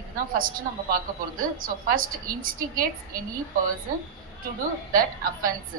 இதுதான் ஃபர்ஸ்ட் நம்ம பார்க்க போகிறது. So first instigates any person to do that offence.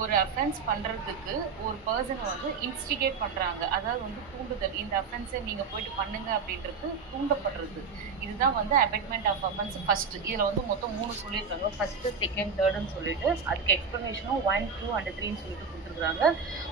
ஒரு அஃபென்ஸ் பண்ணுறதுக்கு ஒரு பர்சனை வந்து இன்ஸ்டிகேட் பண்ணுறாங்க, அதாவது வந்து தூண்டுதல். இந்த அஃபென்ஸை நீங்கள் போயிட்டு பண்ணுங்க அப்படின்றது தூண்டப்படுறது. இதுதான் வந்து அபெட்மெண்ட் ஆஃப் அஃபென்ஸ் ஃபர்ஸ்ட். இதில் வந்து மொத்தம் 3 சொல்லியிருக்காங்க, ஃபர்ஸ்ட் செகண்ட் தேர்டுன்னு சொல்லிட்டு. அதுக்கு எக்ஸ்ப்ளனேஷனும் 1, 2 and 3ன்னு சொல்லிட்டு கொடுத்துருக்குறாங்க.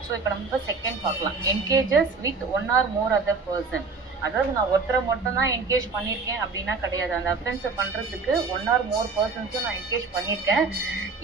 ஸோ இப்போ நம்ம இப்போ செகண்ட் பார்க்கலாம். Engages with 1 or more other person. அதாவது நான் ஒருத்தரை மட்டும் தான் என்கேஜ் பண்ணியிருக்கேன் அப்படின்னா கிடையாது. அந்த அஃபென்ஸை பண்ணுறதுக்கு 1 or more persons நான் என்கேஜ் பண்ணியிருக்கேன்.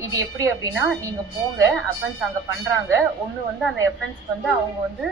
இது எப்படி அப்படின்னா, நீங்கள் போங்க, அஃபென்ஸ் அங்கே பண்ணுறாங்க. ஒன்று வந்து அந்த அஃபென்ஸ்க்கு வந்து அவங்க வந்து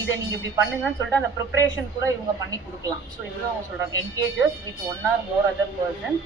இதை நீங்கள் இப்படி பண்ணுங்கன்னு சொல்லிட்டு அந்த ப்ரிப்பரேஷன் கூட இவங்க பண்ணி கொடுக்கலாம். ஸோ இதுதான் அவங்க சொல்கிறாங்க, engages with 1 or more other persons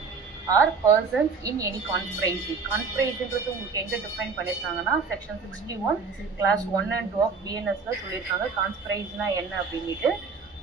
or persons in any conspiracy. கான்ஸ்பிரசின்றது உங்களுக்கு எங்கே டிஃபைன் பண்ணியிருக்காங்கன்னா செக்ஷன் 61 கிளாஸ் 1 and 2 ஆஃப் பிஎன்எஸ்ல சொல்லியிருக்காங்க கான்ஸ்பிரசினா என்ன அப்படின்ட்டு.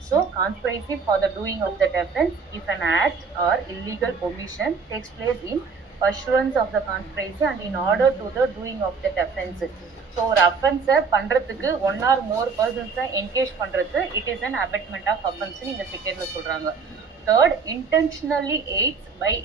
So, conspiracy for the doing of that offense if an act or illegal omission takes place in pursuance of the conspiracy and in order to the doing of that offense. So, ஒரு offense பண்றதுக்கு 1 or more persons engage பண்றது, it is an abetment of offense நீங்க செகண்ட்ல சொல்றாங்க. Third, intentionally aids by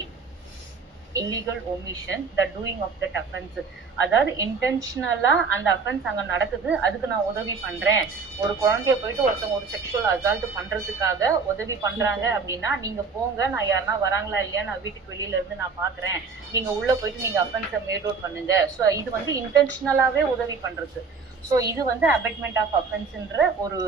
illegal omission the doing of that offense. அதாவது இன்டென்ஷனலா அந்த offence அங்க நடக்குது, அதுக்கு நான் உதவி பண்றேன். ஒரு குழந்தைய போயிட்டு ஒருத்தவங்க ஒரு செக்ஷுவல் அசால்ட் பண்றதுக்காக உதவி பண்றாங்க அப்படின்னா, நீங்க போங்க, நான் யாருன்னா வராங்களா இல்லையா நான் வீட்டுக்கு வெளியில இருந்து நான் பாக்குறேன், நீங்க உள்ள போயிட்டு நீங்க அஃபென்ஸை மேட் அவுட் பண்ணுங்க. ஸோ இது வந்து இன்டென்ஷனலாவே உதவி பண்றது. ஸோ இது வந்து அபெட்மெண்ட் ஆஃப் அஃபென்ஸ்ன்ற ஒரு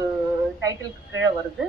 டைட்டிலுக்கு கீழே வருது.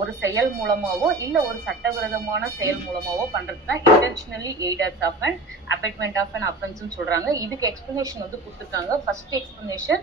ஒரு செயல் மூலமாவோ இல்ல ஒரு சட்டவிரோதமான செயல் மூலமாவோ பண்றதுதான் intentionally aiders of and abetment of an அஃபென்ஸ்னு சொல்றாங்க. இதுக்கு எக்ஸ்பிளனேஷன் வந்து கொடுத்துருக்காங்க. First explanation,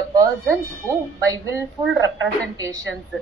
a person who by willful representations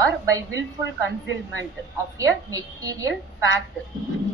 or by willful concealment of a material fact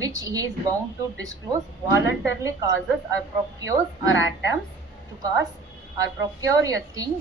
which he is bound to disclose voluntarily causes or procures or attempts to cause or procure a thing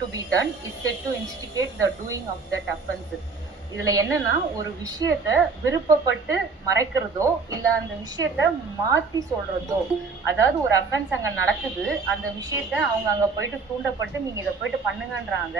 to be done is said to instigate the doing of that offense. இதுல என்னன்னா, ஒரு விஷயத்த விருப்பப்பட்டு மறைக்கிறதோ இல்ல அந்த விஷயத்த மாத்தி சொல்றதோ, அதாவது ஒரு அஃபென்ஸ் அங்க நடக்குது, அந்த விஷயத்த அவங்க அங்க போயிட்டு தூண்டப்பட்டு நீங்க இதை போயிட்டு பண்ணுங்கன்றாங்க,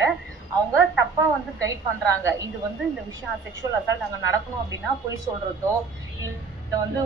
அவங்க தப்பா வந்து கைட் பண்றாங்க. இது வந்து இந்த விஷயம் செக்ஷுவல் அசால்ட் அங்க நடக்கணும் அப்படின்னா பொய் சொல்றதோ இல்ல வந்து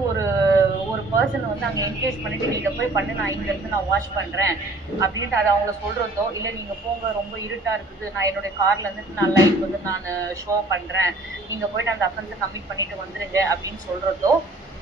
ஒரு பர்சனை வந்து அங்கே என்கேஜ் பண்ணிட்டு நீங்க போய் பண்ணு, நான் இங்க இருந்து நான் வாட்ச் பண்றேன் அப்படின்ட்டு அதை அவங்கள சொல்றதோ, இல்லை நீங்க போங்க ரொம்ப இருட்டா இருக்குது, நான் என்னுடைய கார்ல இருந்து நான் லைட் வந்து நான் ஷோ பண்றேன், நீங்க போயிட்டு அந்த அஃபென்ஸை கமிட் பண்ணிட்டு வந்துருங்க அப்படின்னு சொல்றதோ,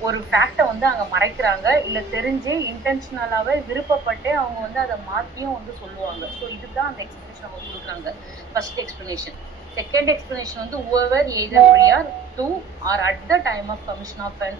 ஒரு ஃபேக்டை வந்து அங்கே மறைக்கிறாங்க. இல்லை தெரிஞ்சு இன்டென்ஷனலாகவே விருப்பப்பட்டே அவங்க வந்து அதை மாற்றியும் வந்து சொல்லுவாங்க. ஸோ இதுதான் அந்த எக்ஸ்பிளனேஷன் அவங்க கொடுக்குறாங்க, ஃபர்ஸ்ட் எக்ஸ்பிளனேஷன். Second explanation வந்து whoever either prior to or at the time of commission of an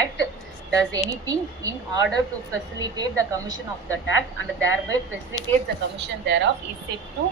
act does anything in order to facilitate the commission of that act and thereby facilitates the commission thereof is said to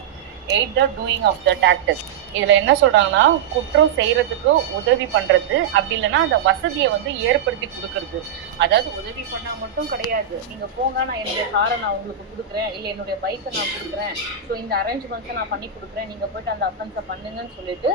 aid the doing of that act. இதுல என்ன சொல்றாங்கன்னா, குற்றம் செய்யறதுக்கு உதவி பண்றது, அப்படி இல்லைன்னா அந்த வசதியை வந்து ஏற்படுத்தி கொடுக்கறது. அதாவது உதவி பண்ணா மட்டும் கிடையாது, நீங்க போங்க நான் என்னுடைய காரை நான் உங்களுக்கு கொடுக்குறேன், இல்லை என்னுடைய பைக்கை நான் கொடுக்குறேன், ஸோ இந்த அரேஞ்ச்மெண்ட்ஸை நான் பண்ணி கொடுக்குறேன், நீங்க போயிட்டு அந்த அஃபென்ஸை பண்ணுங்கன்னு சொல்லிட்டு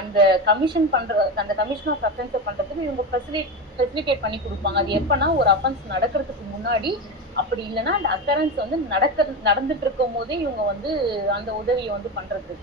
அந்த கமிஷன் அந்த கமிஷன் ஆஃப் அஃபென்ஸை பண்றதுக்கு இவங்க ஃபெசிலிட்டேட் பண்ணி கொடுப்பாங்க. அது எப்பன்னா, ஒரு அஃபென்ஸ் நடக்கிறதுக்கு முன்னாடி, அப்படி இல்லைன்னா அந்த அக்கரன்ஸ் வந்து நடந்துட்டு இருக்கும் போதே இவங்க வந்து அந்த உதவியை வந்து பண்றது.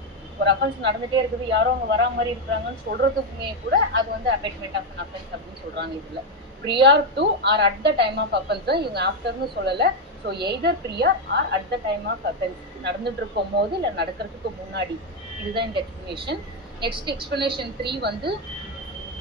ஒரு அஃபென்ஸ் நடந்துட்டே இருக்குது, யாரோ அவங்க வரா மாதிரி இருக்கிறாங்கன்னு சொல்றதுக்குமே கூட அது வந்து அபெட்மெண்ட் ஆஃப் அன் அஃபென்ஸ் அப்படின்னு சொல்றாங்க. இதுல prior to or at the time of offence இவங்க ஆஃப்டர்னு சொல்லலை. So either prior or at the time of offence, நடந்துட்டு இருக்கும் போது இல்லை நடக்கிறதுக்கு முன்னாடி. இதுதான் இந்த எக்ஸ்பிளனேஷன். நெக்ஸ்ட் எக்ஸ்பிளனேஷன் 3 வந்து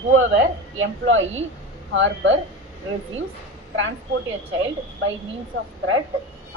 whoever employee harbor receives transport a child by means of threat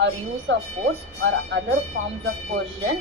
or use of force or other forms of coercion,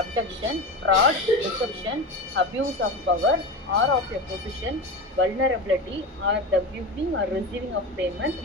abduction, fraud, deception, abuse of power or of a position, vulnerability or the giving or receiving of payment,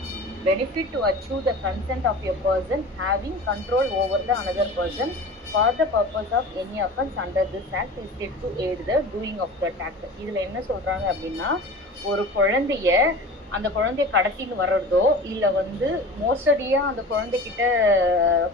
benefit to achieve the consent of a person having control over the another person for the purpose of any offense under this act is said to aid the doing of that act. இதுல என்ன சொல்றாங்க அப்படின்னா, ஒரு குழந்தைய அந்த குழந்தைய கடத்தின்னு வர்றதோ இல்ல வந்து மோசடியா அந்த குழந்தைகிட்ட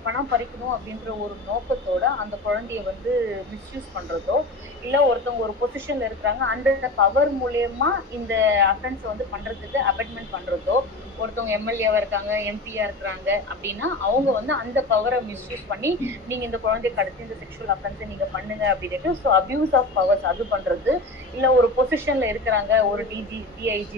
பணம் பறிக்கணும் அப்படின்ற ஒரு நோக்கத்தோட அந்த குழந்தைய வந்து மிஸ்யூஸ் பண்றதோ இல்ல ஒருத்தவங்க ஒரு பொசிஷன்ல இருக்கிறாங்க அந்த பவர் மூலியமா இந்த அஃபென்ஸ் வந்து பண்றதுக்கு அபெட்மெண்ட் பண்றதோ, ஒருத்தவங்க எம்எல்ஏவா இருக்காங்க, எம்பியா இருக்கிறாங்க அப்படின்னா அவங்க வந்து அந்த பவரை மிஸ்யூஸ் பண்ணி நீங்க இந்த குழந்தைய கடத்தி இந்த செக்ஷுவல் அஃபென்ஸை நீங்க பண்ணுங்க அப்படின்ட்டு ஸோ அபியூஸ் ஆஃப் பவர்ஸ் அது பண்றது, இல்ல ஒரு பொசிஷன்ல இருக்கிறாங்க, ஒரு டிஐஜி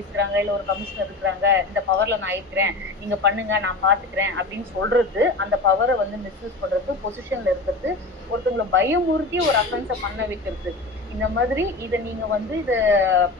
இருக்கிறாங்க, இல்ல ஒரு கமிஷனர் இருக்கிறாங்க, இந்த பவர்ல நான் இருக்கிறேன், நீங்க பண்ணுங்க நான் பாத்துக்கிறேன் அப்படின்னு சொல்றது, அந்த பவரை வந்து மிஸ்யூஸ் பண்றது, பொசிஷன்ல இருக்கிறது, ஒருத்தவங்களை பயமுறுத்தி ஒரு அஃபென்ஸை பண்ண வைக்கிறது. இந்த மாதிரி இதை நீங்க வந்து இதை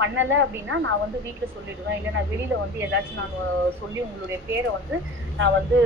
பண்ணல அப்படின்னா நான் வந்து வீட்டுல சொல்லிடுவேன், இல்ல நான் வெளியில வந்து ஏதாச்சும் நான் சொல்லி உங்களுடைய பேரை வந்து நான் வந்து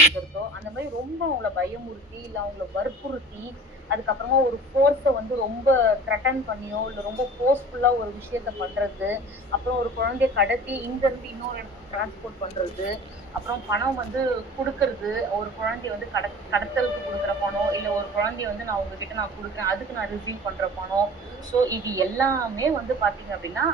இருக்கிறதோ அந்த மாதிரி ரொம்ப அவங்கள பயமுறுத்தி இல்ல அவங்கள வற்புறுத்தி அதுக்கப்புறமா ஒரு ஃபோர்ஸை வந்து ரொம்ப த்ரெட்டன் பண்ணியோ இல்லை ரொம்ப ஃபோர்ஸ்ஃபுல்லா ஒரு விஷயத்த பண்றது, அப்புறம் ஒரு குழந்தைய கடத்தி இங்கிருந்து இன்னொரு இடத்துக்கு டிரான்ஸ்போர்ட் பண்றது, அப்புறம் பணம் வந்து கொடுக்கறது, ஒரு குழந்தைய வந்து கடத்தலுக்கு கொடுக்குற பணம், இல்லை ஒரு குழந்தைய வந்து நான் உங்ககிட்ட நான் கொடுக்குறேன் அதுக்கு நான் ரிசீவ் பண்ற பணம். ஸோ இது எல்லாமே வந்து பாத்தீங்க அப்படின்னா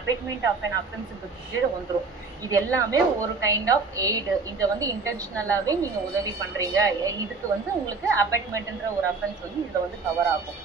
அபெட்மெண்ட் ஆஃப் அன் அஃபென்ஸுக்கு கீழே வந்துடும். இது எல்லாமே ஒரு கைண்ட் ஆஃப் எய்டு. இதை வந்து இன்டென்ஷனலாவே நீங்க உதவி பண்றீங்க, இதுக்கு வந்து உங்களுக்கு அபெட்மெண்ட்ன்ற ஒரு அஃபென்ஸ் வந்து இதுல வந்து கவர் ஆகும்.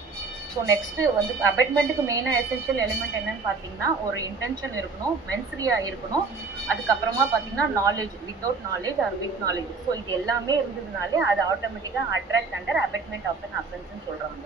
ஸோ நெக்ஸ்ட் வந்து அபெட்மெண்ட்டுக்கு மெயினாக எசென்ஷியல் எலிமெண்ட் என்னன்னு பார்த்தீங்கன்னா ஒரு இன்டென்ஷன் இருக்கணும், மென்சரியா இருக்கணும், அதுக்கப்புறமா பார்த்தீங்கன்னா knowledge, without knowledge or with knowledge. So இது எல்லாமே இருந்ததுனாலே அது ஆட்டோமேட்டிக்காக attract under abetment of an அஃபென்ஸ்ன்னு சொல்றாங்க.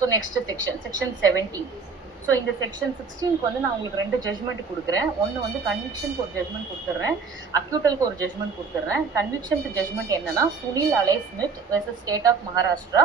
So next section 17. ஸோ இந்த செக்ஷன் 16க்கு வந்து நான் உங்களுக்கு 2 ஜட்மெண்ட் கொடுக்குறேன். ஒன்று வந்து கன்விக்ஷனுக்கு ஒரு ஜட்மெண்ட் கொடுத்துட்றேன், அக்யூட்டலுக்கு ஒரு ஜட்மெண்ட் கொடுத்துட்றேன். கன்விக்ஷனுக்கு ஜட்மெண்ட் என்னன்னா சுனில் அலை Smith versus state of Maharashtra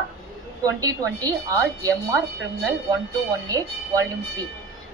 2020 all MR criminal 1218 volume 3.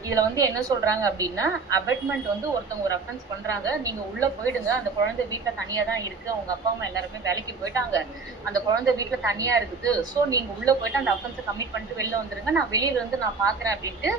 இதுல வந்து என்ன சொல்றாங்க அப்படின்னா அபெட்மெண்ட் வந்து ஒருத்தவங்க ஒரு அஃபென்ஸ் பண்றாங்க, நீங்க உள்ள போயிடுங்க, அந்த குழந்தை வீட்டுல தனியா தான் இருக்கு, அவங்க அப்பா அம்மா எல்லாருமே வேலைக்கு போயிட்டாங்க, அந்த குழந்தை வீட்டுல தனியா இருக்குது, ஸோ நீங்க உள்ள போயிட்டு அந்த அஃபென்ஸை கமிட் பண்ணிட்டு வெளில வந்துருங்க, நான் வெளியில இருந்து நான் பாக்குறேன் அப்படின்ட்டு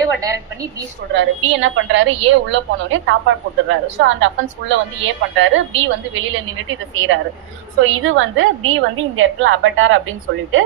ஏவை டைரக்ட் பண்ணி பி சொல்றாரு. பி என்ன பண்றாரு, ஏ உள்ள போனோடனே தாப்பாடு போட்டுறாரு. ஸோ அந்த அஃபென்ஸ் உள்ள வந்து ஏ பண்றாரு, பி வந்து வெளியில நின்றுட்டு இதை செய்யறாரு. ஸோ இது வந்து பி வந்து இந்த இடத்துல அபெட்டார் அப்படின்னு சொல்லிட்டு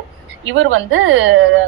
இவர் வந்து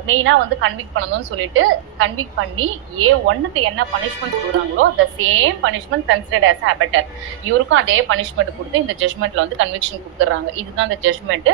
மெயினா வந்து கன்விக்ட் பண்ணணும்னு சொல்லிட்டு கன்விக்ட் பண்ணி A1க்கு என்ன பனிஷ்மெண்ட் கொடுக்குறாங்களோ the same punishment considered as abettor, இவருக்கும் அதே பனிஷ்மெண்ட் கொடுத்து இந்த ஜட்மெண்ட்ல வந்து கன்விக்ஷன் கொடுத்துறாங்க. இதுதான் இந்த ஜட்மெண்ட்.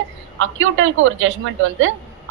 அக்யூட்டலுக்கு ஒரு ஜட்மெண்ட் வந்து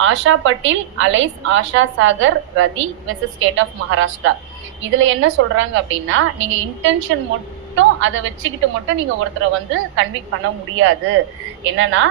Asha Patel Alice Asha Sagar Rati versus state of Maharashtra. இதுல என்ன சொல்றாங்க அப்படின்னா நீங்க இன்டென்ஷன் அதை வச்சுக்கிட்டு மட்டும் நீங்க ஒருத்தரை வந்து கன்விக்ட் பண்ண முடியாது. என்னன்னா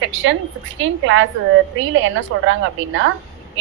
செக்ஷன் 16 கிளாஸ் 3ல என்ன சொல்றாங்க அப்படின்னா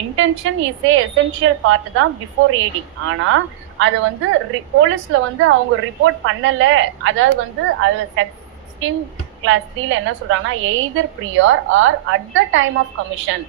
intention is a essential part தான் பிஃபோர் ஏடிங். ஆனா அது வந்து போலீஸ்ல வந்து அவங்க ரிப்போர்ட் பண்ணல, அதாவது வந்து அதுல 16 கிளாஸ் 3ல என்ன சொல்றாங்கன்னா either prior or at the time of commission.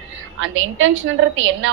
அந்த இன்டென்ஷன்ன்றது என்ன,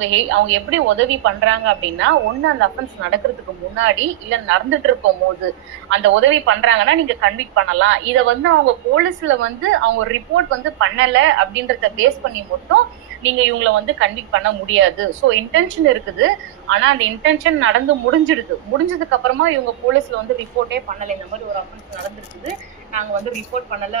அவங்க எப்படி உதவி பண்றாங்க அப்படின்னா ஒண்ணு அந்த அஃபென்ஸ் நடக்கிறதுக்கு முன்னாடி இல்ல நடந்துட்டு இருக்கும் போது அந்த உதவி பண்றாங்கன்னா நீங்க கன்விக்ட் பண்ணலாம். இதை வந்து அவங்க போலீஸ்ல வந்து அவங்க ரிப்போர்ட் வந்து பண்ணல அப்படின்றத பேஸ் பண்ணி மட்டும் நீங்க இவங்களை வந்து கன்விக்ட் பண்ண முடியாது. ஸோ இன்டென்ஷன் இருக்குது, ஆனா அந்த இன்டென்ஷன் நடந்து முடிஞ்சதுக்கு அப்புறமா இவங்க போலீஸ்ல வந்து ரிப்போர்ட்டே பண்ணல, இந்த மாதிரி ஒரு அஃபென்ஸ் நடந்துருக்குது நாங்க வந்து ரிப்போர்ட் பண்ணல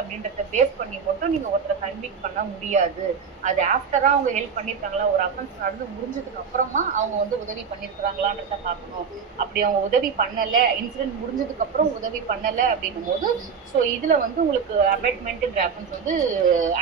அப்படின்றத பேஸ் பண்ணி மட்டும் நீங்க ஒருத்தரை கன்விக்ட் பண்ண முடியாது. அது ஆஃப்டரா அவங்க ஹெல்ப் பண்ணிருக்காங்களா, ஒரு அஃபென்ஸ் நடந்து முடிஞ்சதுக்கு அப்புறமா அவங்க வந்து உதவி பண்ணிருக்காங்களான்றத பார்க்கணும். அப்படி அவங்க உதவி பண்ணல, இன்சிடென்ட் முடிஞ்சதுக்கு அப்புறம் உதவி பண்ணல அப்படின்னும் போது ஸோ இதுல வந்து உங்களுக்கு அபெட்மெண்ட்ங்கிற அஃபென்ஸ் வந்து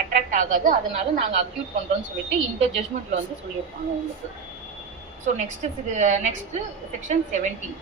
அட்ராக்ட் ஆகாது, அதனால நாங்க அக்யூட் பண்றோம்னு சொல்லிட்டு இந்த ஜட்மெண்ட்ல வந்து சொல்லியிருப்பாங்க உங்களுக்கு. So next section 17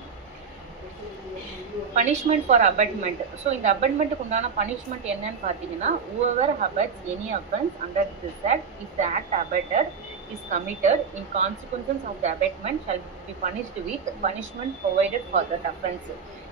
punishment for abetment. So இந்த அபெட்மெண்ட்டுக்கு உண்டான பனிஷ்மெண்ட் என்னன்னு பார்த்தீங்கன்னா whoever abets any offense under this act if the act abetted is committed in consequences of the abatement shall be punished with punishment provided for that offense.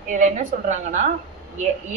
இதில் என்ன சொல்றாங்கன்னா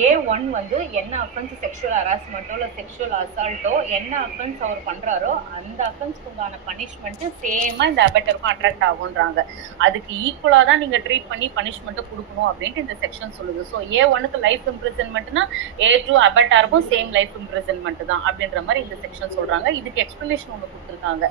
A1 வந்து என்ன offence sexual ஹராஸ்மெண்ட்டோ இல்லை sexual அசால்ட்டோ என்ன offence அவர் பண்றாரோ அந்த அஃபென்ஸ்க்கு உண்டான punishment சேமா இந்த அபெட்டருக்கும் அட்ராக்ட் ஆகுன்றாங்க. அதுக்கு ஈக்குவலா தான் நீங்க ட்ரீட் பண்ணி பனிஷ்மெண்ட்டை கொடுக்கணும் அப்படின்ட்டு இந்த செக்ஷன் சொல்லுது. ஸோ A1க்கு லைஃப் இம்ப்ரிசன்மெண்ட்னா A2 அபெட்டாருக்கும் சேம் லைஃப் இம்ப்ரிசன்மெண்ட் தான் அப்படின்ற மாதிரி இந்த செக்ஷன் சொல்றாங்க. இதுக்கு எக்ஸ்பிளனேஷன் ஒன்று கொடுத்துருக்காங்க.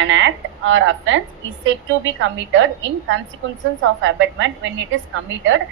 An act or offense is said to be committed in consequences of abatement when it is committed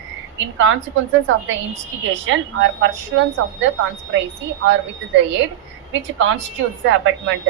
in consequences of the instigation or pursuance of the conspiracy or with the aid which constitutes the abatement.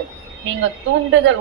நீங்க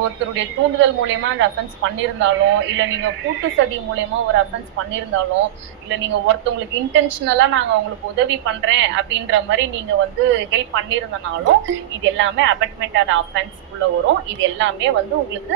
ஒருத்தருடைய தூண்டுதல் மூலியமா அந்த offence பண்ணியிருந்தாலும், இல்ல நீங்க கூட்டு சதி மூலியமா ஒரு அஃபென்ஸ் பண்ணியிருந்தாலும், இல்ல நீங்க ஒருத்தவங்களுக்கு இன்டென்ஷனலா நாங்க உங்களுக்கு உதவி பண்றேன் அப்படின்ற மாதிரி நீங்க வந்து ஹெல்ப் பண்ணியிருந்தனாலும் இது எல்லாமே அபட்மெண்ட் ஆன அஃபென்ஸ் உள்ள வரும். இது எல்லாமே வந்து உங்களுக்கு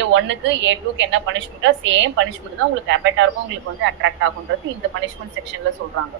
A1க்கு A2க்கு என்ன பனிஷ்மெண்ட்டோ சேம் பனிஷ்மெண்ட் தான் உங்களுக்கு அபெட்டா இருக்கும், உங்களுக்கு வந்து அட்ராக்ட் ஆகுன்றது இந்த பனிஷ்மெண்ட் செக்ஷன்ல சொல்றாங்க.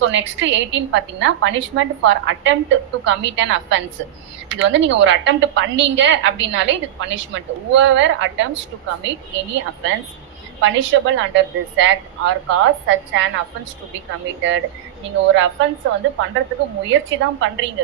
ஸோ நெக்ஸ்ட் 18 பாத்தீங்கன்னா punishment for attempt to commit an offence. இது வந்து நீங்க ஒரு அட்டெம்ப்ட் பண்ணீங்க அப்படின்னாலே இதுக்கு punishment. whoever attempts to commit any offense punishable under this act or cause such an offense to be committed. நீங்க ஒரு அஃபென்ஸ் வந்து பண்றதுக்கு முயற்சி தான் பண்றீங்க,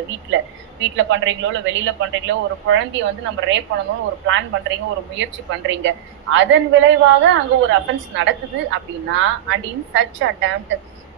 வீட்ல பண்றீங்களோ இல்ல வெளியில பண்றீங்களோ, ஒரு குழந்தைய வந்து நம்ம ரேப் பண்ணணும்னு ஒரு பிளான் பண்றீங்க, ஒரு முயற்சி பண்றீங்க, அதன் விளைவாக அங்க ஒரு அஃபென்ஸ் நடக்குது அப்படின்னா, and in such attempt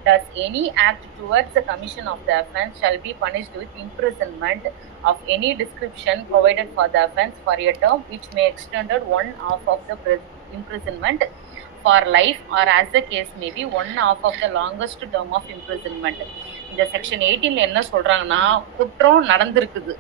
does any act towards the commission of the offense shall be punished with imprisonment of any description provided for the offense for a term which may extended one half of the imprisonment for life or as the case may be one half of the longest term of imprisonment. இந்த section 18ல என்ன சொல்றாங்கன்னா, குற்றம் நடந்திருக்குது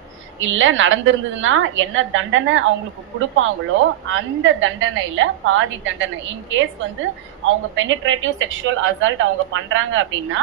இல்ல நடந்திருந்ததுன்னா என்ன தண்டனை அவங்களுக்கு கொடுப்பாங்களோ அந்த தண்டனையில பாதி தண்டனை. இன்கேஸ் வந்து அவங்க பெனிட்ரேட்டிவ் செக்ஷுவல் அசால்ட் அவங்க பண்றாங்க அப்படின்னா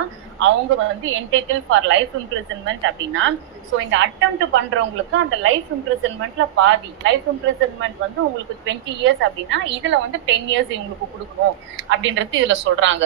அவங்க வந்து என்டைட்டில் ஃபார் லைஃப் இம்ப்ரிசன்மெண்ட் அப்படின்னா, ஸோ இந்த அட்டெம்ப்ட் பண்றவங்களுக்கு அந்த லைஃப் இம்ப்ரிசன்மெண்ட்ல பாதி, லைஃப் இம்ப்ரிசன்மெண்ட் வந்து உங்களுக்கு 20 years அப்படின்னா இதுல வந்து 10 years இவங்களுக்கு கொடுக்கணும் அப்படின்றது இதுல சொல்றாங்க.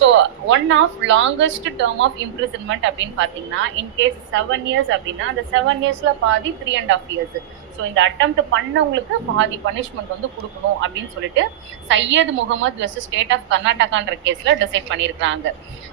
So one of longest term of imprisonment அப்படின்னு பாத்தீங்கன்னா, இன்கேஸ் 7 years அப்படின்னா அந்த 7 yearsல பாதி 3.5 years. ஸோ இந்த அட்டெம்ப்ட் பண்ணவங்களுக்கு பாதி பனிஷ்மெண்ட் வந்து கொடுக்கணும் அப்படின்னு சொல்லிட்டு Syed Mohammed versus state of கர்நாடகான்ற கேஸ்ல டிசைட் பண்ணியிருக்காங்க.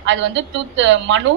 அது வந்து மனு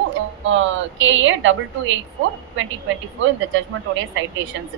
KA 2284/2024 இந்த ஜட்மெண்டோடைய சைட்டேஷன்ஸ்.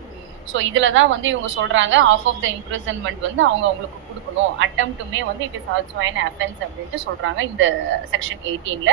ஸோ இதுல தான் வந்து இவங்க சொல்றாங்க ஆஃப் ஆஃப் த இம்ப்ரிசன்மெண்ட் வந்து அவங்களுக்கு கொடுக்கணும், அட்டெம்ப்ட்டுமே வந்து it is also an offence அப்படின்ட்டு சொல்றாங்க இந்த செக்ஷன் 18ல.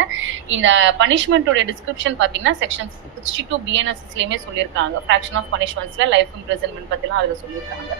இந்த பனிஷ்மெண்டோட டிஸ்கிரிப்ஷன் பாத்தீங்கன்னா செக்ஷன் 62 BNSSலயுமே சொல்லியிருக்காங்க. ஃபிராக்ஷன் ஆஃப் பனிஷ்மெண்ட்ஸ்ல லைஃப் இம்ப்ரிசன்மெண்ட் பத்திலாம் அதுல சொல்லியிருக்காங்க.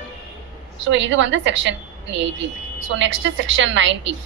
ஸோ இது வந்து section 18. So next section 19.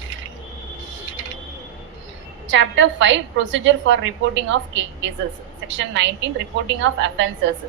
Chapter 5 Procedure for Reporting of Cases. Section 19 Reporting of Offences.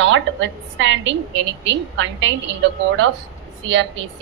Notwithstanding anything contained in the code of CRPC,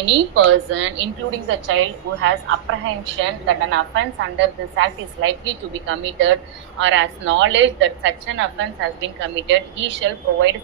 any person, including the child who has apprehension that an offence under this act is likely to be committed or has knowledge that such an offence has been committed, he shall provide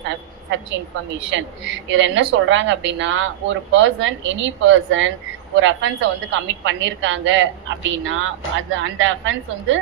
such information. இதுல என்ன சொல்றாங்க அப்படின்னா, ஒரு person, any person ஒரு அஃபென்ஸை வந்து commit பண்ணியிருக்காங்க அப்படின்னா அது அந்த அஃபென்ஸ் வந்து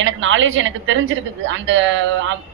எனக்கு நாலேஜ் எனக்கு தெரிஞ்சிருக்குது, அந்த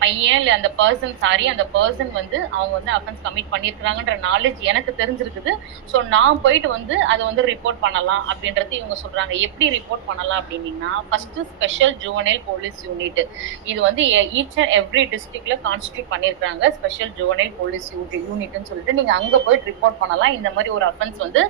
பையன் இல்லை அந்த பர்சன் வந்து அவங்க வந்து அஃபென்ஸ் கமிட் பண்ணியிருக்கிறாங்கன்ற நாலேஜ் எனக்கு தெரிஞ்சிருக்குது. ஸோ நான் போயிட்டு வந்து அதை வந்து ரிப்போர்ட் பண்ணலாம் அப்படின்றது இவங்க சொல்றாங்க. எப்படி ரிப்போர்ட் பண்ணலாம் அப்படின்னீங்கன்னா, first special juvenile police unit, இது வந்து ஈச் அண்ட் எவ்ரி டிஸ்ட்ரிக்ட்ல கான்ஸ்டியூட் பண்ணியிருக்காங்க ஸ்பெஷல் ஜுவனைல் போலீஸ் யூனிட்னு சொல்லிட்டு நீங்க அங்க போயிட்டு ரிப்போர்ட் பண்ணலாம். இந்த மாதிரி ஒரு அஃபென்ஸ் வந்து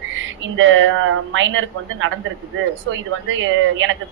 இந்த மைனருக்கு வந்து நடந்திருக்குது, ஸோ இது வந்து எனக்கு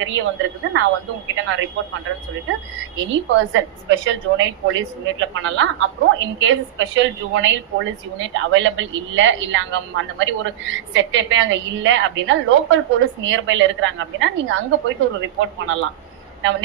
தெரிய வந்திருக்குது, நான் வந்து உங்ககிட்ட நான் ரிப்போர்ட் பண்றேன்னு சொல்லிட்டு any person special juvenile police யூனிட்ல பண்ணலாம். அப்புறம் in case special juvenile police unit available இல்ல அங்க அந்த மாதிரி ஒரு செட்டப்பே அங்க இல்ல அப்படின்னா லோக்கல் போலீஸ் நியர்பைல இருக்கிறாங்க அப்படின்னா நீங்க அங்க போயிட்டு ஒரு ரிப்போர்ட் பண்ணலாம்.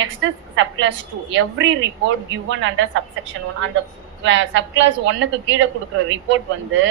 Next subclass 2 every report given under subsection 1. அந்த சப்கிளாஸ் 1க்கு கீழே கொடுக்குற ரிப்போர்ட் வந்து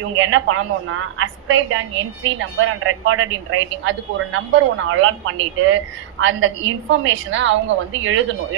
இவங்க என்ன பண்ணணும்னா, ascribed and entry number and recorded in writing, அதுக்கு ஒரு நம்பர் ஒன்று அலாட் பண்ணிட்டு அந்த இன்ஃபர்மேஷனை அவங்க வந்து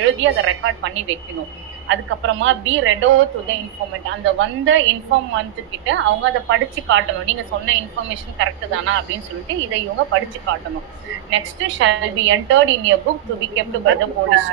எழுதி அதை ரெக்கார்ட் பண்ணி வைக்கணும். அதுக்கப்புறமா be read over to the informant, அந்த வந்த இன்ஃபார்மண்ட் கிட்ட அவங்க அதை படிச்சு காட்டணும், நீங்க சொன்ன இன்ஃபர்மேஷன் கரெக்ட் தானா அப்படின்னு சொல்லிட்டு இதை இவங்க படிச்சு காட்டணும். Next shall be entered in a book to be kept by the police.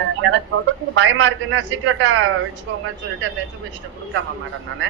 பயமா இருக்குன்னா சீக்கிரட்டா வச்சுக்கோங்கன்னு சொல்லிட்டு அந்த இன்ஃபர்மேஷன் கொடுக்கலாமா மேடம்? நானு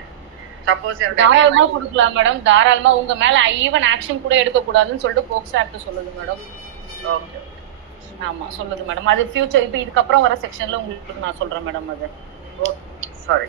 சப்போஸ் தாராளமா கொடுக்கலாம் மேடம், தாராளமா. உங்க மேல ஈவன் ஆக்ஷன் கூட எடுக்க கூடாதுன்னு சொல்லிட்டு போக்சோ ஆக்ட் சொல்லுது மேடம். ஓகே, ஆமா சொல்லுது மேடம். அது ஃபியூச்சர் இப்போ இதுக்கப்புறம் வர செக்ஷன்ல உங்களுக்கு நான் சொல்றேன் மேடம். அது sorry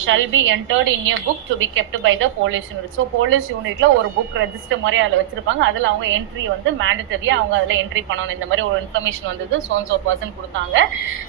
shall be entered in a book to be kept by the police unit. So police யூனிட்ல ஒரு புக் ரெஜிஸ்டர் மாதிரி அதில் வச்சிருப்பாங்க. அதில் அவங்க என்ட்ரி வந்து மேண்டட்டரியா அவங்க அதில் என்ட்ரி பண்ணணும். இந்த மாதிரி ஒரு இன்ஃபர்மேஷன் வந்தது, சோ பர்சன் கொடுத்தாங்க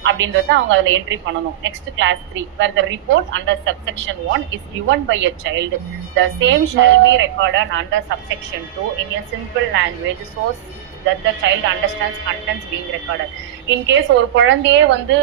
அப்படின்றத அவங்க அதில் என்ட்ரி பண்ணணும். Next clause 3 where the report under subsection 1 is given by a child, the same shall be recorded under subsection 2 in a simple language so that the child understands contents being recorded. In case ஒரு குழந்தையே வந்து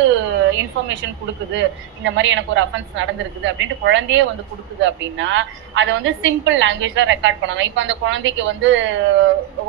information கொடுக்குது, இந்த மாதிரி எனக்கு ஒரு offence நடந்திருக்குது அப்படின்ட்டு குழந்தையே வந்து கொடுக்குது அப்படின்னா அதை வந்து சிம்பிள் லாங்குவேஜ்ல ரெக்கார்ட் பண்ணணும். இப்போ அந்த குழந்தைக்கு வந்து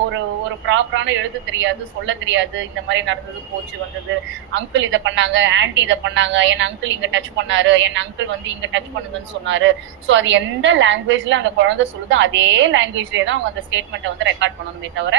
ஒரு ஒரு ப்ராப்பரான எழுத தெரியாது, சொல்ல தெரியாது, இந்த மாதிரி நடந்தது, போச்சு, வந்தது, அங்கிள் இதை பண்ணாங்க, ஆன்டி இதை பண்ணாங்க, என் அங்கிள் இங்க டச் பண்ணாரு, என் அங்கிள் வந்து இங்க டச் பண்ணுங்கன்னு சொன்னாரு. ஸோ அது எந்த லாங்குவேஜ்ல அந்த குழந்தை சொல்லுதோ அதே லாங்குவேஜ்லேயே தான் அவங்க அந்த ஸ்டேட்மெண்ட்டை வந்து ரெக்கார்ட் பண்ணணுமே தவிர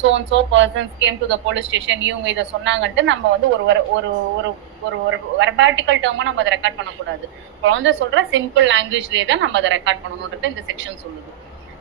so and so persons came to the police station, இவங்க இதை சொன்னாங்கன்ட்டு நம்ம வந்து ஒரு ஒரு ஒரு ஒரு ஒரு வெர்பாட்டிக்கல் டேர்மா நம்ம அதை ரெக்கார்ட் பண்ணக்கூடாது. குழந்தை சொல்ற சிம்பிள் லாங்குவேஜ்லேயே தான் நம்ம அதை ரெக்கார்ட் பண்ணணுன்றது இந்த செக்ஷன் சொல்லுது.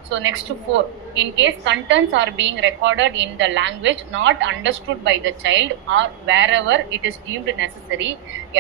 So next 4, in case contents are being recorded in the language not understood by the child or wherever it is deemed necessary,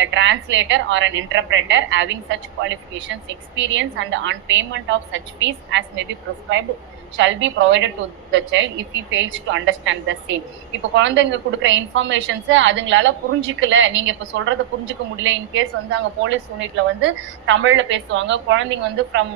a translator or an interpreter having such qualifications, experience and on payment of such fees as may be prescribed shall be provided to the child if he fails to understand the same. இப்போ குழந்தைங்க கொடுக்குற informations அதுங்களால புரிஞ்சிக்கல, நீங்க இப்போ சொல்றதை புரிஞ்சுக்க முடியல, in case வந்து அங்கே போலீஸ் யூனிட்ல வந்து தமிழ்ல பேசுவாங்க, குழந்தைங்க வந்து ஃப்ரம்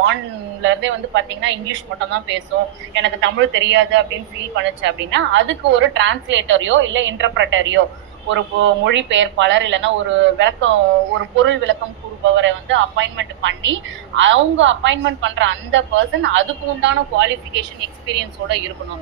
பாண்ட்ல இருந்தே வந்து பாத்தீங்கன்னா இங்கிலீஷ் மட்டும் தான் பேசும், எனக்கு தமிழ் தெரியாது அப்படின்னு ஃபீல் பண்ணுச்சு அப்படின்னா அதுக்கு ஒரு டிரான்ஸ்லேட்டரையோ இல்ல இன்டர்பிரட்டரையோ, ஒரு மொழிபெயர்ப்பாளர் இல்லைன்னா ஒரு விளக்கம், ஒரு பொருள் விளக்கம் கூறுபவரை வந்து அப்பாயின்மெண்ட் பண்ணி அவங்க அப்பாயின்மெண்ட் பண்ற அந்த பர்சன் அதுக்கு உண்டான குவாலிஃபிகேஷன் எக்ஸ்பீரியன்ஸோட இருக்கணும்.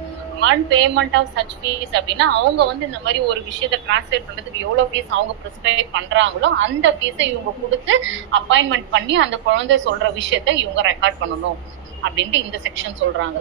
On payment of such fees அப்படின்னா அவங்க வந்து இந்த மாதிரி ஒரு விஷயத்தை டிரான்ஸ்லேட் பண்றதுக்கு எவ்வளோ ஃபீஸ் அவங்க ப்ரிஸ்கிரைப் பண்றாங்களோ அந்த ஃபீஸை இவங்க கொடுத்து அப்பாயின்மெண்ட் பண்ணி அந்த குழந்தை சொல்ற விஷயத்த இவங்க ரெக்கார்ட் பண்ணணும் அப்படின்ட்டு இந்த செக்ஷன் சொல்றாங்க.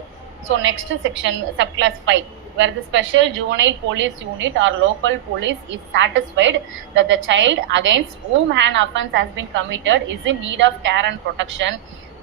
So next section subclass 5, where the special juvenile police unit or local police is satisfied that the child against whom an offence has been committed is in need of care and protection,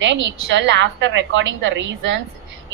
then it shall, after recording the reasons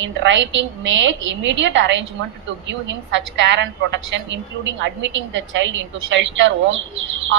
in writing, make immediate arrangement to give him such care and protection, including admitting the child into shelter home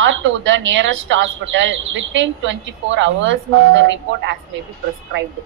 or to the nearest hospital within 24 hours of the report as may be prescribed.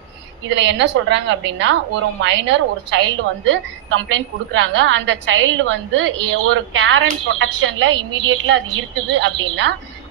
இதுல என்ன சொல்றாங்க அப்படின்னா, ஒரு minor ஒரு child வந்து complaint கொடுக்குறாங்க, அந்த child வந்து ஒரு கேர் அண்ட் ப்ரொடெக்ஷன்ல இமீடியட்ல அது இருக்குது அப்படின்னா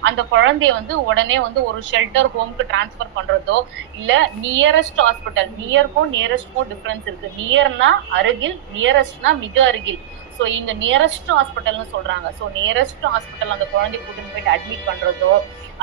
அந்த குழந்தைய வந்து உடனே வந்து ஒரு ஷெல்டர் ஹோம்க்கு டிரான்ஸ்ஃபர் பண்றதோ இல்ல நியரஸ்ட் ஹாஸ்பிட்டல், நியர்க்கும் நியரஸ்ட்க்கும் டிஃபரன்ஸ் இருக்கு. நியர்னா அருகில், நியரஸ்ட்னா மிக அருகில். ஸோ இங்க நியரஸ்ட் ஹாஸ்பிட்டல்னு சொல்றாங்க. ஸோ நியரஸ்ட் ஹாஸ்பிட்டல் அந்த குழந்தைய கூட்டிட்டு போயிட்டு அட்மிட் பண்றதோ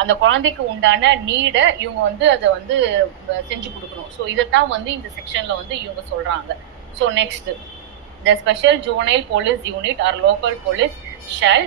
அந்த குழந்தைக்கு உண்டான நீடை இவங்க வந்து அதை வந்து செஞ்சு கொடுக்கணும். ஸோ இதைத்தான் வந்து இந்த செக்ஷன்ல வந்து இவங்க சொல்றாங்க. So next, the special juvenile police unit or local police shall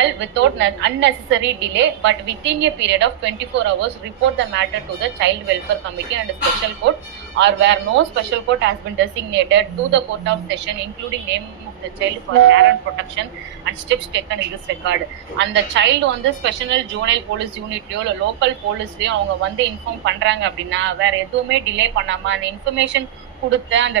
without unnecessary delay but within a period of 24 hours report the matter to the child welfare committee and special court, or where no special court has been designated, to the court of session, including name of the child for care and protection and steps taken in this regard. அந்த child வந்து special juvenile police யூனிட்லயோ இல்லை local போலீஸ்லயோ அவங்க வந்து inform பண்றாங்க அப்படின்னா வேற எதுவுமே delay பண்ணாம அந்த இன்ஃபர்மேஷன் கொடுத்த அந்த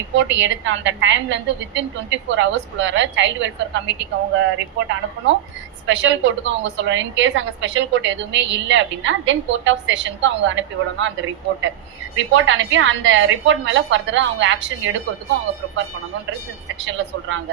ரிப்போர்ட் எடுத்த அந்த டைம்ல இருந்து வித்தின் 24 ஹவர்ஸ்க்குள்ளார சைல்டு வெல்ஃபேர் கமிட்டிக்கு அவங்க ரிப்போர்ட் அனுப்பணும், ஸ்பெஷல் கோர்ட்டுக்கும் அவங்க சொல்லணும். இன்கேஸ் அங்கே ஸ்பெஷல் கோர்ட் எதுவுமே இல்லை அப்படின்னா தென் கோர்ட் ஆஃப் செஷனுக்கு அவங்க அனுப்பி விடணும். அந்த ரிப்போர்ட் அனுப்பி அந்த ரிப்போர்ட் மேல ஃபர்தரா அவங்க ஆக்ஷன் எடுக்கிறதுக்கும் அவங்க ப்ரிப்பேர் பண்ணணும்ன்றது இந்த செக்ஷன்ல சொல்றாங்க.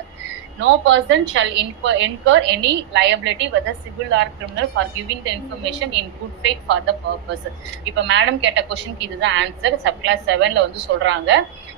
No person shall incur any liability whether civil or criminal for giving the information in good faith for the purpose. இப்ப மேடம் கேட்ட கொஸ்டினுக்கு இதுதான் ஆன்சர். சப்கிளாஸ் 7ல வந்து சொல்றாங்க,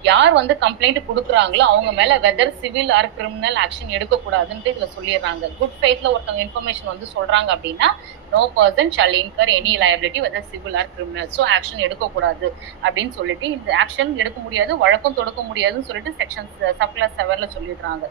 யார் வந்து கம்ப்ளைண்ட் கொடுக்குறாங்களோ அவங்க மேல whether civil or criminal action எடுக்கக்கூடாதுன்னு இதுல சொல்லிடுறாங்க. குட் ஃபெய்த்ல ஒருத்தவங்க இன்ஃபர்மேஷன் வந்து சொல்றாங்க அப்படின்னா no person shall incur any liability whether civil or criminal. So action எடுக்கக்கூடாது அப்படின்னு சொல்லிட்டு இந்த ஆக்ஷன் எடுக்க முடியாது, வழக்கம் தொடுக்க முடியாதுன்னு சொல்லிட்டு செக்ஷன் சப்கிளாஸ் 7ல சொல்லிடுறாங்க.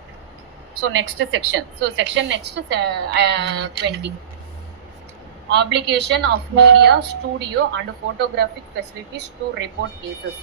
So next section. So section next 20. Obligation of media, studio and photographic facilities to report cases.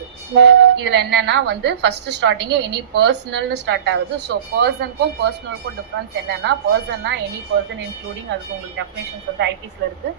இதுல என்னன்னா வந்து ஃபர்ஸ்ட் ஸ்டார்டிங் எனி பர்சனல்னு ஸ்டார்ட் ஆகுது. ஸோ பர்சனுக்கும் பர்சனலுக்கும் டிஃபரன்ஸ் என்னன்னா, பர்சன்னா எனி பர்சன் இன்க்ளூடிங், அதுக்கு உங்களுக்கு டெஃபினேஷன்ஸ் வந்து ஐடிஸ்ல இருக்கு.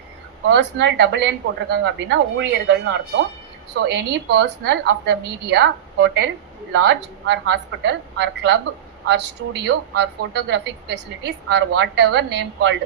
பர்சனல் டபுள் என் போட்டிருக்காங்க அப்படின்னா ஊழியர்கள்னு அர்த்தம். So any personnel of the media, hotel, lodge or hospital or club or studio or photographic facilities or whatever name called,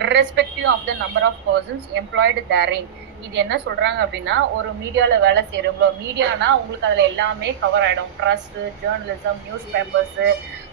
irrespective of the number of persons employed therein. இது என்ன சொல்றாங்க அப்படின்னா, ஒரு மீடியால வேலை செய்யறவங்களோ, மீடியானா உங்களுக்கு அதுல எல்லாமே கவர் ஆயிடும், press, journalism, news papers,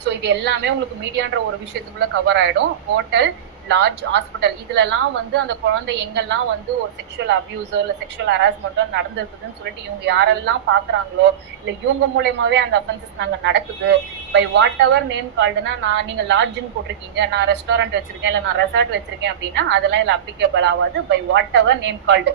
so இது எல்லாமே உங்களுக்கு மீடியான்ற ஒரு விஷயத்துக்குள்ள கவர் ஆயிடும். ஹோட்டல், லார்ஜ், ஹாஸ்பிட்டல் இதுலலாம் வந்து அந்த குழந்தை எங்கெல்லாம் வந்து ஒரு செக்ஷுவல் அபியூஸோ இல்லை செக்ஷுவல் ஹராஸ்மெண்ட்டோ நடந்திருக்குதுன்னு சொல்லிட்டு இவங்க யாரெல்லாம் பார்க்குறாங்களோ இல்லை இவங்க மூலயமாவே அந்த அஃபென்சஸ் நாங்கள் நடக்குது, பை வாட் எவர் நேம் கால்டுனா, நான் நீங்க லாட்ஜ்னு போட்டிருக்கீங்க, நான் ரெஸ்டாரண்ட் வச்சிருக்கேன், இல்லை நான் ரெசார்ட் வச்சிருக்கேன் அப்படின்னா அதெல்லாம் இதில் அப்ளிகேபிள் ஆகாது. By whatever name called,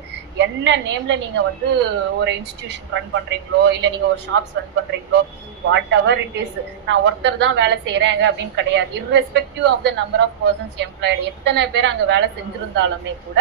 என்ன நேம்ல நீங்க வந்து ஒரு இன்ஸ்டிடியூஷன் ரன் பண்றீங்களோ, இல்லை நீங்க ஒரு ஷாப்ஸ் ரன் பண்றீங்களோ, வாட் எவர் இட் இஸ், நான் ஒருத்தர் தான் வேலை செய்யறேங்க அப்படின்னு கிடையாது. Irrespective of the number of persons employed, எத்தனை பேர் அங்க வேலை செஞ்சிருந்தாலுமே கூட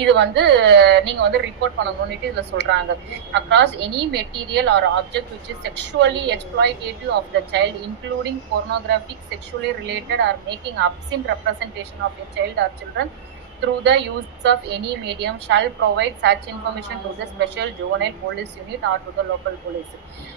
இது வந்து நீங்க வந்து ரிப்போர்ட் பண்ணணும்னு இதுல சொல்றாங்க. Across any material or object which is sexually exploitative of the child, including pornographic, sexually related or making obscene representation of a child or children through the use of any medium, shall provide such information to the special juvenile police unit or to the local police.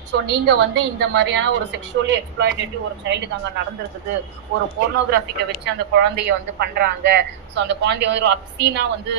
So நீங்க வந்து இந்த மாதிரியான ஒரு sexually exploitative ஒரு சைல்டுக்கு அங்கே நடந்திருக்குது, ஒரு போர்னோகிராஃபிக்கை வச்சு அந்த குழந்தைய வந்து பண்றாங்க, ஸோ அந்த குழந்தைய வந்து ஒரு அப்சீனா வந்து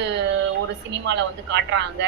ஒரு சினிமால வந்து காட்டுறாங்க,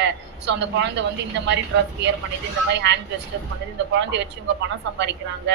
ஸோ அந்த குழந்தை வந்து இந்த மாதிரி ட்ரெஸ் வியர் பண்ணுது, இந்த மாதிரி ஹேண்ட் ஜெஸ்டர்ஸ் பண்ணுது, இந்த குழந்தைய வச்சு இவங்க பணம் சம்பாதிக்கிறாங்க,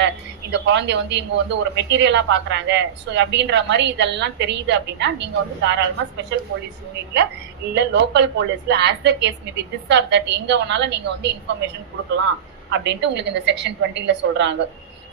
இந்த குழந்தைய வந்து இவங்க வந்து ஒரு மெட்டீரியலா பாக்குறாங்க, ஸோ அப்படின்ற மாதிரி இதெல்லாம் தெரியுது அப்படின்னா நீங்க வந்து தாராளமா ஸ்பெஷல் போலீஸ் யூனிட்ல இல்ல லோக்கல் போலீஸ்ல as the case may be this or that எங்க வேணாலும் நீங்க வந்து இன்ஃபர்மேஷன் கொடுக்கலாம் அப்படின்ட்டு உங்களுக்கு இந்த செக்ஷன் 20ல சொல்றாங்க.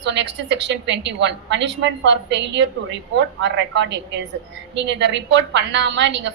So next section 21, punishment for failure to report or record a case. நீங்க இதை ரிப்போர்ட் பண்ணாம நீங்க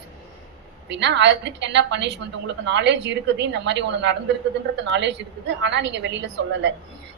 அப்படின்னா அதுக்கு என்ன பனிஷ்மெண்ட்? உங்களுக்கு நாலேஜ் இருக்குது, இந்த மாதிரி ஒன்று நடந்திருக்குதுன்றது நாலேஜ் இருக்குது, ஆனா நீங்க வெளியில சொல்லலை.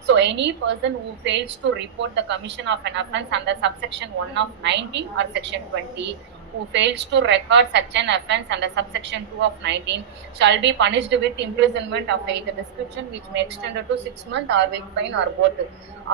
So any person who fails to report the commission of an offence under subsection 1 of 19 or section 20, who fails to record such an offence under subsection 2 of 19 shall be punished with imprisonment of either description which may extend to 6 months or with fine or both.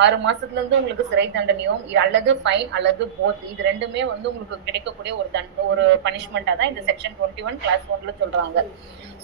6 மாசத்துல இருந்து உங்களுக்கு சிறை தண்டனையும் அல்லது fine அல்லது both, இது ரெண்டுமே வந்து உங்களுக்கு கிடைக்கக்கூடிய ஒரு பனிஷ்மெண்டா தான் இந்த செக்ஷன் 21 கிளாஸ் 1ல சொல்றாங்க.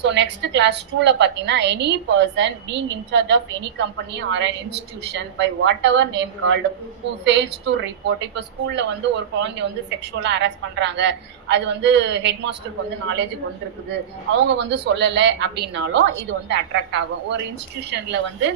ஸோ நெக்ஸ்ட் கிளாஸ் 2ல பாத்தீங்கன்னா any person being in-charge of any company or an institution by whatever name called who fails to report. இப்போ ஸ்கூல்ல வந்து ஒரு குழந்தைய வந்து செக்ஷுவலா ஹராஸ் பண்றாங்க, அது வந்து ஹெட் மாஸ்டருக்கு வந்து நாலேஜுக்கு வந்திருக்குது, அவங்க வந்து சொல்லலை அப்படின்னாலும் இது வந்து அட்ராக்ட் ஆகும். ஒரு இன்ஸ்டிடியூஷன்ல வந்து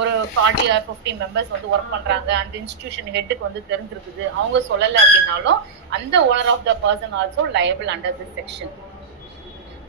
ஒரு 40 or 50 மெம்பர்ஸ் வந்து ஒர்க் பண்றாங்க, அந்த இன்ஸ்டிடியூஷன் ஹெட்டுக்கு வந்து தெரிஞ்சிருக்குது, அவங்க சொல்லலை அப்படின்னாலும் அந்த owner of the person also liable under this section.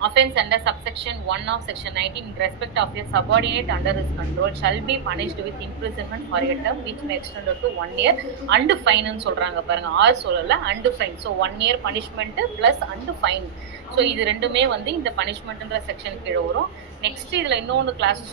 Offence under subsection 1 of section 19 in respect of a subordinate under his control shall be punished with imprisonment for a term which may extend to 1 year and fine ன்னு சொல்றாங்க பாருங்க, R சொல்லல and fine. So 1 year punishment plus and fine. So இது ரெண்டுமே வந்து இந்த பனிஷ்மெண்ட்ன்ற section கீழே வரும். நெக்ஸ்ட் இதுல இன்னொன்று class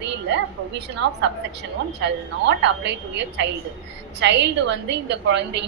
3ல provision of subsection 1 shall not apply to a child. Child வந்து இந்த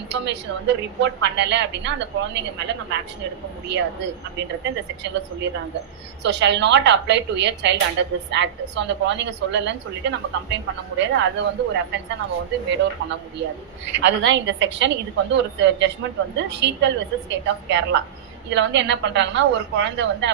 இன்ஃபர்மேஷன் வந்து ரிப்போர்ட் பண்ணல அப்படின்னா அந்த குழந்தைங்க மேல நம்ம ஆக்ஷன் எடுக்க முடியாது அப்படின்றத இந்த செக்ஷன்ல சொல்லிடுறாங்க. So shall not apply to a child under this act. So அந்த குழந்தைங்க சொல்லலைன்னு சொல்லிட்டு நம்ம கம்ப்ளைண்ட் பண்ண முடியாது, அதை வந்து ஒரு அஃபென்ஸா நம்ம வந்து மேட் அவுட் பண்ண முடியாது. அதுதான் இந்த செக்ஷன். இதுக்கு வந்து ஒரு ஜட்மெண்ட் வந்து Sheetal versus state of Kerala. இதுல வந்து என்ன பண்றாங்கன்னா, ஒரு குழந்தை வந்து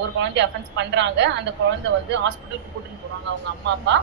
ஒரு குழந்தைய அஃபென்ஸ் பண்றாங்க, அந்த குழந்தை வந்து ஹாஸ்பிட்டலுக்கு கூட்டின்னு போறாங்க, அவங்க அம்மா அப்பா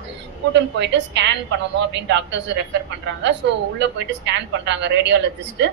கூட்டின்னு போயிட்டு ஸ்கேன் பண்ணணும் அப்படின்னு டாக்டர்ஸ் ரெஃபர் பண்றாங்க. ஸோ உள்ள போயிட்டு ஸ்கேன் பண்றாங்க ரேடியாலஜிஸ்ட்,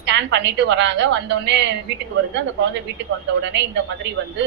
ஸ்கேன் பண்ணிட்டு வராங்க. வந்தோடனே வீட்டுக்கு வருது, அந்த குழந்தை வீட்டுக்கு வந்த உடனே இந்த மாதிரி வந்து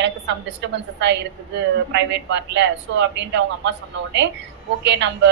எனக்கு சம் டிஸ்டர்பன்சஸா இருக்குது பிரைவேட் பார்ட்ல, ஸோ அப்படின்ட்டு அவங்க அம்மா சொன்ன உடனே ஓகே நம்ம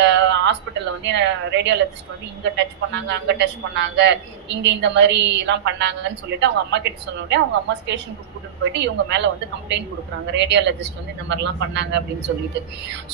ஹாஸ்பிட்டல்ல வந்து ரேடியாலஜிஸ்ட் வந்து இங்க டச் பண்ணாங்க, அங்க டச் பண்ணாங்க, இங்க இந்த மாதிரி எல்லாம் பண்ணாங்கன்னு சொல்லிட்டு அவங்க அம்மா கிட்ட சொன்ன உடனே அவங்க அம்மா ஸ்டேஷனுக்கு கூட்டிட்டு போயிட்டு இவங்க மேல வந்து கம்ப்ளைண்ட் கொடுக்குறாங்க, ரேடியாலஜிஸ்ட் வந்து இந்த மாதிரிலாம் பண்ணாங்க அப்படின்னு சொல்லிட்டு.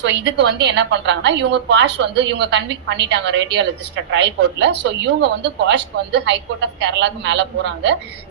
ஸோ இதுக்கு வந்து என்ன பண்றாங்கன்னா, இவங்க குவாஷ் வந்து இவங்க கன்விக்ட் பண்ணிட்டாங்க ரேடியாலஜிஸ்ட் ட்ரையல் கோர்ட்ல. ஸோ இவங்க வந்து குவாஷ்க்கு வந்து ஹைகோர்ட் ஆஃப் கேரளாக்கு மேல போறாங்க,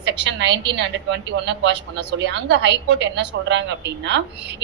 செக்ஷன் 19 and 21 குவாஷ் பண்ண சொல்லி. அங்க ஹைகோர்ட் என்ன சொல்றாங்க அப்படின்னா,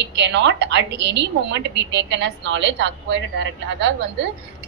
it cannot at any moment be taken as knowledge acquired directly. அதாவது வந்து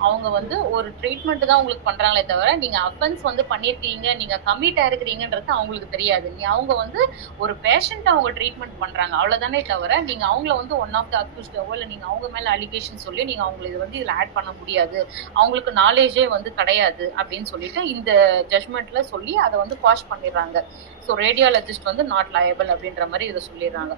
அவங்க வந்து ஒரு ட்ரீட்மெண்ட் தான் உங்களுக்கு பண்றாங்களே தவிர நீங்க அஃபென்ஸ் வந்து பண்ணிருக்கீங்க, நீங்க கமிட் ஆயிருக்கிறீங்கன்றது அவங்களுக்கு தெரியாது. அவங்க வந்து ஒரு பேஷண்ட் அவங்க ட்ரீட்மெண்ட் பண்றாங்க அவ்வளவுதானே தவிர நீங்க அவங்கள வந்து ஒன் ஆஃப் த அக்யூஸ்டோ இல்ல நீங்க அவங்க மேல அலிகேஷன் சொல்லி நீங்க அவங்களுக்கு வந்து இதுல ஆட் பண்ண முடியாது, அவங்களுக்கு நாலேஜே வந்து கிடையாது அப்படின்னு சொல்லிட்டு இந்த ஜட்மெண்ட்ல சொல்லி அதை வந்து குவாஷ் பண்ணிடுறாங்க. ஸோ ரேடியாலஜிஸ்ட் வந்து நாட் லயபிள் அப்படின்ற மாதிரி இதை சொல்லிடுறாங்க.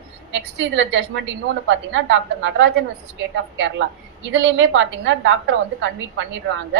நெக்ஸ்ட் இதுல ஜட்மெண்ட் இன்னொன்னு பாத்தீங்கன்னா doctor Natarajan versus state of Kerala. இதுலயுமே பாத்தீங்கன்னா டாக்டரை வந்து கன்வீட் பண்ணிடுறாங்க.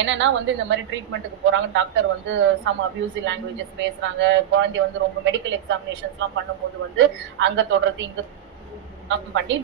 என்னன்னா வந்து இந்த மாதிரி ட்ரீட்மெண்ட்டுக்கு போறாங்க, டாக்டர் வந்து சம் அபியூசிவ் லாங்குவேஜஸ் பேசுறாங்க, குழந்தைய வந்து ரொம்ப மெடிக்கல் எக்ஸாமினேஷன்ஸ் எல்லாம் பண்ணும்போது வந்து அங்க தொடர்றது இங்க பண்ணி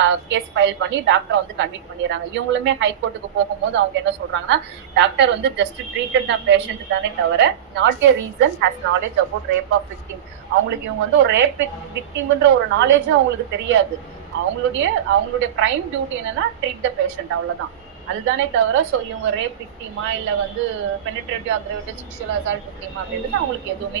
கேஸ் ஃபைல் பண்ணி டாக்டரை வந்து கன்விக்ட் பண்ணிடுறாங்க. இவங்களுமே ஹைகோர்ட்டுக்கு போகும்போது அவங்க என்ன சொல்றாங்கன்னா, டாக்டர் வந்து ஜஸ்ட் ட்ரீட்டட் த பேஷண்ட் தானே தவிர not a reason has knowledge about rape of victim. அவங்களுக்கு இவங்க வந்து ஒரு ரேப் விக்டிம்ன்ற ஒரு நாலேஜும் அவங்களுக்கு தெரியாது. அவங்களுடைய பிரைம் டியூட்டி என்னன்னா ட்ரீட் த பேஷண்ட், அவ்வளவுதான். அதுதானே தவிர ஸோ இவங்க ரேப் விக்டிமா இல்ல வந்து பெனிட்ரேட்டிவ் அக்ரவேட்டிவ் செக்ஷுவல் அசால்ட் விக்டிமா அப்படின்றது அவங்களுக்கு எதுவுமே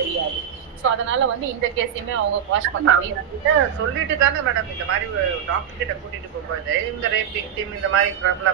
தெரியாது. ஸோ அதனால வந்து இந்த கேஸையுமே அவங்க வாஷ் பண்ணாங்க. சொல்லிட்டு தானே மேடம் இந்த மாதிரி டாக்டர் கிட்ட கூட்டிட்டு போகும்போது இந்த ரேப் விக்டிம் இந்த மாதிரி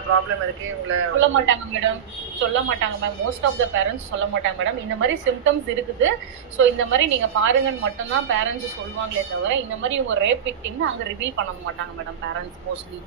ப்ராப்ளம் இருக்கு இவங்களை சொல்ல மாட்டாங்க மேடம், சொல்ல மாட்டாங்க ma'am. Most of the parents சொல்ல மாட்டாங்க மேடம். இந்த மாதிரி சிம்டம்ஸ் இருக்குது, ஸோ இந்த மாதிரி நீங்க பாருங்கன்னு மட்டும்தான் பேரண்ட்ஸ் சொல்லுவாங்களே தவிர இந்த மாதிரி இவங்க ரேப் விக்டிம்னு அங்க ரிவீல் பண்ண மாட்டாங்க மேடம் பேரண்ட்ஸ் மோஸ்ட்லி.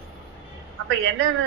அப்ப என்னன்னு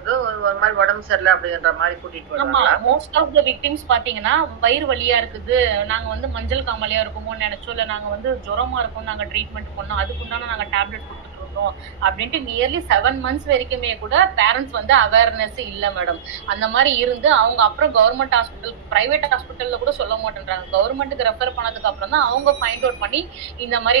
ஒரு மாதிரி உடம்பு சரியில்லை அப்படின்ற மாதிரி கூட்டிட்டு வருவாங்க. மோஸ்ட் ஆஃப் த விக்டிம்ஸ் பாத்தீங்கன்னா வயிறு வலியா இருக்குது, நாங்க வந்து மஞ்சள் காமாலையா இருக்குமோன்னு நினைச்சோம், இல்ல நாங்க வந்து ஜுரமா இருக்கும் நாங்க ட்ரீட்மெண்ட் பண்ணோம், அதுக்குண்டான நாங்க டேப்லெட் கொடுத்துட்டு இருந்தோம் அப்படின்ட்டு நியர்லி 7 months வரைக்குமே கூட பேரண்ட்ஸ் வந்து அவேர்னஸ் இல்ல மேடம். அந்த மாதிரி இருந்து அவங்க அப்புறம் கவர்மெண்ட் ஹாஸ்பிட்டல் பிரைவேட் ஹாஸ்பிட்டல்ல கூட சொல்ல மாட்டேன்றாங்க. கவர்மெண்ட்டுக்கு ரெஃபர் பண்ணதுக்கு அப்புறம் தான் அவங்க ஃபைண்ட் அவுட் பண்ணி இந்த மாதிரி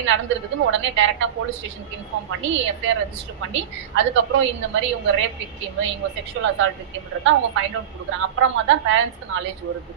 நடந்திருக்குதுன்னு உடனே டைரக்டா போலீஸ் ஸ்டேஷனுக்கு இன்ஃபார்ம் பண்ணி எஃப்ஐஆர் ரெஜிஸ்டர் பண்ணி அதுக்கப்புறம் இந்த மாதிரி இவங்க ரேப் விக்டிம் இவங்க செக்ஷுவல் அசால்ட் விக்டிம்ன்றத அவங்க ஃபைண்ட் அவுட் கொடுக்குறாங்க. அப்புறமா தான் பேரண்ட்ஸ்க்கு நாலேஜ் வருது.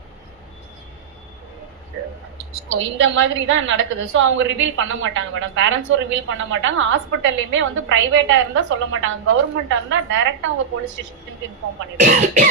ஸோ இந்த மாதிரி தான் நடக்குது. ஸோ அவங்க ரிவீல் பண்ண மாட்டாங்க மேடம், பேரண்ட்ஸும் ரிவீல் பண்ண மாட்டாங்க. ஹாஸ்பிட்டல்லையுமே வந்து பிரைவேட்டா இருந்தா சொல்ல மாட்டாங்க, கவர்மெண்டா இருந்தா டைரக்டா அவங்க போலீஸ் ஸ்டேஷனுக்கு இன்ஃபார்ம் பண்ணிடுவாங்க.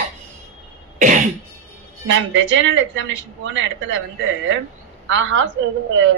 மேம் வெஜைனல் எக்ஸாமினேஷன் போன இடத்துல வந்து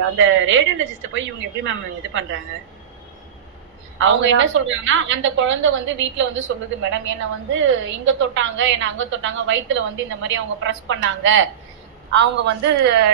அந்த ரேடியாலஜிஸ்ட போய் இவங்க எப்படி மேம் இது பண்றாங்க? அவங்க என்ன சொல்றாங்கன்னா அந்த குழந்தை வந்து வீட்டுல வந்து சொல்லுது மேடம், என்ன வந்து இங்க தொட்டாங்க என்ன அங்க தொட்டாங்க, வயித்துல வந்து இந்த மாதிரி அவங்க பிரஸ் பண்ணாங்க, அவங்க வந்து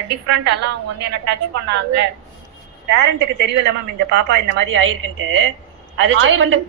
டிஃப்ரெண்ட் எல்லாம் அவங்க வந்து என்ன டச் பண்ணாங்க. பேரண்ட்டுக்கு தெரியல மேம் இந்த பாப்பா இந்த மாதிரி ஆயிருக்குன்ட்டு. அது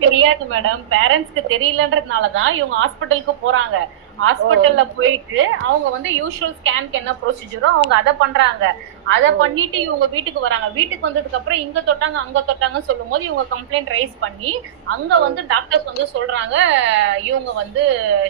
தெரியாது மேடம், பேரண்ட்ஸ்க்கு தெரியலன்றதுனாலதான் இவங்க ஹாஸ்பிட்டலுக்கு போறாங்க. ஹாஸ்பிட்டல்ல போயிட்டு அவங்க வந்து யூஷுவல் ஸ்கேனுக்கு என்ன ப்ரொசீஜரோ அவங்க அதை பண்றாங்க. அதை பண்ணிட்டு இவங்க வீட்டுக்கு வராங்க. வீட்டுக்கு வந்ததுக்கு அப்புறம் இங்க தொட்டாங்க அங்க தொட்டாங்கன்னு சொல்லும் போது இவங்க கம்ப்ளைண்ட் ரைஸ் பண்ணி அங்க வந்து டாக்டர்ஸ் வந்து சொல்றாங்க இவங்க வந்து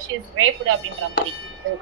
ஷீ இஸ் ரேப்டு அப்படின்ற மாதிரி.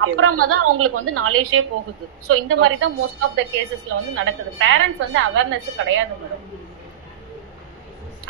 அப்புறமா தான் அவங்களுக்கு வந்து நாலேஜே போகுது. சோ இந்த மாதிரி தான் மோஸ்ட் ஆஃப் த கேசஸ்ல வந்து நடக்குது. பேரண்ட்ஸ் வந்து அவேர்னஸ் கிடையாது மேடம்,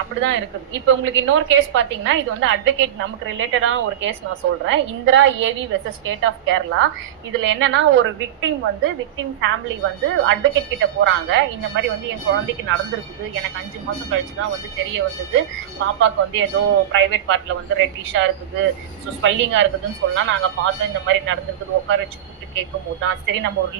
அப்படிதான் இருக்குது. இப்ப உங்களுக்கு இன்னொரு கேஸ் பாத்தீங்கன்னா இது வந்து அட்வொகேட் நமக்கு ரிலேட்டடான ஒரு கேஸ் நான் சொல்றேன். Indira AV versus state of Kerala. இதுல என்னன்னா ஒரு விக்டிம் ஃபேமிலி வந்து அட்வொகேட் கிட்ட போறாங்க. இந்த மாதிரி வந்து என் குழந்தைக்கு நடந்திருக்குது, எனக்கு 5 மாசம் கழிச்சுதான் வந்து தெரிய வந்தது, பாப்பாக்கு வந்து ஏதோ பிரைவேட் பார்ட்ல வந்து ரெட்டிஷா இருக்குது, ஸோ ஸ்வெல்லிங்கா இருக்குதுன்னு சொன்னா நாங்க பார்த்தோம், இந்த மாதிரி நடந்திருக்குது. உட்கார வச்சு கூப்பிட்டு கேட்கும் போது தான் சரி நம்ம ஒரு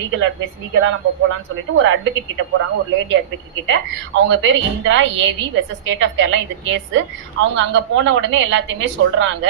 லீகல் அட்வைஸ் லீகலா நம்ம போலான்னு சொல்லிட்டு ஒரு அட்வொகேட் கிட்ட போறாங்க, ஒரு லேடி அட்வொகேட் கிட்ட. அவங்க பேர் Indira AV versus state of Kerala. இது கேஸ். அவங்க அங்க போன உடனே எல்லாத்தையுமே சொல்றாங்க.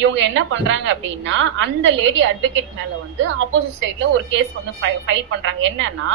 இவங்க என்ன பண்றாங்க அப்படின்னா அந்த லேடி அட்வொகேட் மேல வந்து ஆப்போசிட் சைட்ல ஒரு கேஸ் வந்து ஃபைல் பண்றாங்க. என்னன்னா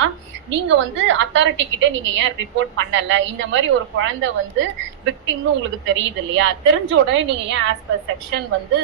நீங்க வந்து அத்தாரிட்டி கிட்ட நீங்க ஏன் ரிப்போர்ட் பண்ணல, இந்த மாதிரி ஒரு குழந்தை வந்து விக்டிம்னு உங்களுக்கு தெரியுது இல்லையா, தெரிஞ்ச உடனே நீங்க ஏன் ஆஸ் பர் செக்ஷன் வந்து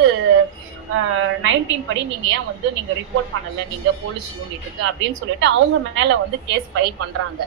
19 படி நீங்க ஏன் வந்து நீங்க ரிப்போர்ட் பண்ணல நீங்க போலீஸ் யூனிட்டுக்கு அப்படின்னு சொல்லிட்டு அவங்க மேல வந்து கேஸ் ஃபைல் பண்றாங்க.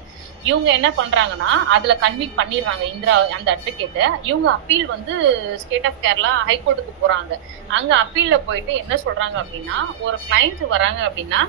இவங்க என்ன பண்றாங்கன்னா அதுல கன்விக்ட் பண்ணிடுறாங்க இந்திரா அந்த அட்வொகேட்ட. இவங்க அப்பீல் வந்து ஸ்டேட் ஆஃப் கேரளா ஹைகோர்ட்டுக்கு போறாங்க. அங்க அப்பீல்ல போயிட்டு என்ன சொல்றாங்க அப்படின்னா ஒரு கிளைண்ட் வராங்க அப்படின்னா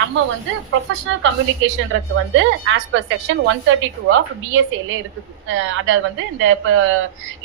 நம்ம வந்து ப்ரொஃபஷனல் கம்யூனிகேஷன்றது வந்து ஆஸ் பர் செக்ஷன் 132 ஆஃப் பிஎஸ்ஏல இருக்குது. அதாவது வந்து இந்த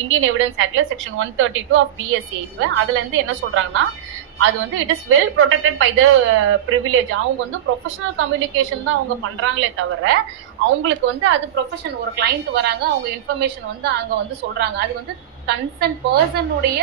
இந்தியன் எவிடன்ஸ் ஆக்ட்ல செக்ஷன் 132 ஆஃப் பிஎஸ்ஏ. அதுல இருந்து என்ன சொல்றாங்கன்னா அது வந்து it is well protected by the privilege. அவங்க வந்து ப்ரொஃபஷனல் கம்யூனிகேஷன் தான் அவங்க பண்றாங்களே தவிர அவங்களுக்கு வந்து அது ப்ரொஃபஷன். ஒரு கிளைண்ட் வராங்க, அவங்க இன்ஃபர்மேஷன் வந்து அங்க வந்து சொல்றாங்க, அது வந்து கன்சர்ன் பர்சனுடைய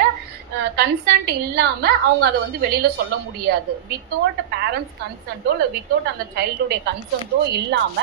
கன்சென்ட் இல்லாம அவங்க அதை வந்து வெளியில சொல்ல முடியாது. வித்தவுட் பேரண்ட்ஸ் கன்சென்ட்டோ இல்ல வித்தவுட் அந்த சைல்டுடைய கன்சென்ட்டோ இல்லாம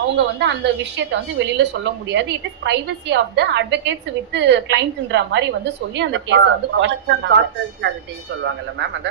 அவங்க வந்து அந்த விஷயத்த வந்து வெளியில சொல்ல முடியாது. It is privacy of the advocates with கிளைண்ட்ன்ற மாதிரி வந்து சொல்லி அந்த கேஸ் வந்து சொல்லுவாங்கல்ல மேம். அத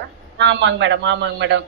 ஆமாங்க மேடம், ஆமாங்க மேடம்.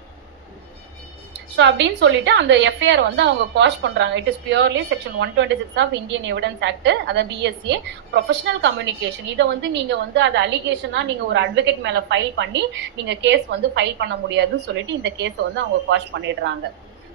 ஸோ அப்படின்னு சொல்லிட்டு அந்த எஃப்ஐஆர் வந்து அவங்க குவாஷ் பண்றாங்க. It is purely section 126 of Indian evidence act, அதாவது பிஎஸ்ஏ ப்ரொஃபஷனல் கம்யூனிகேஷன். இதை வந்து நீங்க வந்து அது அலிகேஷனா நீங்க ஒரு அட்வொகேட் மேல ஃபைல் பண்ணி நீங்க கேஸ் வந்து ஃபைல் பண்ண முடியாதுன்னு சொல்லிட்டு இந்த கேஸை வந்து அவங்க குவாஷ் பண்ணிடுறாங்க.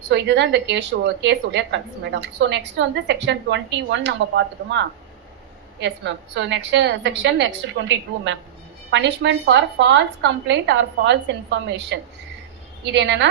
ஸோ இதுதான் இந்த கேஸுடைய க்ரக்ஸ் மேடம். ஸோ நெக்ஸ்ட் வந்து செக்ஷன் 21 நம்ம பார்த்துட்டோமா? Yes ma'am. So next 22 ma'am, punishment for false complaint or false information. இது என்னன்னா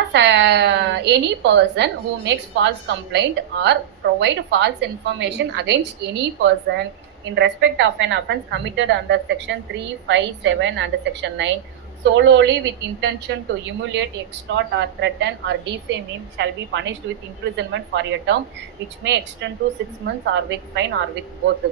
any person who makes false complaint or provide false information against any person in respect of an offence committed under section 3, 5, 7 and section 9 solely with intention to humiliate, extort or threaten or defame him shall be punished with imprisonment for a term which may extend to 6 months or with fine or with both.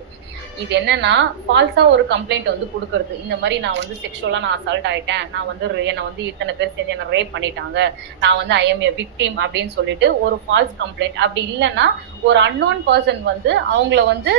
இது என்னன்னா ஃபால்ஸா ஒரு complaint வந்து கொடுக்கறது. இந்த மாதிரி நான் வந்து செக்ஷுவலா நான் அசால்ட் ஆயிட்டேன், நான் வந்து என்னை வந்து இத்தனை பேர் சேர்ந்து என்ன ரேப் பண்ணிட்டாங்க, நான் வந்து ஐ எம் ஏ விக்டிம் அப்படின்னு சொல்லிட்டு ஒரு ஃபால்ஸ் கம்ப்ளைண்ட். அப்படி இல்லைன்னா ஒரு அன்னோன் பர்சன் வந்து அவங்கள வந்து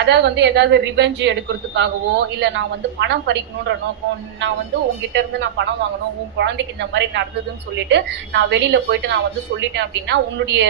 அதாவது வந்து ஏதாவது ரிவெஞ்ச் எடுக்கிறதுக்காகவோ இல்லை நான் வந்து பணம் பறிக்கணுன்ற நோக்கம், நான் வந்து உங்ககிட்ட இருந்து நான் பணம் வாங்கணும், உன் குழந்தைக்கு இந்த மாதிரி நடந்ததுன்னு சொல்லிட்டு நான் வெளியில போயிட்டு நான் வந்து சொல்லிட்டேன் அப்படின்னா உன்னுடைய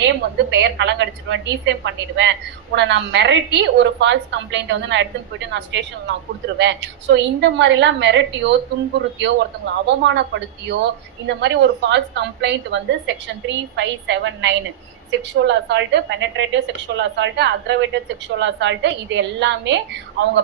நேம் வந்து பெயர் கலங்கடிச்சிடுவேன், டிஃபேம் பண்ணிடுவேன், உன்னை நான் மிரட்டி ஒரு ஃபால்ஸ் கம்ப்ளைண்ட் வந்து நான் எடுத்துன்னு போயிட்டு நான் ஸ்டேஷன்ல நான் கொடுத்துருவேன். ஸோ இந்த மாதிரிலாம் மிரட்டியோ துன்புறுத்தியோ ஒருத்தவங்களை அவமானப்படுத்தியோ இந்த மாதிரி ஒரு ஃபால்ஸ் கம்ப்ளைண்ட் வந்து section 3579 sexual assault, penetrative sexual assault, aggravated sexual assault, இது எல்லாமே அவங்க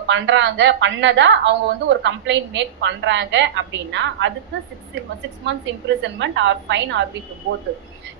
பண்ணதா அவங்க வந்து ஒரு கம்ப்ளைண்ட் மேக் பண்றாங்க அப்படின்னா அதுக்கு 6 months imprisonment or fine or with both.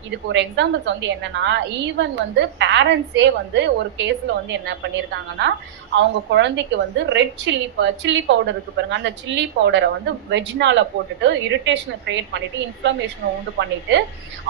இதுக்கு ஒரு எக்ஸாம்பிள்ஸ் வந்து என்னன்னா, ஈவன் வந்து பேரண்ட்ஸே வந்து ஒரு கேஸ்ல வந்து என்ன பண்ணியிருக்காங்கன்னா, அவங்க குழந்தைக்கு வந்து ரெட் சில்லி பவுடர் இருக்கு பாருங்க, அந்த சில்லி பவுடரை வந்து வெஜ்னால போட்டுட்டு இரிட்டேஷனை கிரியேட் பண்ணிட்டு இன்ஃப்ளமேஷனை உண்டு பண்ணிட்டு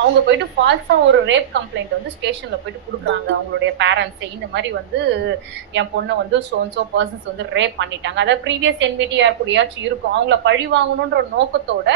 அவங்க போயிட்டு ஃபால்ஸா ஒரு ரேப் கம்ப்ளைண்ட் வந்து ஸ்டேஷன்ல போயிட்டு கொடுக்குறாங்க அவங்களுடைய பேரண்ட்ஸே. இந்த மாதிரி வந்து என் பொண்ணை வந்து சோ பர்சன்ஸ் வந்து ரேப் பண்ணிட்டாங்க, அதாவது ப்ரீவியஸ் என்விடி யாருக்குடியாச்சும் இருக்கும், அவங்கள பழி வாங்கணுன்ற நோக்கத்தோட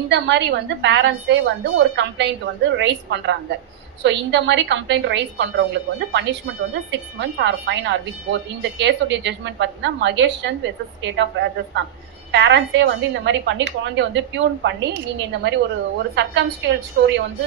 இந்த மாதிரி வந்து பேரண்ட்ஸே வந்து ஒரு கம்ப்ளைண்ட் வந்து ரைஸ் பண்றாங்க. ஸோ இந்த மாதிரி கம்ப்ளைண்ட் ரைஸ் பண்றவங்களுக்கு வந்து பனிஷ்மெண்ட் வந்து 6 months or fine or with both. இந்த கேஸோடைய ஜட்மெண்ட் பார்த்தீங்கன்னா Mahesh Chand versus state of Rajasthan. பேரண்ட்ஸே வந்து இந்த மாதிரி பண்ணி குழந்தைய வந்து டியூன் பண்ணி நீங்கள் இந்த மாதிரி ஒரு சர்க்கம்ஸ்டியல் ஸ்டோரியை வந்து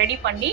ரெடி பண்ணி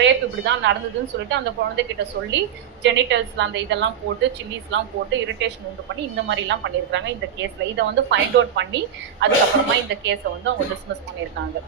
ரேப் இப்படி தான் நடந்ததுன்னு சொல்லிட்டு அந்த குழந்தைகிட்ட சொல்லி ஜெனிட்டல்ஸ்ல அந்த இதெல்லாம் போட்டு சில்லிஸ்லாம் போட்டு இரிட்டேஷன் உண்டு பண்ணி இந்த மாதிரிலாம் பண்ணியிருக்காங்க இந்த கேஸில். இதை வந்து ஃபைண்ட் அவுட் பண்ணி அதுக்கப்புறமா இந்த கேஸை வந்து அவங்க டிஸ்மிஸ் பண்ணியிருக்காங்க.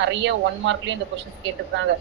நிறைய 1 மார்க்லேயும் இந்த கொஸ்டின்ஸ் கேட்டிருக்காங்க.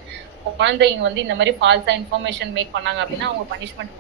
குழந்தைங்க வந்து இந்த மாதிரி ஃபால்ஸா இன்ஃபர்மேஷன் மேக் பண்ணாங்க அப்படின்னா அவங்க பனிஷ்மெண்ட்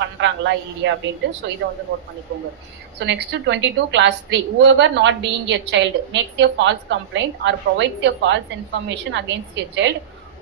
பண்றாங்களா இல்லையா அப்படின்ட்டு. ஸோ இதை வந்து நோட் பண்ணிக்கோங்க. So next 22 class 3, whoever not being a child makes a false complaint or provides a false information against a child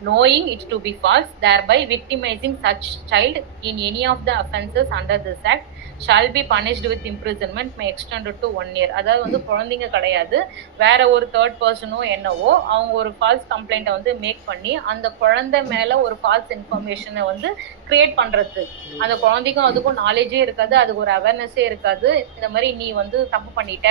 knowing it to be false, thereby victimizing such child in any of the offences under this act shall be punished with imprisonment may extend to 1 year. அதாவது வந்து குழந்தைங்க கிடையாது, வேற ஒரு third பர்சனோ என்னவோ அவங்க ஒரு falls கம்ப்ளைண்ட்டை வந்து மேக் பண்ணி அந்த குழந்தை மேல ஒரு ஃபால்ஸ் இன்ஃபர்மேஷனை வந்து கிரியேட் பண்றது. அந்த குழந்தைக்கும் அதுக்கும் நாலேஜே இருக்காது, அதுக்கு ஒரு அவேர்னஸே இருக்காது. இந்த மாதிரி நீ வந்து தப்பு பண்ணிட்ட,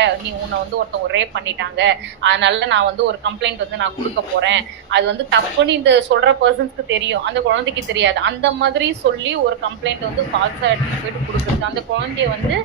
நீ உன்னை வந்து ஒருத்தவங்க ரேப் பண்ணிட்டாங்க, அதனால நான் வந்து ஒரு கம்ப்ளைண்ட் வந்து நான் கொடுக்க போறேன், அது வந்து தப்புன்னு இந்த சொல்ற பர்சன்ஸ்க்கு தெரியும், அந்த குழந்தைக்கு தெரியாது. அந்த மாதிரி சொல்லி ஒரு கம்ப்ளைண்ட் வந்து ஃபால்ஸா எடுத்து போயிட்டு கொடுக்குறது, அந்த குழந்தைய வந்து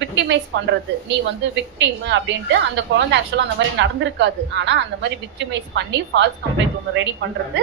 விக்டிமைஸ் பண்றது. நீ வந்து விக்டிம் அப்படின்ட்டு அந்த குழந்தை ஆக்சுவலா அந்த மாதிரி நடந்திருக்காது, ஆனா அந்த மாதிரி விக்டிமைஸ் பண்ணி ஃபால்ஸ் கம்ப்ளைண்ட் ஒன்று ரெடி பண்றது.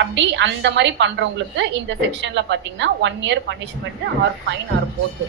அப்படி அந்த மாதிரி பண்றவங்களுக்கு இந்த செக்ஷன்ல பாத்தீங்கன்னா 1 year punishment or fine or both.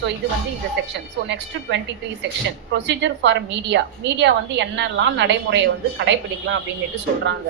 So இது வந்து இந்த section. So next 23 section, procedure for media வந்து என்னெல்லாம் நடைமுறையை வந்து கடைபிடிக்கலாம் அப்படின்ட்டு சொல்றாங்க.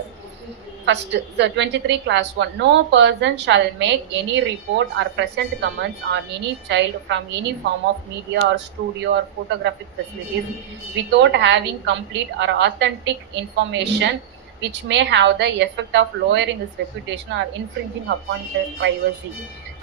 First, the 23 class 1, no person shall make any report or present comments on any child from any form of media or studio or photographic facilities without having complete or authentic information which may have the effect of lowering his reputation or infringing upon his privacy.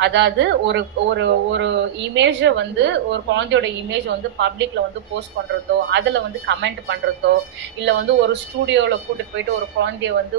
அதாவது ஒரு ஒரு ஒரு இமேஜை வந்து ஒரு குழந்தையோட image வந்து பப்ளிக்ல வந்து போஸ்ட் பண்றதோ, அதுல வந்து கமெண்ட் பண்றதோ, இல்லை வந்து ஒரு ஸ்டூடியோவில் கூட்டிட்டு போயிட்டு ஒரு குழந்தைய வந்து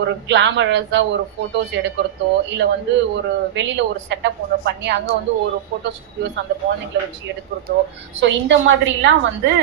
ஒரு கிளாமரஸா ஒரு போட்டோஸ் எடுக்கிறதோ, இல்லை வந்து ஒரு வெளியில ஒரு செட்டப் ஒன்று பண்ணி அங்கே வந்து ஒரு போட்டோ ஸ்டுடியோஸ் அந்த குழந்தைங்களை வச்சு எடுக்கிறதோ, ஸோ இந்த மாதிரிலாம் வந்து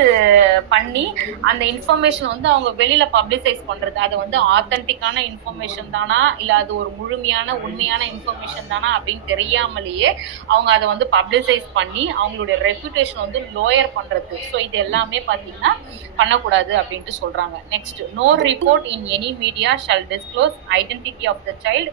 பண்ணி அந்த இன்ஃபர்மேஷன் வந்து அவங்க வெளியில பப்ளிசைஸ் பண்றது. அது வந்து ஆத்தென்டிக்கான இன்ஃபர்மேஷன் தானா இல்லை அது ஒரு முழுமையான உண்மையான இன்ஃபர்மேஷன் தானா அப்படின்னு தெரியாமலேயே அவங்க அதை வந்து பப்ளிசைஸ் பண்ணி அவங்களுடைய ரெப்யூட்டேஷன் வந்து லோயர் பண்றது. ஸோ இது எல்லாமே பார்த்தீங்கன்னா பண்ணக்கூடாது அப்படின்ட்டு சொல்றாங்க. Next, no report in any media shall disclose identity of the child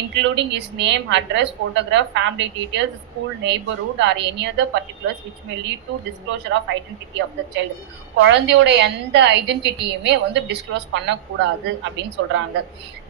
including his name, address, photograph, family details, school, neighborhood or any other particulars which may lead to disclosure of identity of the child. குழந்தையோட எந்த ஐடென்டிட்டியுமே வந்து disclose பண்ணக்கூடாது அப்படின்னு சொல்றாங்க.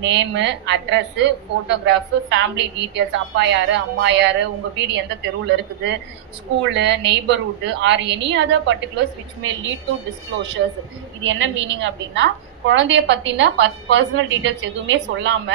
Name, address, photograph, family details, அப்பா யாரு, அம்மா யாரு, உங்க வீடு எந்த தெருவில் இருக்குது, school, neighbourhood or any other particulars which may lead to disclosures. இது என்ன மீனிங் அப்படின்னா, குழந்தைய பத்தின பர்சனல் டீட்டெயில்ஸ் எதுவுமே சொல்லாம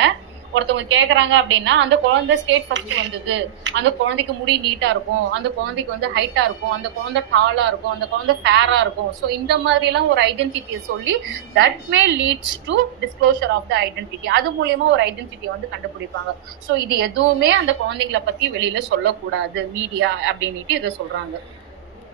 ஒருத்தவங்க கேக்குறாங்க அப்படின்னா அந்த குழந்தை ஸ்டேட் ஃபர்ஸ்ட் வந்தது, அந்த குழந்தைக்கு முடி நீட்டா இருக்கும், அந்த குழந்தைக்கு வந்து ஹைட்டா இருக்கும், அந்த குழந்தை டாலா இருக்கும், அந்த குழந்தை ஃபேரா இருக்கும். ஸோ இந்த மாதிரி எல்லாம் ஒரு ஐடென்டிட்டியை சொல்லி that may leads to disclosure of the identity. அது மூலியமா ஒரு ஐடென்டிட்டியை வந்து கண்டுபிடிப்பாங்க. ஸோ இது எதுவுமே அந்த குழந்தைங்களை பத்தி வெளியில சொல்லக்கூடாது மீடியா அப்படின்ட்டு இதை சொல்றாங்க.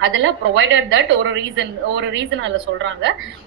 அதுல provided that ஒரு ரீசன் அதுல சொல்றாங்க,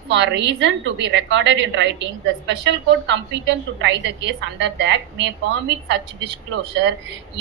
for reason to be recorded in writing, the special court competent to try the case under that may permit such disclosure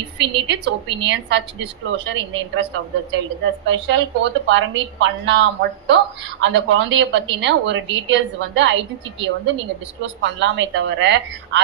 if in its opinion such disclosure in the interest of the child. The special court permit பண்ணா மட்டும் அந்த குழந்தைய பத்தின ஒரு details வந்து ஐடென்டிட்டியை வந்து நீங்க disclose பண்ணலாமே தவிர,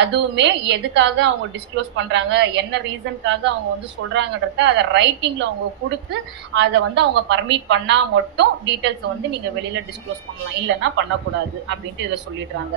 அதுவுமே எதுக்காக அவங்க டிஸ்க்ளோஸ் பண்றாங்க, என்ன ரீசனுக்காக அவங்க வந்து சொல்றாங்கன்றத அதை ரைட்டிங்ல அவங்க கொடுத்து அதை வந்து அவங்க பர்மிட் பண்ணா மட்டும் டீடைல்ஸ் வந்து நீங்க வெளியில டிஸ்க்ளோஸ் பண்ணலாம், இல்லைன்னா பண்ணக்கூடாது அப்படின்ட்டு இதை சொல்லிடுறாங்க.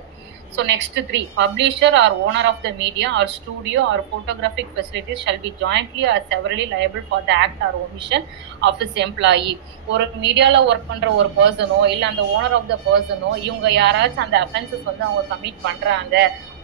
So next 3, publisher or owner of the media or studio or photographic facilities shall be jointly or severally liable for the act or omission of his employee. ஒரு மீடியால ஒர்க் பண்ற ஒரு பர்சனோ இல்ல அந்த ஓனர் ஆஃப் த பர்சனோ இவங்க யாராச்சும் அந்த அஃபென்சஸ் வந்து அவங்க கமிட் பண்றாங்க,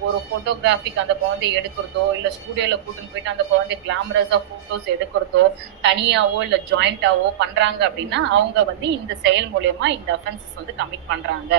ஒரு போட்டோகிராஃபிக் அந்த குழந்தை எடுக்கிறதோ இல்ல ஸ்டூடியோல கூட்டின்னு போயிட்டு அந்த குழந்தை கிளாமரஸா போட்டோஸ் எடுக்கிறதோ தனியாவோ இல்ல ஜாயிண்டாவோ பண்றாங்க அப்படின்னா அவங்க வந்து இந்த செயல் மூலமா இந்த அஃபென்சஸ் வந்து கமிட் பண்றாங்க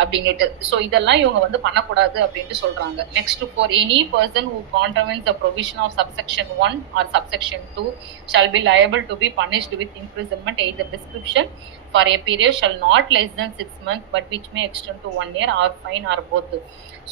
அப்படின்னுட்டு. ஸோ இதெல்லாம் இவங்க வந்து பண்ணக்கூடாது அப்படின்ட்டு சொல்றாங்க. Next, for any person who contravenes the provision of subsection 1 or subsection 2 shall be liable to be punished with imprisonment, either prescription for a period shall not less than 6 months but which may extend to 1 year or fine or both.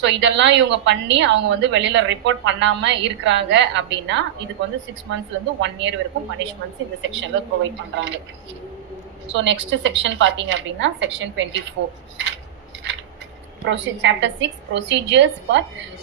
So இதெல்லாம் இவங்க பண்ணி அவங்க வந்து வெளியில report பண்ணாம இருக்கிறாங்க அப்படின்னா இதுக்கு வந்து 6 monthsல இருந்து 1 year வரைக்கும் பனிஷ்மெண்ட்ஸ் இந்த செக்ஷன்ல ப்ரொவைட் பண்றாங்க. ஸோ நெக்ஸ்ட் செக்ஷன் பாத்தீங்க அப்படின்னா section 24, chapter 6, procedures for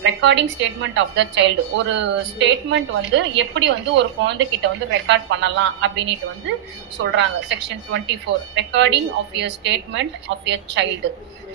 recording statement of the child. ஒரு ஸ்டேட்மெண்ட் வந்து எப்படி வந்து ஒரு குழந்தைகிட்ட வந்து ரெக்கார்ட் பண்ணலாம் அப்படின்ட்டு வந்து சொல்றாங்க. Section 24, recording of a statement of a child.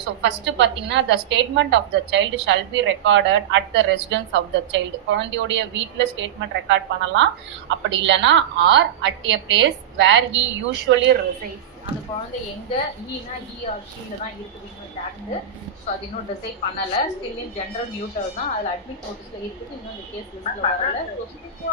So first பார்த்தீங்கன்னா the statement of the child shall be recorded at the residence of the child. குழந்தையோடைய வீட்டில் ஸ்டேட்மெண்ட் ரெக்கார்ட் பண்ணலாம், அப்படி இல்லைன்னா R at a place where he usually resides. அந்த குழந்தை எங்க ஈனா E R ஷீல தான் இருக்குது இன்னும் ஆக்ட். ஸோ அது இன்னும் டிசைட் பண்ணல, ஸ்டில் இன் ஜெனரல் நியூட்டர் தான், அதுல அட்மிட் நோட்டீஸ்ல இருக்குது, இன்னும் இந்த கேஸ் லிஸ்ட்ல வரல.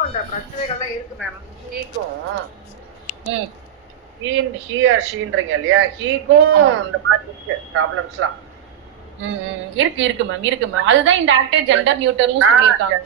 அந்த பிரச்சனைகள்லாம் இருக்கு மேம். ஹீ ஆர் ஷீன்றீங்க இல்லையா, ஹீக்கும் இந்த மாதிரி ப்ராப்ளம்ஸ்லாம் இருக்கு மேம், இருக்கு மேம். அதுதான் இந்த ஆக்ட் ஜெண்டர் நியூட்டர்னு சொல்லியிருக்காங்க.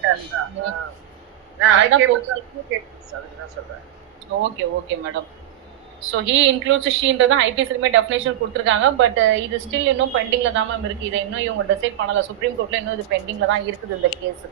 Okay madam. So he includes ஷீன்றதான் ஐபிஎஸ்லுமே டெஃபினேஷன் கொடுத்துருக்காங்க. பட் இது ஸ்டில் இன்னும் பெண்டிங்ல தான் மேம் இருக்கு. இதை இன்னும் இவங்க டிசைட் பண்ணல, சுப்ரீம் கோர்ட்ல இன்னும் இது பெண்டிங்ல தான் இருக்குது இந்த case.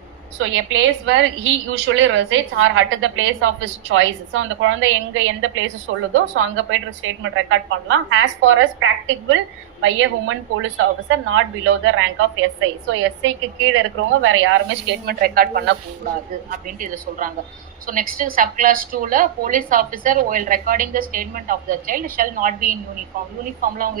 So a place where he usually resides or at the place of his choice. So அந்த குழந்தை எந்த பிளேஸ் சொல்லுதோ ஸோ அங்கே போய்ட்டு ஸ்டேட்மெண்ட் ரெக்கார்ட் பண்ணலாம். as far as practicable by a woman police officer not below the rank of SI. So எஸ்ஐக்கு கீழே இருக்கிறவங்க வேற யாருமே ஸ்டேட்மெண்ட் ரெக்கார்ட் பண்ணக்கூடாது அப்படின்ட்டு இதை சொல்றாங்க. ஸோ நெக்ஸ்ட் சப் கிளாஸ் 2ல police officer while recording the statement of the child shall not be in uniform. யூனிஃபார்ம்ல அவங்க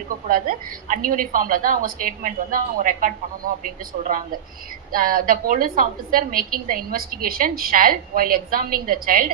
இருக்கக்கூடாது, அன்யூனிஃபார்ம்ல தான் அவங்க ஸ்டேட்மெண்ட் வந்து அவங்க ரெக்கார்ட் பண்ணணும் அப்படின்ட்டு சொல்றாங்க. The police officer making the investigation shall, while examining the child,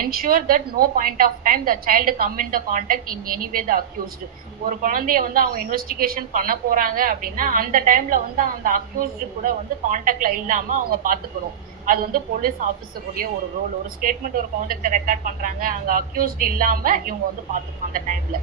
ensure that no point of time the child come into contact in any way the accused. ஒரு குழந்தைய வந்து அவங்க இன்வெஸ்டிகேஷன் பண்ண போறாங்க அப்படின்னா அந்த டைம்ல வந்து அந்த அக்யூஸ்டு கூட வந்து கான்டாக்ட்ல இல்லாம அவங்க பாத்துக்கணும். அது வந்து போலீஸ் ஆஃபீஸருடைய ஒரு ரோல். ஒரு ஸ்டேட்மெண்ட் ஒரு குழந்தைகிட்ட ரெக்கார்ட் பண்றாங்க, அங்க அக்யூஸ்ட் இல்லாம இவங்க வந்து பாத்துக்கணும் அந்த டைம்ல.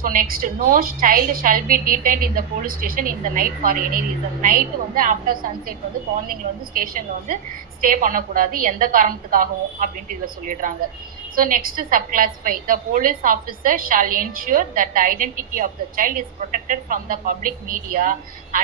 So next, no child shall be detained in the police station in the night for any reason. Night வந்து ஆஃப்டர் சன்செட் வந்து குழந்தைங்களை வந்து ஸ்டேஷன்ல வந்து ஸ்டே பண்ணக்கூடாது எந்த காரணத்துக்காகவும் அப்படின்ட்டு இதில் சொல்லிடுறாங்க. So next subclass 5, the police officer shall ensure that the identity of the child is protected from the public media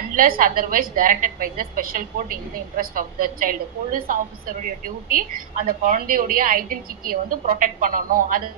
unless otherwise directed by the special court in the interest of the child. Police officer உடைய duty அந்த குழந்தையுடைய ஐடென்டிட்டியை வந்து protect பண்ணணும். அது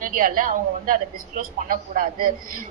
மீடியால அவங்க வந்து அதை டிஸ்க்ளோஸ் பண்ணக்கூடாது.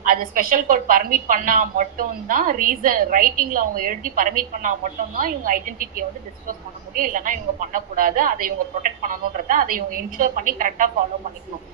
அது ஸ்பெஷல் கோர்ட் பர்மிட் பண்ணா மட்டும்தான், ரீசன் ரைட்டிங்ல அவங்க எழுதி பர்மிட் பண்ணா மட்டும்தான் இவங்க ஐடென்டிட்டியை வந்து டிஸ்க்ளோஸ் பண்ண முடியும், இல்லைன்னா இவங்க பண்ணக்கூடாது. அதை இவங்க ப்ரொடெக்ட் பண்ணணும்ன்றத அதை இவங்க இன்ஷூர் பண்ணி கரெக்டா ஃபாலோ பண்ணிக்கணும்.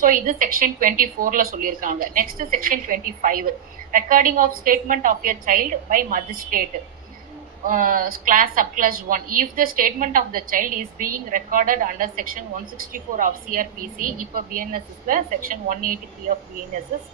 ஸோ இது செக்ஷன் 24ல சொல்லியிருக்காங்க. Next section 25, recording of statement of a child by magistrate. Class subclass 1, if the statement of the child is being recorded under section 164 of CRPC, இப்போ BNSS section 183 of BNSS,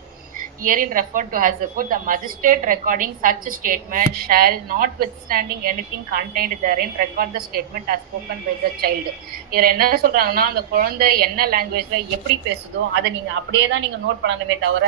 herein referred to as report, the magistrate recording such statement shall, notwithstanding anything contained therein, record the statement as spoken by the child. இதுல என்ன சொல்றாங்கன்னா, அந்த குழந்தை என்ன லாங்குவேஜ்ல எப்படி பேசுதோ அதை நீங்க அப்படியே தான் நீங்க நோட் பண்ணணுமே தவிர,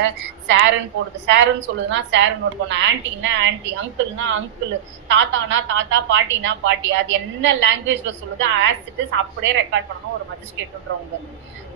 சாருன்னு போடுது, சாருன்னு சொல்லுதுன்னா சாரு நோட் பண்ண, ஆன்டின்னா ஆன்டி, அங்கிள்னா அங்கிள், தாத்தானா தாத்தா, பாட்டினா பாட்டி, அது என்ன லாங்குவேஜ்ல சொல்லுது ஆஸ் இட் இஸ் அப்படியே ரெக்கார்ட் பண்ணணும் ஒரு மஜிஸ்ட்ரேட்ன்றவங்க.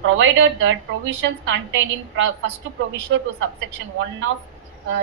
Provided that provisions contained in first provision to subsection 1 of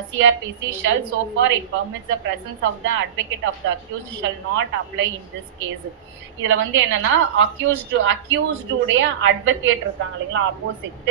CRPC shall, so far it permits the presence of the advocate of the accused, shall not apply in this case. இதுல வந்து என்னன்னா, accused உடைய advocate இருக்காங்க இல்லைங்களா, opposite,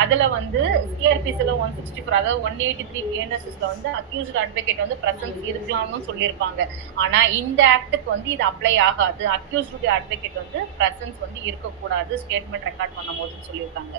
அதுல வந்து சிஆர்பிசில 164, அதாவது 183 பிஎன்எஸ்எஸ்ல வந்து அக்யூஸ்ட் அட்வொகேட் வந்து பிரசன்ஸ் இருக்கலாம்னு சொல்லியிருப்பாங்க. ஆனா இந்த ஆக்டுக்கு வந்து இது அப்ளை ஆகாது, அக்யூஸ்ட் அட்வொகேட் வந்து பிரசன்ஸ் வந்து இருக்கக்கூடாது ஸ்டேட்மெண்ட் ரெக்கார்ட் பண்ணும் போதுன்னு சொல்லியிருக்காங்க.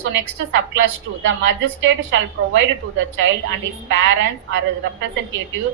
So next subclass 2, the magistrate shall provide to the child and his parents or his representative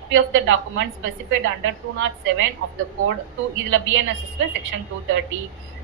copy of the document specified under 207 of the code to இதுல BNSS section 230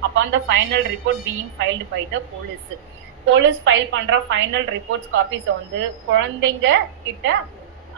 upon the final report being filed by the police file பண்ற final reports copies வந்து குழந்தைங்க கிட்ட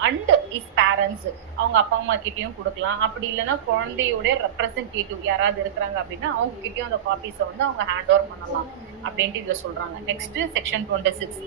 and his parents அவங்க அப்பா அம்மா கிட்டயும் கொடுக்கலாம். அப்படி இல்லைன்னா குழந்தையோட ரெப்ரசன்டேட்டிவ் யாராவது இருக்கிறாங்க அப்படின்னா அவங்க கிட்டயும் அந்த காப்பீஸை வந்து அவங்க ஹேண்ட் ஓவர் பண்ணலாம் அப்படின்ட்டு இதை சொல்றாங்க. Next section 26,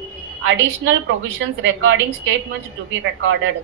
additional provisions recording statements to be recorded.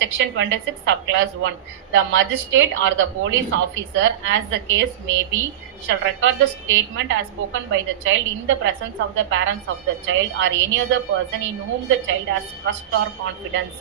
Section 26 subclass 1, the magistrate or the police officer as the case may be shall record the statement as spoken by the child in the presence of the parents of the child or any other person in whom the child has trust or confidence.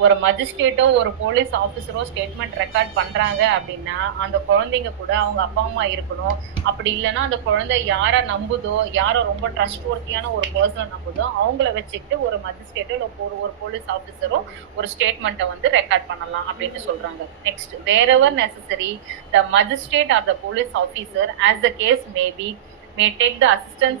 ஒரு மஜிஸ்ட்ரேட்டோ ஒரு police ஆஃபீஸரோ statement record பண்றாங்க அப்படின்னா அந்த குழந்தைங்க கூட அவங்க அப்பா அம்மா இருக்கணும். அப்படி இல்லைன்னா அந்த குழந்தை யாரை நம்புதோ, யாரை ரொம்ப ட்ரஸ்ட் ஒர்த்தியான ஒரு பர்சனை நம்புதோ அவங்கள வச்சுக்கிட்டு ஒரு மஜிஸ்ட்ரேட்டோ இல்லை ஒரு போலீஸ் ஆஃபீஸரோ ஒரு ஸ்டேட்மெண்ட்டை வந்து ரெக்கார்ட் பண்ணலாம் அப்படின்னு சொல்றாங்க. Next, wherever necessary the magistrate or the police officer as the case may take the assistance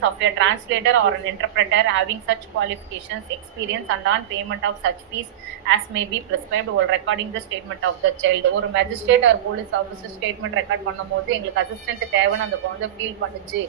of a translator or an interpreter having such qualifications, experience and on payment of such fees as may be prescribed while recording the statement of the child. ஒரு magistrate R police officer statement record பண்ணும்போது எங்களுக்கு assistant தேவைன்னு அந்த குழந்தை feel பண்ணுச்சு,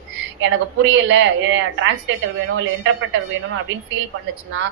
எனக்கு புரியல, translator வேணும் இல்லை இன்டர்பிரட்டர் வேணும் அப்படின்னு ஃபீல் பண்ணுச்சுன்னா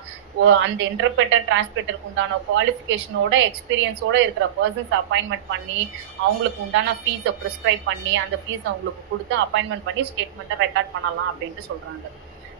அந்த இன்டர்பிரட்டர் டிரான்ஸ்லேட்டருக்கு உண்டான குவாலிஃபிகேஷனோட எக்ஸ்பீரியன்ஸோட இருக்கிற பர்சன்ஸ் அப்பாயின்மெண்ட் பண்ணி அவங்களுக்கு உண்டான ஃபீஸை ப்ரிஸ்கிரைப் பண்ணி அந்த ஃபீஸ் அவங்களுக்கு கொடுத்து அப்பாயின்மெண்ட் பண்ணி ஸ்டேட்மெண்ட் ரெக்கார்ட் பண்ணலாம் அப்படின்ட்டு சொல்றாங்க.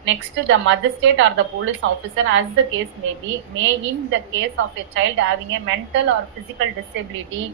Next, the magistrate or the police officer as the case may in the case of a child having a mental or physical disability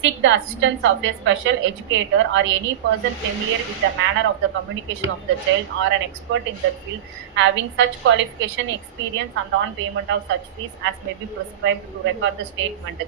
seek the assistance of a special educator or any person familiar with the manner of the communication of the child or an expert in that field having such qualification, experience and on payment of such fees as may be prescribed to record the statement.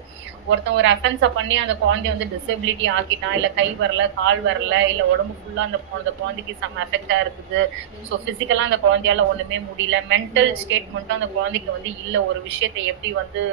ஒருத்தன் ஒரு அஃபென்ஸை பண்ணி அந்த குழந்தைய வந்து disability ஆக்கிட்டான், இல்லை கை வரல, கால் வரல, இல்லை உடம்பு ஃபுல்லாக அந்த குழந்தைக்கு சம் எஃபெக்டாக இருக்குது, ஸோ ஃபிசிக்கலாக அந்த குழந்தையால ஒன்றுமே முடியல, மென்டல் ஸ்டேட்மெண்ட்டும் அந்த குழந்தைக்கு வந்து இல்லை, ஒரு விஷயத்தை எப்படி வந்து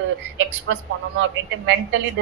எக்ஸ்பிரஸ் பண்ணணும் அப்படின்ட்டு மென்டலி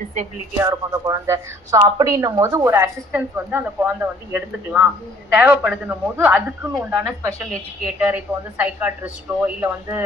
டிசபிலிட்டி இருக்கும் அந்த குழந்தை. ஸோ அப்படின்னும் போது ஒரு அசிஸ்டன்ஸ் வந்து அந்த குழந்தை வந்து எடுத்துக்கலாம். தேவைப்படுதுன்னும் போது அதுக்குன்னு உண்டான ஸ்பெஷல் எஜுகேட்டர், இப்போ வந்து சைக்காட்ரிஸ்டோ இல்லை வந்து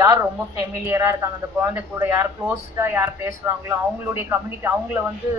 யார் ரொம்ப ஃபெமிலியரா இருக்காங்க அந்த குழந்தை கூட, யார் க்ளோஸ்டா யார் பேசுறாங்களோ அவங்களுடைய கம்யூனிட்டி அவங்கள வந்து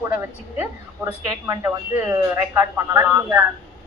கூட வச்சுக்கிட்டு ஒரு ஸ்டேட்மெண்ட்டை வந்து ரெக்கார்ட் பண்ணலாம்.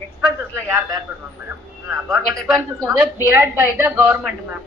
எக்ஸ்பென்சஸ்ல யார் பேர் பண்ணுவாங்க மேடம்? எக்ஸ்பென்சஸ் வந்து beared by the government ma'am.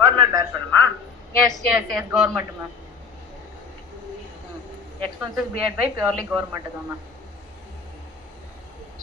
Government bear பண்ணுமா? Yes government ma'am. Expenses bear by purely government தான் ma'am.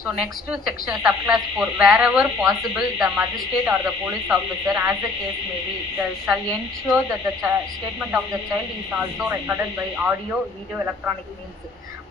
So next to section subclass 4, wherever possible the magistrate or the police officer as the case may be shall ensure that the statement of the child is also recorded by audio, video, electronic means.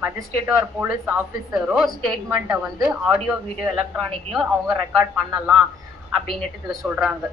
Magistrate or police officer ஸ்டேட்மெண்ட்டை வந்து audio, video, எலக்ட்ரானிக்லயும் அவங்க record பண்ணலாம் அப்படின்னுட்டு இதுல சொல்றாங்க.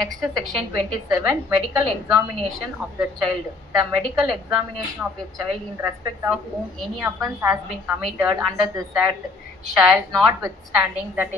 Next, section 27, medical examination of the child. The medical examination of a child in respect of whom any offence has been committed under this act shall, notwithstanding that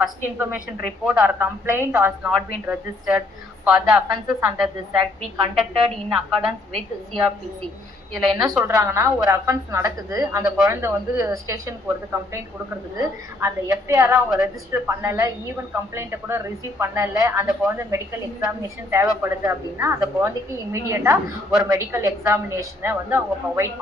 first information report or complaint has not been registered for the offences under this act, be conducted in accordance with CRPC. இதுல என்ன சொல்றாங்கன்னா, ஒரு offence நடக்குது, அந்த குழந்தை வந்து ஸ்டேஷனுக்கு வருது கம்ப்ளைண்ட் கொடுக்கறதுக்கு, அந்த எஃப்ஐஆர் அவங்க ரெஜிஸ்டர் பண்ணல, ஈவன் கம்ப்ளைண்ட்டை கூட ரிசீவ் பண்ணல, அந்த குழந்தை மெடிக்கல் எக்ஸாமினேஷன் தேவைப்படுது அப்படின்னா அந்த குழந்தைக்கு இமீடியட்டா ஒரு மெடிக்கல் எக்ஸாமினேஷனை வந்து அவங்க ப்ரொவைட்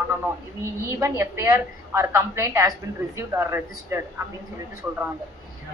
பண்ணணும். Even FIR or complaint has been received or registered அப்படின்னு சொல்லிட்டு சொல்றாங்க.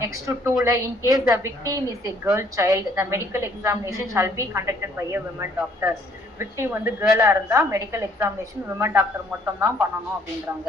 Next to 2, in case the victim is a girl child, the medical examination shall be conducted by a women doctor. Victim வந்து கேர்ளா இருந்தா medical examination women doctor மட்டும் தான் பண்ணணும் அப்படின்றாங்க.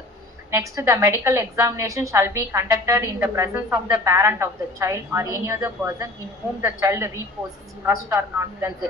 Next, the medical examination shall be conducted in the presence of the parent of the child or any other person in whom the child reposes trust or confidence.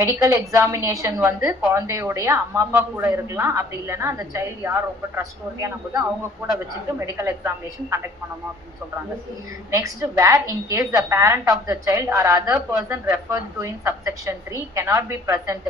Medical examination வந்து குழந்தையுடைய அம்மா அப்பா கூட இருக்கலாம், அப்படி இல்லைன்னா அந்த சைல்டு யார் ரொம்ப ட்ரஸ்ட்வர்த்தியா நம்புதோ அவங்க கூட வச்சுட்டு மெடிக்கல் எக்ஸாமினேஷன் கண்டக்ட் பண்ணணும் அப்படின்னு சொல்றாங்க. Next, where in case the parent of the child or other person referred to in subsection 3 cannot be present.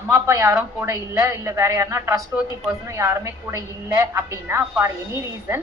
அம்மா அப்பா யாரும் கூட இல்ல வேற யாருன்னா ட்ரஸ்ட்வர்த்தி பர்சனும் யாருமே கூட இல்ல அப்படின்னா for any reason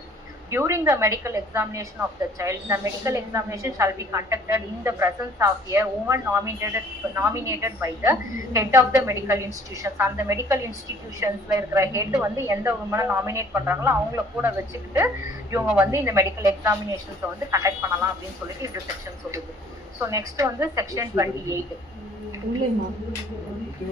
during the medical examination of the child, the medical examination shall be conducted in the presence of a woman nominated by the head of the medical institutions. அந்த medical institutionsல இருக்கிற head வந்து எந்த woman nominate பண்றாங்களோ அவங்கள கூட வச்சுக்கிட்டு இவங்க வந்து இந்த medical examinations வந்து கண்டக்ட் பண்ணலாம் அப்படின்னு சொல்லிட்டு இந்த செக்ஷன் சொல்லுது. ஸோ நெக்ஸ்ட் வந்து section 28.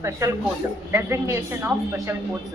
Special code, designation of special codes.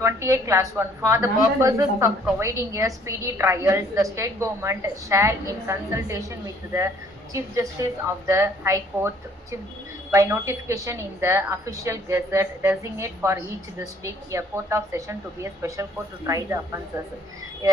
28 class 1. For the purposes of providing a speedy trial, the state government shall, in consultation with the Chief Justice of the High Court, by notification in the official gazette, designate for each district a court of session to be a special court to try the offences.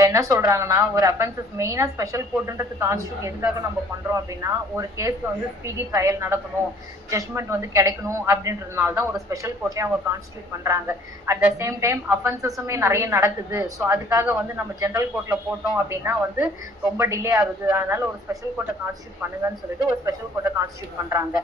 என்ன சொல்றாங்கன்னா, ஒரு offences மெயினா special கோர்ட்ன்றது constitute எதுக்காக நம்ம பண்றோம் அப்படின்னா, ஒரு கேஸ்ல வந்து ஸ்பீடி ட்ரையல் நடக்கணும், ஜட்மெண்ட் வந்து கிடைக்கணும் அப்படின்றதுனால தான் ஒரு ஸ்பெஷல் கோர்ட்டே அவங்க கான்ஸ்டியூட் பண்றாங்க. அட் த சேம் டைம் அஃபென்சஸுமே நிறைய நடக்குது. ஸோ அதுக்காக வந்து நம்ம ஜெனரல் கோர்ட்ல போட்டோம் அப்படின்னா வந்து ரொம்ப டிலே ஆகுது, அதனால ஒரு ஸ்பெஷல் கோர்ட்டை கான்ஸ்டியூட் பண்ணுங்கன்னு சொல்லிட்டு ஒரு ஸ்பெஷல் கோர்ட்டை கான்ஸ்டியூட் பண்றாங்க.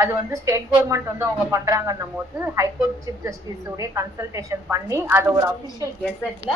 அது வந்து ஸ்டேட் கவர்மெண்ட் வந்து அவங்க பண்றாங்கன்னும் போது ஹைகோர்ட் சீஃப் ஜஸ்டிஸ் உடைய கன்சல்டேஷன் பண்ணி அதை ஒரு அபிஷியல் கெசெட்ல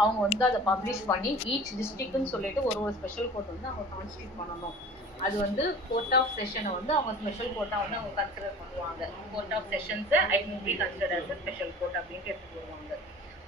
அவங்க வந்து அதை பப்ளிஷ் பண்ணி ஈச் டிஸ்ட்ரிக்ட்னு சொல்லிட்டு ஒரு ஸ்பெஷல் கோர்ட் வந்து அவங்க கான்ஸ்டியூட் பண்ணணும். அது வந்து கோர்ட் ஆஃப் செஷனை வந்து அவங்க ஸ்பெஷல் கோர்ட்டா வந்து அவங்க கன்சிடர் பண்ணுவாங்க. கோர்ட் ஆஃப் செஷன்ஸை I will be considered as a special court அப்படின்ட்டு எடுத்துட்டு வருவாங்க.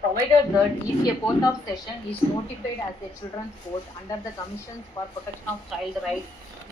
Provided that if a court of session is notified as a children's court under the Commissions for Protection of Child Rights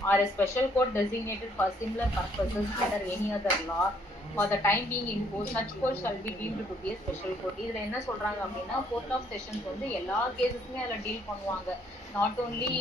or a special court designated for similar purposes under any other law, for the time being in force, such court shall be deemed to be a special court. இதுல என்ன சொல்றாங்க அப்படின்னா, court of sessions வந்து எல்லா கேசஸுமே அதில் deal பண்ணுவாங்க. Not only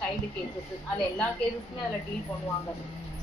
child cases, அதில் எல்லா கேசஸுமே அதில் டீல் பண்ணுவாங்க.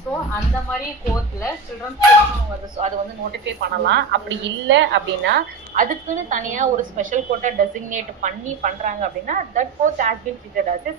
ஸோ அந்த மாதிரி கோர்ட்ல சில்ட்ரன்ஸ் கோர்ட் அதை வந்து நோட்டிஃபை பண்ணலாம். அப்படி இல்லை அப்படின்னா அதுக்குன்னு தனியா ஒரு ஸ்பெஷல் கோர்ட்டை டெசிக்னேட் பண்ணி பண்றாங்க அப்படின்னா that court has been treated as a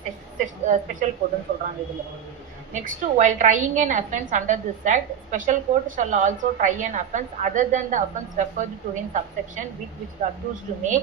special கோர்ட்னு சொல்றாங்க இதுல. Next, while trying an offence under this act, special court shall also try an offence other than the offence referred to in subsection with which the accused may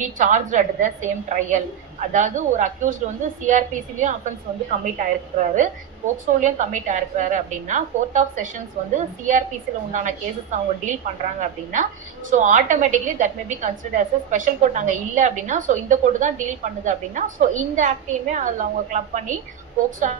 be charged at the same trial. அதாவது ஒரு accused வந்து சிஆர்பிசிலையும் offence வந்து commit ஆயிருக்கிறாரு, போக்சோலையும் commit ஆயிருக்கிறாரு அப்படின்னா court of sessions வந்து சிஆர்பிசியில் உண்டான cases அவங்க deal பண்றாங்க அப்படின்னா so automatically that may be considered as a special court. அங்கே இல்லை அப்படின்னா ஸோ இந்த கோர்ட் தான் டீல் பண்ணுது அப்படின்னா ஸோ இந்த ஆக்டையுமே அதில் அவங்க கிளப் பண்ணி போக்சோ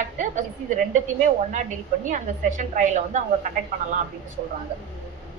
ஆக்ட் இது ரெண்டுத்தையுமே ஒன்னா டீல் பண்ணி அந்த செஷன் ட்ரையலை வந்து அவங்க கண்டக்ட் பண்ணலாம் அப்படின்னு சொல்றாங்க.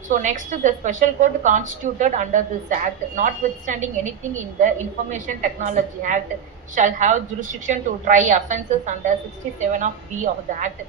So next, the special court constituted under this act, notwithstanding anything in the Information Technology Act, shall have jurisdiction to try offences under 67 of B of the Act,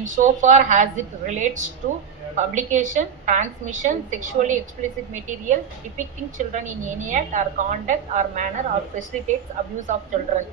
insofar as it relates to publication, transmission, sexually explicit material depicting children in any act or conduct or manner or facilitates abuse of children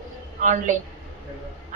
online.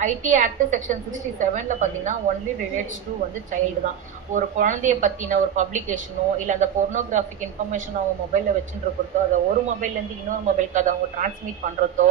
IT act section 67ல பார்த்தீங்கன்னா only relates to வந்து child தான். ஒரு குழந்தைய பற்றின ஒரு பப்ளிகேஷனோ இல்லை அந்த பொர்னோகிராஃபிக் இன்ஃபர்மேஷன் அவங்க மொபைலில் வச்சுட்டு இருக்கிறதோ அதை ஒரு மொபைல்லேருந்து இன்னொரு மொபைலுக்கு அதை அவங்க டிரான்ஸ்மிட் பண்ணுறதோ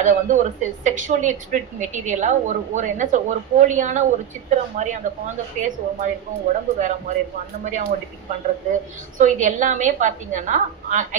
அதை வந்து ஒரு செக்ஷுவலி எக்ஸ்பிளிட் மெட்டீரியலாக ஒரு என்ன ஒரு போலியான ஒரு சித்திரம் மாதிரி அந்த குழந்தை ஃபேஸ் ஒரு மாதிரி இருக்கும், உடம்பு வேற மாதிரி இருக்கும், அந்த மாதிரி அவங்க டிபிக் பண்ணுறது. ஸோ இது எல்லாமே பார்த்தீங்கன்னா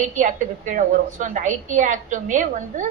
ஐடி ஆக்டுக்கு கீழே வரும். ஸோ அந்த ஐடி ஆக்டுமே வந்து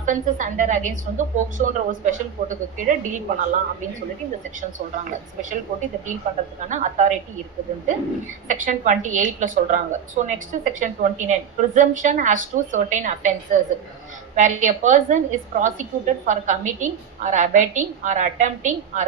அஃபென்சஸ் அண்டர் அகேன்ஸ்ட் வந்து போக்சோன்ற ஒரு ஸ்பெஷல் கோர்ட்டுக்கு கீழே டீல் பண்ணலாம் அப்படின்னு சொல்லிட்டு இந்த செக்ஷன் சொல்றாங்க. ஸ்பெஷல் கோர்ட் இதை டீல் பண்றதுக்கான அத்தாரிட்டி இருக்குதுன்னு செக்ஷன் 28ல சொல்றாங்க. So next section 29, presumption as to certain offences where a person is prosecuted for committing or abetting or attempting or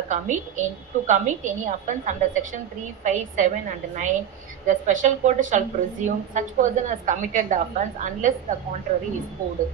to commit any offence under section 3, 5, 7 and 9, the special court shall presume such person has committed the offence unless the contrary is proved.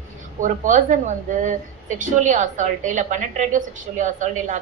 ஒரு person வந்து sexually assault இல்லை பண்ண penetrative sexually assault இல்லை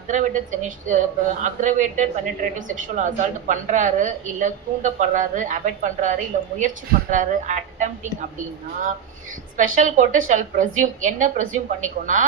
aggravated penetrative sexual assault பண்ணுறாரு, இல்லை தூண்டப்படுறாரு, abet பண்ணுறாரு, இல்லை முயற்சி பண்ணுறாரு, அட்டம்ப்டிங் அப்படின்னா ஸ்பெஷல் கோர்ட்டு ஷல் ப்ரெஸ்யூம் என்ன ப்ரெஸ்யூம் பண்ணிக்கோன்னா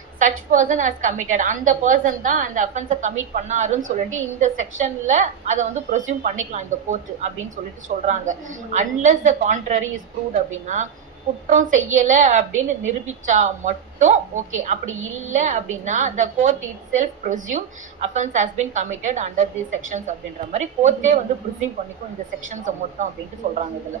சச் பர்சன் ஹஸ் கமிட்டட், அந்த பர்சன் தான் அந்த அஃபென்ஸை கமிட் பண்ணாருன்னு சொல்லிட்டு இந்த செக்ஷன்ல அதை வந்து ப்ரெஸ்யூம் பண்ணிக்கலாம் இந்த கோர்ட் அப்படின்னு சொல்லிட்டு சொல்றாங்க. Unless the contrary is proved அப்படின்னா குற்றம் செய்யல அப்படின்னு நிரூபிச்சா மட்டும் ஓகே. அப்படி இல்லை அப்படின்னா the court itself presume offense has been committed under these sections அப்படின்ற மாதிரி கோர்ட்டே வந்து ப்ரிசீவ் பண்ணிக்கும் இந்த செக்ஷன்ஸை மட்டும் அப்படின்ட்டு சொல்றாங்க இதுல.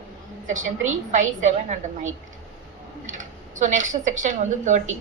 Section 3, 5, 7 and 9. So next section வந்து 30,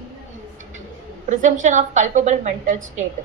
presumption of culpable mental state.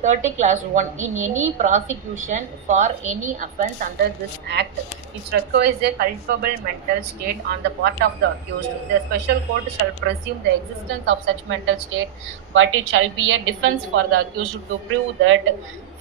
30 class 1, in any prosecution for any offense under this act which requires a culpable mental state on the part of the accused, the special court shall presume the existence of such mental state, but it shall be a defense for the accused to prove that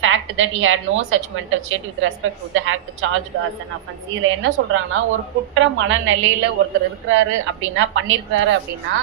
fact that he had no such mental state with respect to the act charged as an offense. இதுல என்ன சொல்றாங்கன்னா, ஒரு குற்ற மனநிலையில ஒருத்தர் இருக்கிறாரு அப்படின்னா, பண்ணிருக்கிறாரு அப்படின்னா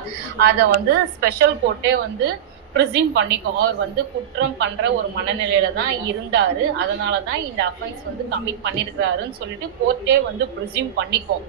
அதை வந்து ஸ்பெஷல் கோர்ட்டே வந்து ப்ரிசீம் பண்ணிக்கும். அவர் வந்து குற்றம் பண்ற ஒரு மனநிலையில தான் இருந்தாரு, அதனாலதான் இந்த அஃபென்ஸ் வந்து கமிட் பண்ணிருக்கிறாருன்னு சொல்லிட்டு கோர்ட்டே வந்து ப்ரிசீம் பண்ணிக்கும்.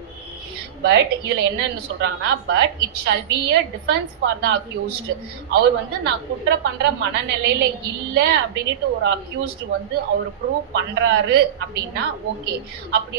பட் இதுல என்னன்னு சொல்றாங்கன்னா, but it shall be a defense for the accused. அவர் வந்து நான் குற்றம் பண்ற மனநிலையில இல்ல அப்படின்ட்டு ஒரு அக்யூஸ்ட் வந்து அவர் ப்ரூவ் பண்றாரு அப்படின்னா ஓகே. அப்படி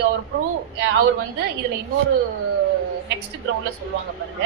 அவர் வந்து இதுல இன்னொரு நெக்ஸ்ட் கிரவுண்ட்ல சொல்லுவாங்க பாருங்க,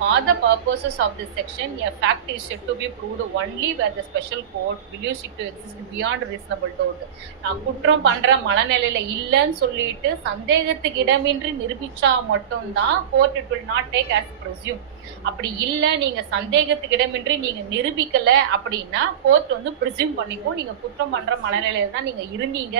for the purposes of this section a fact is said to be proved only where the special court believes it to exist beyond reasonable doubt. நான் குற்றம் பண்ற மனநிலையில இல்லன்னு சொல்லிட்டு சந்தேகத்துக்கு இடமின்றி நிரூபிச்சா மட்டும்தான் court it will not take as presumed. அப்படி இல்ல, நீங்க சந்தேகத்துக்கு இடமின்றி நீங்க நிரூபிக்கல அப்படின்னா கோர்ட் வந்து ப்ரிசூம் பண்ணிக்கும் நீங்க குற்றம் பண்ற மனநிலையில தான் நீங்க இருந்தீங்க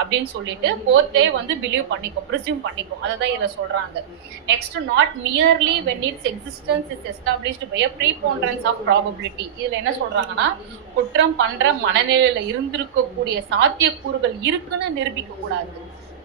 அப்படின்னு சொல்லிட்டு கோர்ட்டே வந்து பிலீவ் பண்ணிக்கும், ப்ரிசூம் பண்ணிக்கும். அததான் இதுல சொல்றாங்க. Next, not merely when its existence is established by a preponderance of probability. இதுல என்ன சொல்றாங்கன்னா, குற்றம் பண்ற மனநிலையில இருந்திருக்கக்கூடிய சாத்தியக்கூறுகள் இருக்குன்னு நிரூபிக்க கூடாது.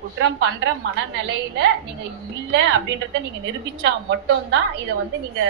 குற்றம் பண்ற மனநிலையில நீங்க இல்ல அப்படின்றத நீங்க நிரூபிச்சா மட்டும்தான் இதை வந்து நீங்க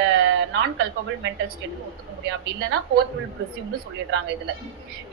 நான் கல்பபிள் மென்டல் ஸ்டேட் ஒத்துக்க முடியும். அப்படி இல்லைன்னா கோர்ட் வில் ப்ரிசூம்னு சொல்லிடுறாங்க இதுல.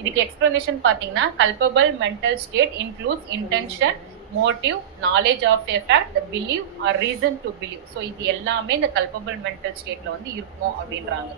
இதுக்கு எக்ஸ்பிளனேஷன் பாத்தீங்கன்னா, culpable mental state includes intention, motive, knowledge of a fact, believe or reason to believe. So இது எல்லாமே இந்த கல்பபிள் மென்டல் ஸ்டேட்ல வந்து இருக்கும் அப்படின்றாங்க.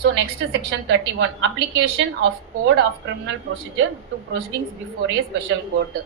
So next section 31, application of code of criminal procedure to proceedings before a special court.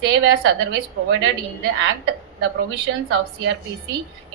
Save as otherwise provided in the act, the provisions of CRPC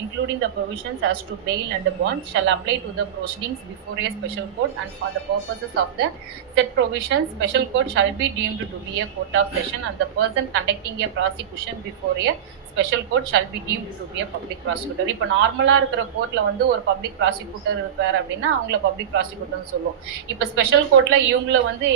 including the provisions as to bail and bond shall apply to the proceedings before a special court, and for the purposes of the said provisions special court shall be deemed to be a court of session, and the person conducting a prosecution before a special court shall be deemed to be a public prosecutor. இப்போ நார்மலாக இருக்கிற கோர்ட்டில் வந்து ஒரு public prosecutor இருக்கார் அப்படின்னா அவங்கள public ப்ராசிக்யூட்டர்னு சொல்லுவோம். இப்போ ஸ்பெஷல் கோர்ட்டில் இவங்கள வந்து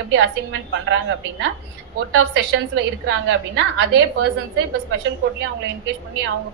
எப்படி அசைன்மெண்ட் பண்ணுறாங்க அப்படின்னா, கோர்ட் ஆஃப் செஷன்ஸில் இருக்கிறாங்க அப்படின்னா அதே பர்சன்ஸை இப்போ ஸ்பெஷல் கோர்ட்லேயும் அவங்கள என்கேஜ் பண்ணி அவங்க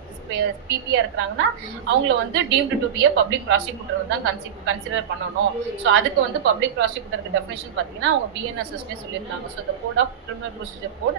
பிபியாக இருக்கிறாங்கன்னா அவங்கள வந்து deemed to be a public prosecutor தான் கன்சிடர் பண்ணணும். ஸோ அதுக்கு வந்து பப்ளிக் ப்ராசிக்யூட்டருக்கு டெஃபினேஷன் பார்த்தீங்கன்னா அவங்க பிஎன்எஸ்எஸ்னே சொல்லியிருக்காங்க. ஸோ இந்த code of criminal procedure code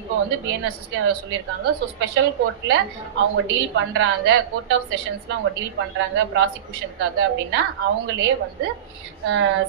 இப்போ வந்து பிஎன்எஸ்எஸ்னே சொல்லியிருக்காங்க. ஸோ ஸ்பெஷல் கோர்ட்ல அவங்க டீல் பண்றாங்க, கோர்ட் ஆஃப் செஷன்ஸ்ல அவங்க டீல் பண்றாங்க ப்ராசிக்யூஷனுக்காக அப்படின்னா அவங்களே வந்து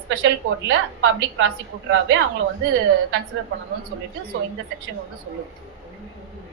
ஸ்பெஷல் கோர்ட்ல பப்ளிக் ப்ராசிக்யூட்டராகவே அவங்கள வந்து கன்சிடர் பண்ணணும்னு சொல்லிட்டு ஸோ இந்த செக்ஷன் வந்து சொல்லுது.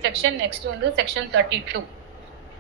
செக்ஷன் நெக்ஸ்ட் வந்து செக்ஷன் 32,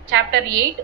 சாப்டர் 8,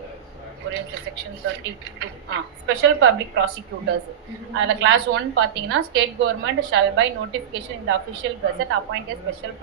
ஒரே நிமிஷம், செக்ஷன் 32 ஸ்பெஷல் பப்ளிக் ப்ராசிக்யூட்டர்ஸ். அதில் கிளாஸ் 1 பார்த்தீங்கன்னா, state government shall by notification in the official gazette appoint a special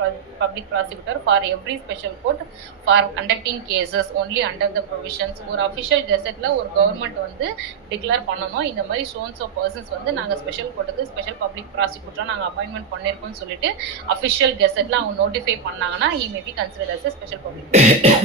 public prosecutor for every special court for conducting cases only under the provisions. ஒரு official கெசட்டில் ஒரு government வந்து declare பண்ணணும், இந்த மாதிரி சோன்ஸ் of persons வந்து நாங்கள் ஸ்பெஷல் கோர்ட்டுக்கு ஸ்பெஷல் பப்ளிக் ப்ராசிக்யூட்டராக நாங்கள் அப்பாயின்மெண்ட் பண்ணியிருக்கோம்னு சொல்லிட்டு அஃபிஷியல் கெசட்டில் அவங்க நோட்டிஃபை பண்ணாங்கன்னா he may be considered as a special public prosecutor.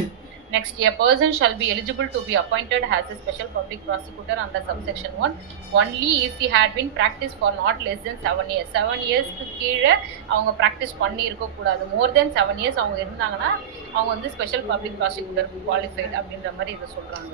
Next, a person shall be eligible to be appointed as a special public prosecutor under subsection 1 only if he had been practiced for not less than 7 years. 7 yearsக்கு கீழே அவங்க practice பண்ணி இருக்கக்கூடாது. மோர் தென் 7 years அவங்க இருந்தாங்கன்னா அவங்க வந்து special public prosecutor qualified அப்படின்ற மாதிரி இதை சொல்றாங்க.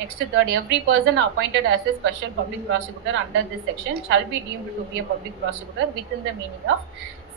Next, third, every person appointed as a special public prosecutor under this section shall be deemed to be a public prosecutor within the meaning of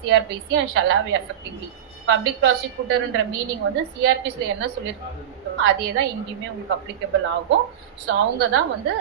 CRPC and shall have effectively public ப்ராசிக்யூட்டர்ன்ற meaning வந்து சிஆர்பிஸ்ல என்ன சொல்லியிருக்காங்க அதே தான் இங்கேயுமே உங்களுக்கு applicable ஆகும். ஸோ அவங்க தான் வந்து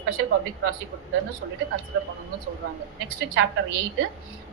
ஸ்பெஷல் பப்ளிக் ப்ராசிக்யூட்டர்னு சொல்லிட்டு கன்சிடர் பண்ணணும்னு சொல்றாங்க. Next chapter 8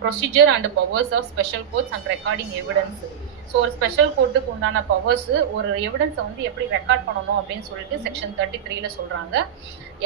procedure and powers of special courts and recording evidence. So ஒரு ஸ்பெஷல் கோர்ட்டுக்கு உண்டான பவர்ஸ், ஒரு எவிடன்ஸை வந்து எப்படி ரெக்கார்ட் பண்ணணும் அப்படின்னு சொல்லிட்டு செக்ஷன் 33ல சொல்றாங்க.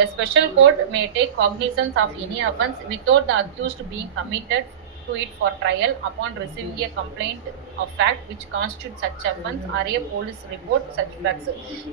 A special court may take cognizance of any offense without the accused being committed to it for trial upon receiving a complaint of fact which constitutes such offense or a police report such facts.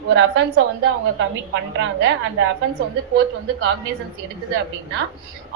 ஒரு அஃபென்ஸை வந்து அவங்க commit பண்றாங்க, அந்த offence வந்து court வந்து cognisance எடுக்குது அப்படின்னா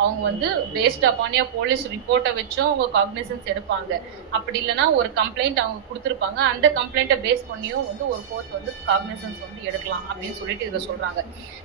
அவங்க வந்து பேஸ்ட் அப்பான் ஏ போலீஸ் ரிப்போர்ட்டை வச்சும் அவங்க காக்னிசன்ஸ் எடுப்பாங்க. அப்படி இல்லைன்னா ஒரு கம்ப்ளைண்ட் அவங்க கொடுத்துருப்பாங்க, அந்த கம்ப்ளைண்ட்டை பேஸ் பண்ணியும் வந்து ஒரு கோர்ட் வந்து காக்னிசன்ஸ் வந்து எடுக்கலாம் அப்படின்னு சொல்லிட்டு இதை சொல்றாங்க.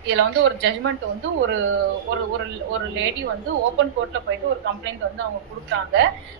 இதுல வந்து ஒரு ஜட்மெண்ட் வந்து ஒரு ஒரு ஒரு லேடி வந்து ஓப்பன் கோர்ட்ல போயிட்டு ஒரு கம்ப்ளைண்ட் வந்து அவங்க கொடுக்குறாங்க.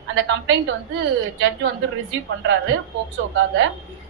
அந்த கம்ப்ளைண்ட் வந்து ஜட்ஜ் வந்து ரிசீவ் பண்றாரு போக்சோக்காக.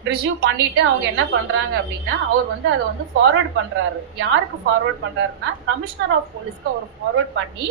ரிசீவ் பண்ணிட்டு அவங்க என்ன பண்றாங்க அப்படின்னா அவர் வந்து அதை வந்து ஃபார்வர்ட் பண்றாரு. யாருக்கு ஃபார்வர்ட் பண்றாருன்னா கமிஷனர் ஆஃப் போலீஸ்க்கு அவர் ஃபார்வர்ட் பண்ணி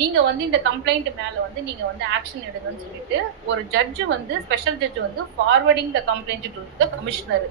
நீங்க வந்து இந்த கம்ப்ளைண்ட் மேல வந்து நீங்க வந்து ஆக்ஷன் எடுங்கன்னு சொல்லிட்டு ஒரு ஜட்ஜ் வந்து ஸ்பெஷல் ஜட்ஜ் வந்து forwarding the complaint to the commissioner.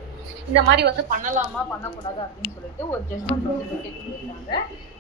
இந்த மாதிரி வந்து பண்ணலாமா பண்ணக்கூடாது அப்படின்னு சொல்லிட்டு ஒரு ஜட்மெண்ட் வந்து கொடுத்திருக்காங்க.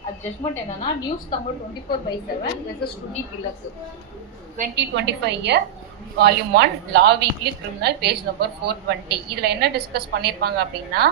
அது ஜட்மெண்ட் என்னன்னா நியூஸ் தமிழ் 24/7 வெர்சஸ் டுடி Tilak 2025 year volume 1 law weekly criminal page number 420. இதுல என்ன டிஸ்கஸ் பண்ணிருப்பாங்க அப்படின்னா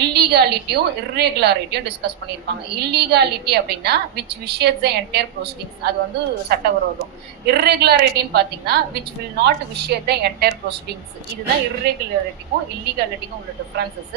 இல்லீகாலிட்டியும் இர்ரெகுலாரிட்டியும் டிஸ்கஸ் பண்ணியிருப்பாங்க. இல்லீகாலிட்டி அப்படின்னா which vitiates the entire proceedings, அது வந்து சட்டவிரோதம். இர்ரெகுலாரிட்டின்னு பார்த்தீங்கன்னா which will not vitiates the entire proceedings. இதுதான் இர்ரெகுலாரிட்டிக்கும் இல்லீகாலிட்டிக்கும் உள்ள டிஃபரன்சஸ்.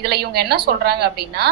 இதுல இவங்க என்ன சொல்றாங்க அப்படின்னா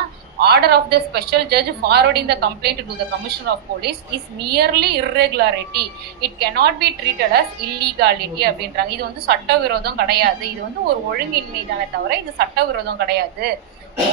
order of the special judge forwarding the complaint to the commissioner of police is merely irregularity. It cannot be treated as illegality அப்படின்றாங்க. இது வந்து சட்டவிரோதம் கிடையாது, இது வந்து ஒரு ஒழுங்கின்மை தானே தவிர இது சட்டவிரோதம் கிடையாது.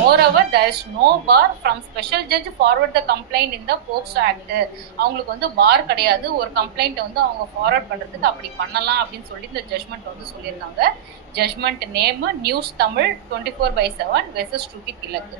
Moreover, there is no bar from special judge forward the complaint in the POCSO Act. அவங்களுக்கு வந்து பார் கிடையாது, ஒரு கம்ப்ளைண்ட் வந்து அவங்க ஃபார்வர்ட் பண்றதுக்கு அப்படி பண்ணலாம் அப்படின்னு சொல்லி இந்த ஜட்மெண்ட் வந்து சொல்லியிருக்காங்க. Judgment name news Tamil 24/7 versus டுடி திலக்.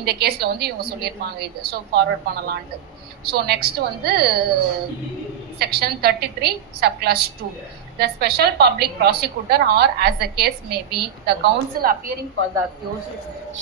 இந்த கேஸ்ல வந்து இவங்க சொல்லியிருப்பாங்க இது. ஸோ ஃபார்வர்ட் பண்ணலான்ட்டு. ஸோ நெக்ஸ்ட் வந்து section 33 subclause 2. The special public prosecutor or as the case may be the counsel appearing for the accused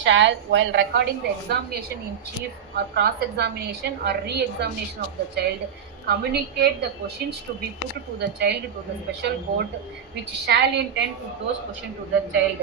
shall, while recording the examination in chief or cross-examination or re-examination of the child, communicate the questions to be put to the child to the special court which shall intend to those questions to the child.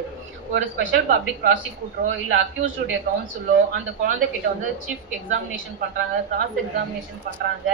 ஒரு special public ப்ராசிக்யூட்டரோ இல்லை அக்யூஸ்டுடைய கவுன்சிலோ அந்த குழந்தைகிட்ட வந்து chief examination பண்றாங்க, cross examination பண்றாங்க,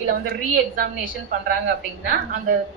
இல்லை வந்து ரீ examination பண்றாங்க அப்படின்னா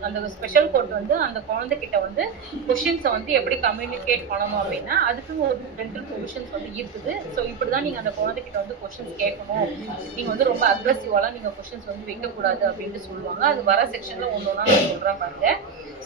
அந்த ஸ்பெஷல் கோர்ட் வந்து அந்த குழந்தைகிட்ட வந்து கொஷின்ஸை வந்து எப்படி கம்யூனிகேட் பண்ணணும் அப்படின்னா அதுக்கு ஒரு ஜென்ரல் ப்ரொவிஷன்ஸ் வந்து இருக்குது. ஸோ இப்படிதான் நீங்க அந்த குழந்தைகிட்ட வந்து கொஷின்ஸ் கேட்கணும், நீங்க வந்து ரொம்ப அக்ரெசிவாலாம் நீங்க கொஷின்ஸ் வந்து வைக்கக்கூடாது அப்படின்ட்டு சொல்லுவாங்க. அது வர செக்ஷன்ல ஒன்னொன்னா நான் சொல்றேன் பாருங்க.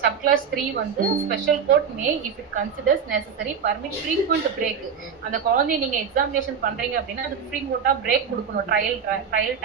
சப்கிளாஸ் 3 வந்து special court May if it considers necessary permit frequent break. அந்த குழந்தைய நீங்க எக்ஸாமினேஷன் பண்றீங்க அப்படின்னா அதுக்கு ஃப்ரீக்வெண்டா பிரேக் கொடுக்கணும். ட்ரையல்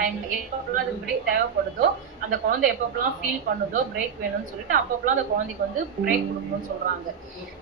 டைம்ல எப்பப்பெல்லாம் அதுக்கு பிரேக் தேவைப்படுதோ, அந்த குழந்தை எப்பப்பெல்லாம் ஃபீல் பண்ணுதோ பிரேக் வேணும்னு சொல்லிட்டு அப்பப்பெல்லாம் அந்த குழந்தைக்கு வந்து பிரேக் கொடுக்கணும்னு சொல்றாங்க.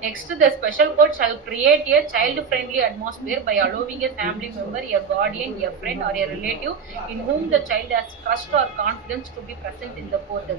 Next the special court shall create a child friendly atmosphere by allowing a family member, a guardian, a friend or a relative in whom the child has trust or confidence to be present in the court.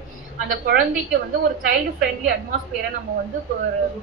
அந்த குழந்தைக்கு வந்து ஒரு child friendly அட்மாஸ்பியரை நம்ம வந்து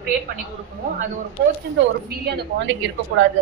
create பண்ணி கொடுக்கணும். அது ஒரு கோர்ட்ன்ற ஒரு ஃபீலே அந்த குழந்தைக்கு இருக்கக்கூடாது.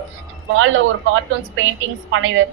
வால்ல ஒரு கார்ட்டூன்ஸ் பெயிண்டிங்ஸ்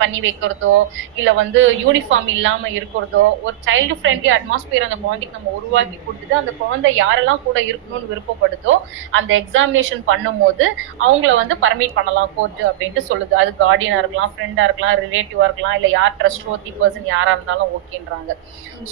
பண்ணி வைக்கிறதோ இல்லை வந்து யூனிஃபார்ம் இல்லாம இருக்கிறதோ, ஒரு சைல்டு ஃப்ரெண்ட்லி அட்மாஸ்பியர் அந்த குழந்தைக்கு நம்ம உருவாக்கி கொடுத்துட்டு அந்த குழந்தை யாரெல்லாம் கூட இருக்கணும்னு விருப்பப்படுதோ அந்த எக்ஸாமினேஷன் பண்ணும்போது அவங்கள வந்து பர்மிட் பண்ணலாம் கோர்ட் அப்படின்ட்டு சொல்லுது. அது கார்டியனா இருக்கலாம், ஃப்ரெண்டா இருக்கலாம், ரிலேட்டிவா இருக்கலாம், இல்லை யார் ட்ரஸ்ட் ஒர்த்தி பர்சன் யாரா இருந்தாலும் ஓகேன்றாங்க.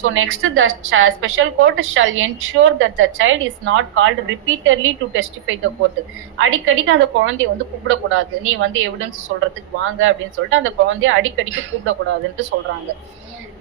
So next the special court shall ensure that the child is not called repeatedly to testify the court. அடிக்கடிக்கு அந்த குழந்தைய வந்து கூப்பிடக்கூடாது, நீ வந்து எவிடன்ஸ் சொல்றதுக்கு வாங்க அப்படின்னு சொல்லிட்டு அந்த குழந்தைய அடிக்கடிக்கு கூப்பிடக்கூடாதுன்ட்டு சொல்றாங்க.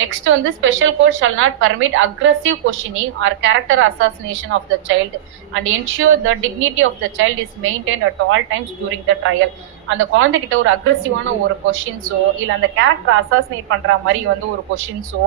நெக்ஸ்ட் வந்து special court shall not permit aggressive questioning or character assassination of the child and ensure the dignity of the child is maintained at all times during the trial. அந்த குழந்தைகிட்ட ஒரு அக்ரெசிவான ஒரு கொஸ்டின்ஸோ இல்லை அந்த கேரக்டர் அசாசினேட் பண்ற மாதிரி வந்து ஒரு கொஸ்டின்ஸோ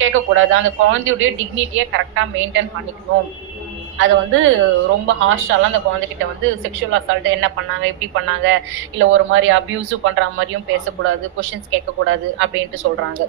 கேட்கக்கூடாது. அந்த குழந்தையுடைய டிக்னிட்டியை கரெக்டாக மெயின்டைன் பண்ணிக்கணும் அதை வந்து ரொம்ப ஹார்ஷாலாம் அந்த குழந்தைகிட்ட வந்து செக்ஷுவல் அசால்ட் என்ன பண்ணாங்க, எப்படி பண்ணாங்க, இல்லை ஒரு மாதிரி அப்யூசிவ் பண்ணுற மாதிரியும் பேசக்கூடாது, கொஷின்ஸ் கேட்கக்கூடாது அப்படின்ட்டு சொல்கிறாங்க.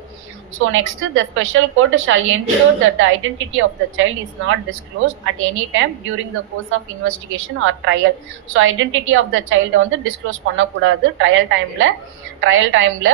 So next, the special court shall ensure that the identity of the child is not disclosed at any time during the course of investigation or trial. So identity of the சைல்டை வந்து disclose பண்ணக்கூடாது, trial டைமில்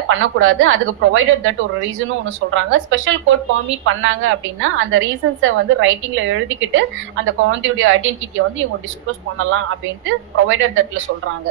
பண்ணக்கூடாது. அதுக்கு provided that ஒரு ரீசனும் ஒன்று சொல்கிறாங்க. Special court permit பண்ணாங்க அப்படின்னா அந்த ரீசன்ஸை வந்து ரைட்டிங்கில் எழுதிக்கிட்டு அந்த குழந்தையுடைய ஐடென்டிட்டியை வந்து இவங்க டிஸ்க்ளோஸ் பண்ணலாம் அப்படின்ட்டு ப்ரொவைடட் தட்ல சொல்றாங்க.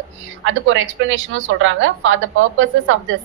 அதுக்கு ஒரு எக்ஸ்பிளனேஷனும் சொல்றாங்க. For the purposes of the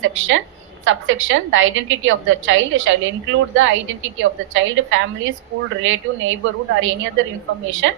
subsection, the identity of the child shall include the identity of the child, family, school, relative, neighborhood or any other information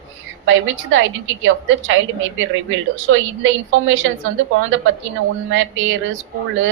by which the identity of the child may be revealed. So இந்த informations வந்து குழந்தை பற்றின உண்மை, பேர், school,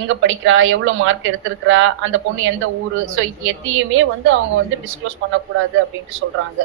எங்கே படிக்கிறா, எவ்வளோ mark எடுத்திருக்கிறா, அந்த பொண்ணு எந்த ஊர், ஸோ இது எதையுமே வந்து அவங்க வந்து டிஸ்க்ளோஸ் பண்ணக்கூடாது அப்படின்ட்டு சொல்கிறாங்க.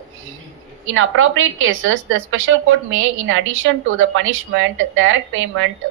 In appropriate cases, the special court may, in addition to the punishment, direct payment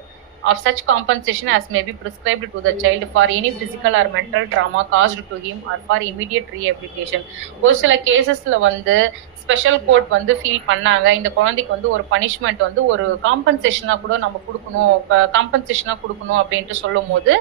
of such compensation as may be prescribed to the child for any physical or mental trauma caused to him or for immediate rehabilitation. ஒரு சில கேசஸ்ல வந்து special court வந்து feel பண்ணாங்க, இந்த குழந்தைக்கு வந்து ஒரு punishment வந்து ஒரு காம்பன்சேஷனாக கூட நம்ம கொடுக்கணும் அப்படின்ட்டு சொல்லும் போது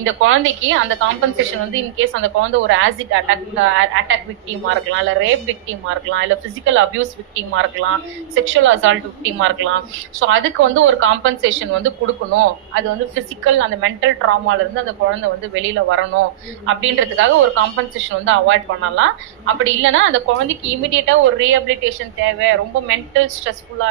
இந்த குழந்தைக்கு அந்த காம்பன்சேஷன் வந்து இன்கேஸ் அந்த குழந்தை ஒரு ஆசிட் அட்டாக் விக்டிமா இருக்கலாம், இல்லை ரேப் விக்டிமா இருக்கலாம், இல்லை ஃபிசிக்கல் அபியூஸ் விக்டிமா இருக்கலாம், செக்ஷுவல் அசால்ட் விக்டிமா இருக்கலாம். ஸோ அதுக்கு வந்து ஒரு காம்பன்சேஷன் வந்து கொடுக்கணும். அது வந்து பிசிக்கல் அந்த மென்டல் ட்ராமால இருந்து அந்த குழந்தை வந்து வெளியில வரணும் அப்படின்றதுக்காக ஒரு காம்பன்சேஷன் வந்து அவாய்ட் பண்ணலாம். அப்படி இல்லைன்னா அந்த குழந்தைக்கு இமீடியட்டா ஒரு ரீஹபிலிட்டேஷன் தேவை, ரொம்ப மென்டல் ஸ்ட்ரெஸ்ஃபுல்லா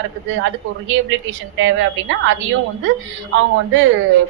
இருக்குது, அதுக்கு ஒரு ரீஹபிலிட்டேஷன் தேவை அப்படின்னா அதையும் வந்து அவங்க வந்து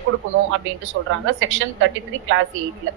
கொடுக்கணும் அப்படின்ட்டு சொல்றாங்க. செக்ஷன் 33 கிளாஸ் 8ல.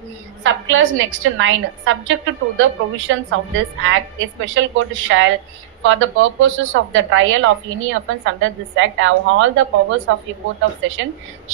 Sub clause next 9, subject to the provisions of this act, a special court shall, for the purposes of the trial of any offence under this act, have all the powers of a court of session,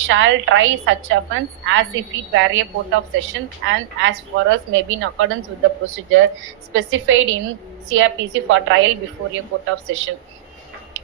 shall try such offence as if it were a court of session, and as far as may be in accordance with the procedure specified in CRPC for trial before a court of session.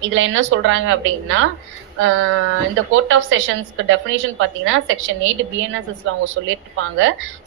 இதில் என்ன சொல்கிறாங்க அப்படின்னா, இந்த court of செஷன்ஸ்க்கு definition பார்த்தீங்கன்னா section 8 பிஎன்எஸ்எஸ்ல அவங்க சொல்லியிருப்பாங்க.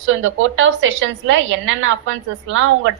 So இந்த court of செஷன்ஸில் என்னென்ன அஃபென்சஸ்லாம் அவங்க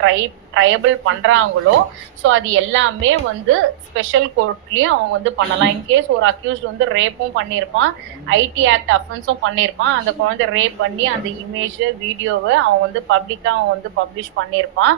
ட்ரையபிள் பண்ணுறாங்களோ ஸோ அது எல்லாமே வந்து ஸ்பெஷல் கோர்ட்லேயும் அவங்க வந்து பண்ணலாம். இன்கேஸ் ஒரு அக்யூஸ்ட் வந்து ரேப்பும் பண்ணியிருப்பான், ஐடி ஆக்ட் அஃபென்ஸும் பண்ணியிருப்பான், அந்த குழந்தை ரேப் பண்ணி அந்த இமேஜ் வீடியோவை அவன் வந்து பப்ளிக்காக அவன் வந்து பப்ளிஷ் பண்ணியிருப்பான்,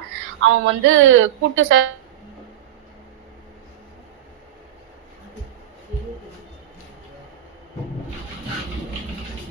அவன் வந்து கூட்டு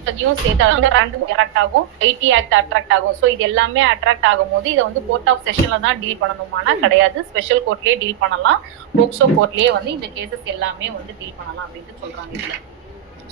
அட்ராக்ட் ஆகும், ஐடி ஆக்ட் அட்ராக்ட் ஆகும். ஸோ இது எல்லாமே அட்ராக்ட் ஆகும் போது இதை வந்து கோர்ட் ஆஃப் செஷன்ல தான் டீல் பண்ணணுமானா கிடையாது, ஸ்பெஷல் கோர்ட்லயே டீல் பண்ணலாம், போக்சோ கோர்ட்லயே வந்து இந்த கேசஸ் எல்லாமே வந்து டீல் பண்ணலாம் அப்படின்ட்டு சொல்றாங்க இதுல.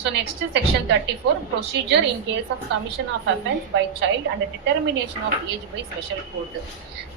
So next is section 34, procedure in case of commission of offence by child and determination of age by special court.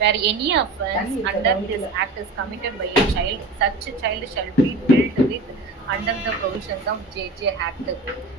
Where any offence under this act is committed by a child, such a child shall be dealt with under the provisions of JJ Act.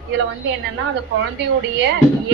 இதுல வந்து என்னன்னா அந்த குழந்தையுடைய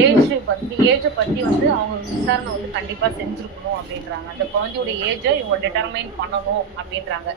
ஏஜை பத்தி வந்து அவங்க விசாரணை வந்து கண்டிப்பா செஞ்சிருக்கணும் அப்படின்றாங்க. அந்த குழந்தையுடைய ஏஜை இவங்க டிட்டர்மைன் பண்ணணும் அப்படின்றாங்க.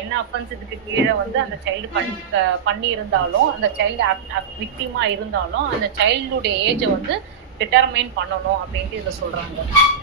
என்ன அஃபென்ஸ் இதுக்கு கீழே வந்து அந்த சைல்டு பண்ணி இருந்தாலும், அந்த சைல்டு விக்டிமா இருந்தாலும் அந்த சைல்டுடைய ஏஜை வந்து determine பண்ணணும் அப்படின்ட்டு இதை சொல்றாங்க.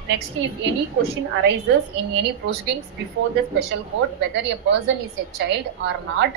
Next, if any question arises in any proceedings before the special court, whether a person is a child or not,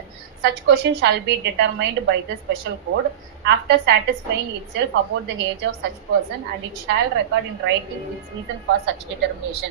such question shall be determined by the special court after satisfying itself about the age of such person, and it shall record in writing its reason for such determination.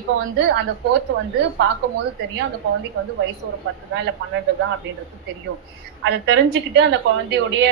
இப்போ வந்து அந்த court வந்து பார்க்கும் போது தெரியும் அந்த குழந்தைக்கு வந்து வயசு ஒரு 10 தான் இல்லை 12 தான் அப்படின்றது தெரியும். அதை தெரிஞ்சுக்கிட்டு அந்த குழந்தையுடைய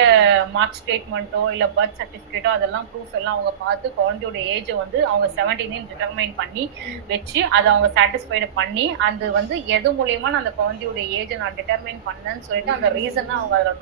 மார்க் ஸ்டேட்மெண்ட்டோ இல்லை பர்த் சர்டிஃபிகேட்டோ அதெல்லாம் ப்ரூஃப் எல்லாம் அவங்க பார்த்து குழந்தையோட ஏஜை வந்து அவங்க 17 டிட்டர்மைன் பண்ணி வச்சு அதை அவங்க சாட்டிஸ்ஃபைடு பண்ணி அது வந்து எது மூலியமா நான் அந்த குழந்தையோட ஏஜை நான் டிட்டர்மைன் பண்ணேன்னு சொல்லிட்டு அந்த ரீசனை அவங்க அதில்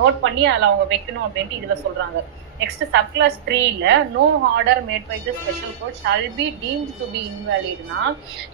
நோட் பண்ணி அதில் அவங்க வைக்கணும் அப்படின்ட்டு இதில் சொல்றாங்க. நெக்ஸ்ட் சப் கிளாஸ் 3ல no order made by the special court shall be deemed to be இன்வாலிட்னா,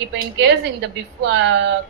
இப்போ இன்கேஸ் இந்த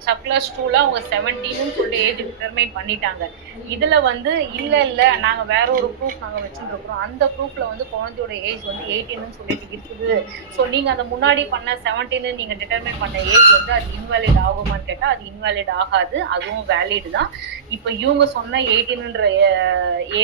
சப் கிளாஸ் 2ல அவங்க 17ன்னு சொல்லிட்டு ஏஜ் டிட்டர்மைன் பண்ணிட்டாங்க, இதுல வந்து இல்லை நாங்கள் வேற ஒரு ப்ரூஃப் நாங்கள் வச்சுருக்கிறோம், அந்த ப்ரூஃப்ல வந்து குழந்தையோட ஏஜ் வந்து 18ன்னு சொல்லிட்டு இருக்குது, ஸோ நீங்கள் அந்த முன்னாடி பண்ண 17 நீங்கள் டிட்டர்மைன் பண்ண ஏஜ் வந்து அது இன்வாலிட் ஆகுமான்னு கேட்டால் அது இன்வாலிட் ஆகாது, அதுவும் வேலிட் தான். இப்போ இவங்க சொன்ன 18ன்ற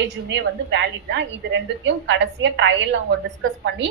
ஏஜுமே வந்து வேலிட் தான். இது ரெண்டுத்தையும் கடைசியா ட்ரையல் அவங்க டிஸ்கஸ் பண்ணி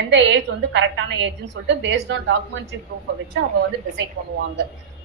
எந்த ஏஜ் வந்து கரெக்டான ஏஜ்னு சொல்லிட்டு பேஸ்ட் ஆன் டாக்குமெண்ட்ரி ப்ரூஃபை வச்சு அவங்க வந்து டிசைட் பண்ணுவாங்க.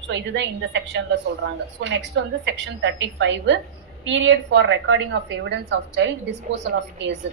ஸோ இதுதான் இந்த செக்ஷன்ல சொல்றாங்க. ஸோ நெக்ஸ்ட் வந்து section 35 period for recording of evidence of child disposal of case.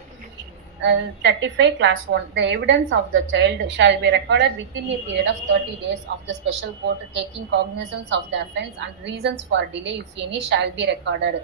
35 class 1 the evidence of the child shall be recorded within a period of 30 days of the special court taking cognizance of the offence and reasons for delay if any shall be recorded.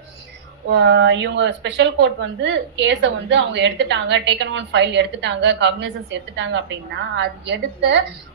இவங்க special court வந்து கேஸை வந்து அவங்க எடுத்துட்டாங்க, taken on file எடுத்துட்டாங்க, cognisance எடுத்துட்டாங்க அப்படின்னா அது எடுத்த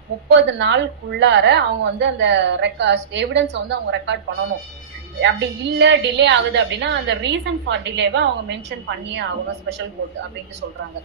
30 நாளுக்குள்ளார அவங்க வந்து அந்த எவிடன்ஸை வந்து அவங்க ரெக்கார்ட் பண்ணணும். அப்படி இல்லை டிலே ஆகுது அப்படின்னா அந்த ரீசன் ஃபார் டிலேவை அவங்க மென்ஷன் பண்ணியே ஆகணும் ஸ்பெஷல் கோர்ட் அப்படின்னு சொல்றாங்க.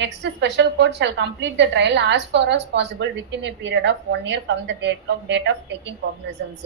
Next, special court shall complete the trial as far as possible within a period of 1 year from the date of taking cognizance.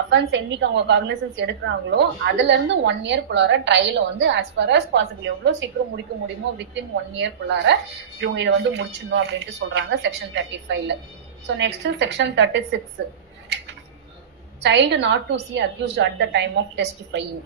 Offense என்னைக்கு அவங்க cognizance எடுக்கிறாங்களோ அதுல இருந்து 1 year குள்ளார ட்ரையல வந்து as far as possible எவ்வளவு சீக்கிரம் முடிக்க முடியுமோ within 1 year குள்ளார இவங்க இதை வந்து முடிச்சிடணும் அப்படின்ட்டு சொல்றாங்க செக்ஷன் 35ல. So next section 36 child not to see accused at the time of testifying.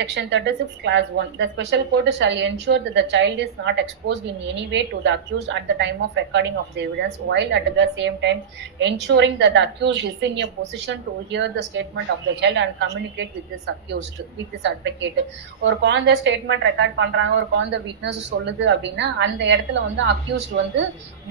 Section 36 class 1 the special court shall ensure that the child is not exposed in any way to the accused at the time of recording of the evidence, while at the same time ensuring that the accused is in a position to hear the statement of the child and communicate with this accused with this advocate. ஒரு குழந்தை statement record பண்றாங்க, ஒரு குழந்தை witness சொல்லுது அப்படின்னா அந்த இடத்துல வந்து அக்யூஸ்ட் வந்து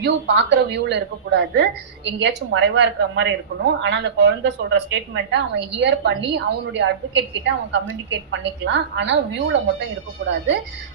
வியூ பாக்குற வியூல இருக்கக்கூடாது, எங்கேயாச்சும் மறைவா இருக்கிற மாதிரி இருக்கணும். ஆனா அந்த குழந்தை சொல்ற ஸ்டேட்மெண்ட்டை அவன் ஹியர் பண்ணி அவனுடைய அட்வொகேட் கிட்ட அவன் கம்யூனிகேட் பண்ணிக்கலாம், ஆனா வியூல மட்டும் இருக்கக்கூடாது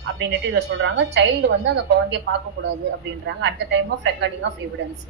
அப்படின்ட்டு இதை சொல்றாங்க. சைல்டு வந்து அந்த குழந்தைய பார்க்க கூடாது அப்படின்றாங்க at the time of recording of evidence.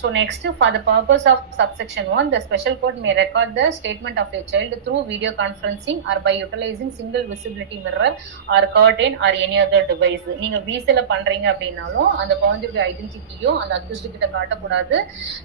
So next, for the purpose of subsection 1, the special court may record the statement of a child through video conferencing or by utilizing single visibility mirror or curtain or any other device. நீங்க வீசல பண்றீங்க அப்படின்னாலும் அந்த குழந்தையோட ஐடென்டிட்டியும் அந்த accused கிட்ட காட்டக்கூடாது.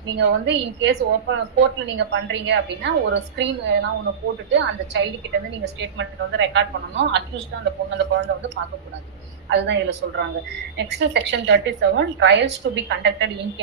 நீங்க வந்து இன் கேஸ் ஓப்பன் கோர்ட்ல நீங்க பண்றீங்க அப்படின்னா ஒரு ஸ்கிரீன் எல்லாம் ஒன்று போட்டுட்டு அந்த சைல்டு கிட்ட இருந்து நீங்க ஸ்டேட்மெண்ட் வந்து ரெக்கார்ட் பண்ணணும். அக்யூஸ்ட் அந்த பொண்ணு அந்த குழந்தை வந்து பார்க்கக்கூடாது. அதுதான் இதுல சொல்றாங்க. Next section 37 trials to be conducted in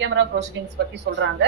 camera proceedings பத்தி சொல்றாங்க.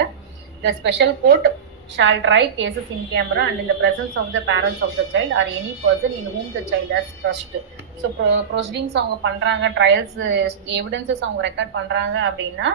The special court shall try cases in camera and in the presence of the parents of the child or any person in whom the child has trust. So proceedings அவங்க பண்றாங்க, trials evidences அவங்க record பண்றாங்க அப்படின்னா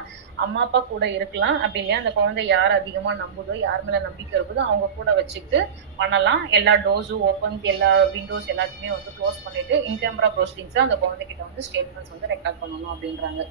அம்மா அப்பா கூட இருக்கலாம், அப்படி இல்லையா அந்த குழந்தை யார் அதிகமா நம்புதோ யார் மேல நம்பிக்கை இருக்குதோ அவங்க கூட வச்சுட்டு பண்ணலாம். எல்லா டோர்ஸும் ஓப்பன், எல்லா விண்டோஸ் எல்லாத்தையுமே வந்து க்ளோஸ் பண்ணிட்டு இன் கேமரா ப்ரொசீடிங்ஸ் அந்த குழந்தைகிட்ட வந்து ஸ்டேட்மெண்ட்ஸ் வந்து ரெக்கார்ட் பண்ணணும் அப்படின்றாங்க.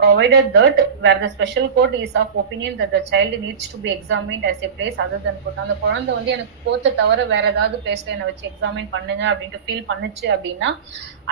Provided that where the special court is of opinion that the child needs to be examined as a place other than court, அந்த குழந்தை வந்து எனக்கு கோர்ட்டை தவிர வேற ஏதாவது பிளேஸ்ல என்னை வச்சு எக்ஸாமின் பண்ணுங்க அப்படின்ட்டு ஃபீல் பண்ணுச்சு அப்படின்னா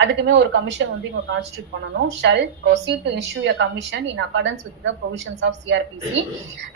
அதுக்குமே ஒரு கமிஷன் வந்து இவங்க கான்ஸ்டியூட் பண்ணணும். shall proceed to issue a commission in accordance with the provisions of CRPC.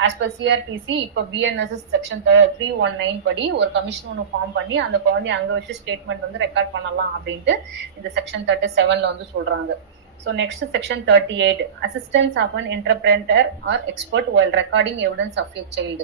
as per CRPC இப்போ BNSS செக்ஷன் 319 படி ஒரு கமிஷன் ஒன்று ஃபார்ம் பண்ணி அந்த குழந்தைய அங்க வச்சு ஸ்டேட்மெண்ட் வந்து ரெக்கார்ட் பண்ணலாம் அப்படின்ட்டு இந்த செக்ஷன் 37ல வந்து சொல்றாங்க. So next section 38 assistance of an interpreter or expert while recording evidence of a child.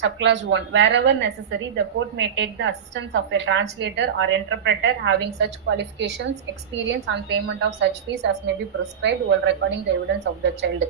Subclass 1 wherever necessary the court may take the assistance of a translator or interpreter having such qualifications, experience and payment of such fees as may be prescribed while recording the evidence of the child.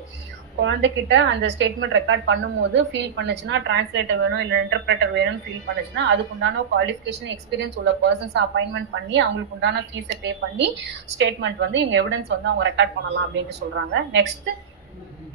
குழந்தைகிட்ட அந்த statement record பண்ணும்போது feel பண்ணுச்சுன்னா translator வேணும் இல்லை interpreter வேணும்னு feel பண்ணுச்சுன்னா அதுக்கு உண்டான குவாலிஃபிகேஷன் எக்ஸ்பீரியன்ஸ் உள்ள பர்சன்ஸ் அப்பாயின்மெண்ட் பண்ணி அவங்களுக்கு உண்டான ஃபீஸை பே பண்ணி ஸ்டேட்மெண்ட் வந்து இவங்க எவிடன்ஸ் வந்து அவங்க ரெக்கார்ட் பண்ணலாம் அப்படின்னு சொல்றாங்க. Next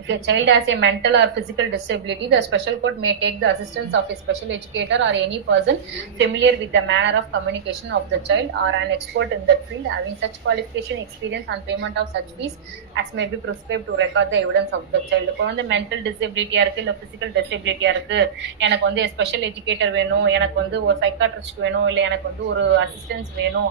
if a child has a mental or physical disability, the special court may take the assistance of a special educator or any person familiar with the manner of communication of the child or an expert in that field having such qualification, experience and payment of such fees as may be prescribed to record the evidence of the child. குழந்தை mental டிசபிலிட்டியா இருக்கு இல்லை physical டிசபிலிட்டியா இருக்கு, எனக்கு வந்து special educator வேணும், எனக்கு வந்து ஒரு சைக்காட்ரிஸ்ட் வேணும், இல்லை எனக்கு வந்து ஒரு அசிஸ்டன்ஸ் வேணும்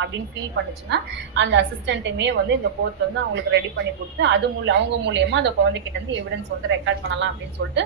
அப்படின்னு ஃபீல் பண்ணுச்சுன்னா அந்த அசிஸ்டன்ட்டுமே வந்து இந்த கோர்ட் வந்து அவங்களுக்கு ரெடி பண்ணி கொடுத்து அது அவங்க மூலியமா அந்த குழந்தைகிட்ட இருந்து எவிடன்ஸ் வந்து ரெக்கார்ட் பண்ணலாம் அப்படின்னு சொல்லிட்டு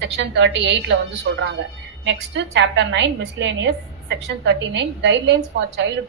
செக்ஷன் 38ல வந்து சொல்றாங்க. Next chapter 9 miscellaneous section 39 guidelines for child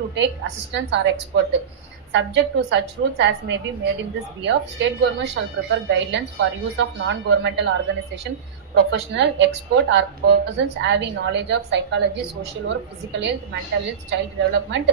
to take assistance or expert. Subject to such rules as may be made in this behalf, state government shall prepare guidelines for use of non-governmental organization, professional, expert or persons having knowledge of psychology, social work, physical health, mental health, child development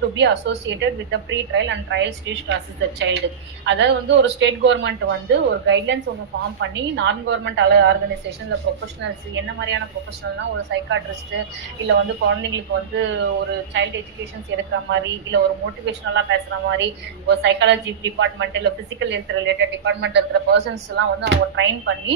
to be associated with the pre-trial and trial stage to assist the child. அதாவது வந்து ஒரு state government வந்து ஒரு guidelines ஒன்று form பண்ணி நான் government organisation இல்லை professionals என்ன மாதிரியான ப்ரொஃபஷனல்னா ஒரு சைக்காட்ரிஸ்ட் இல்லை வந்து குழந்தைங்களுக்கு வந்து ஒரு சைல்டு எஜுகேஷன்ஸ் எடுக்கிற மாதிரி இல்லை ஒரு மோட்டிவேஷனலாக பேசுகிற மாதிரி ஒரு சைக்காலஜி டிபார்ட்மெண்ட் இல்லை ஃபிசிக்கல் ஹெல்த் ரிலேட்டட் டிபார்ட்மெண்ட் இருக்கிற பர்சன்ஸ் எல்லாம் வந்து அவங்க ட்ரைன் பண்ணி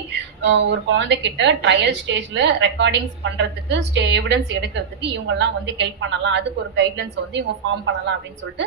ஒரு குழந்தை குழந்தைகிட்ட ட்ரையல் ஸ்டேஜ்ல ரெக்கார்டிங்ஸ் பண்றதுக்கு எவிடன்ஸ் எடுக்கிறதுக்கு இவங்கெல்லாம் வந்து ஹெல்ப் பண்ணலாம், அதுக்கு ஒரு கைட்லைன்ஸ் வந்து இவங்க ஃபார்ம் பண்ணலாம் அப்படின்னு சொல்லிட்டு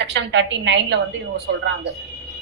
செக்ஷன் 39ல வந்து இவங்க சொல்றாங்க.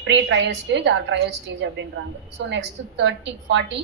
Pre trial stage or trial stage அப்படின்றாங்க. So next 40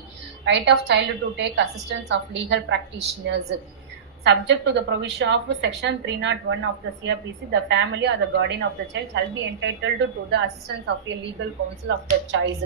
right of child to take assistance of legal practitioners. Subject to the provision of section 301 of the CRPC, the family or the guardian of the child shall be entitled to the assistance of a legal counsel of the choice.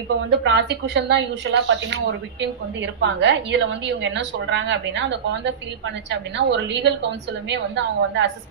இப்போ வந்து prosecution தான் யூஸ்வலா பாத்தீங்கன்னா ஒரு விக்டிம்க்கு வந்து இருப்பாங்க. இதுல வந்து இவங்க என்ன சொல்றாங்க அப்படின்னா, அந்த குழந்தை ஃபீல் பண்ணுச்சு அப்படின்னா ஒரு லீகல் கவுன்சிலுமே வந்து அவங்க வந்து அசிஸ்ட்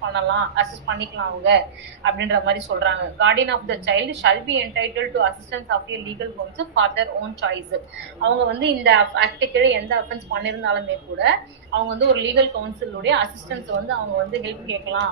பண்ணிக்கலாம் அவங்க அப்படின்ற மாதிரி சொல்றாங்க. Guardian of the child shall be entitled to assistance of a legal counsel for their own choice. அவங்க வந்து இந்த ஆக்டுக்கு எந்த அஃபென்ஸ் பண்ணிருந்தாலுமே கூட அவங்க வந்து ஒரு லீகல் கவுன்சிலுடைய அசிஸ்டன்ஸ் வந்து அவங்க வந்து ஹெல்ப்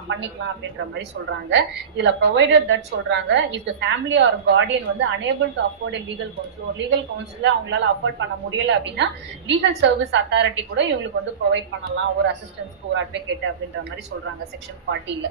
பண்ணிக்கலாம் அப்படின்ற மாதிரி சொல்றாங்க. இதுல ப்ரொவைடட் தட் சொல்றாங்க, if the family or guardian வந்து unable to afford legal counsel, ஒரு லீகல் கவுன்சில அவங்களால அஃபோர்ட் பண்ண முடியல அப்படின்னா லீகல் சர்வீஸ் அத்தாரிட்டி கூட இவங்களுக்கு வந்து ப்ரொவைட் பண்ணலாம் ஒரு அசிஸ்டன்ஸ்க்கு, ஒரு அட்வொகேட் அப்படின்ற மாதிரி சொல்றாங்க section 40ல.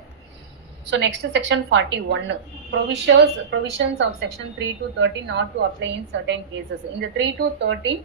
So next section 41, provisions of section 3 to 13 not to apply in certain cases. இந்த 3 to 13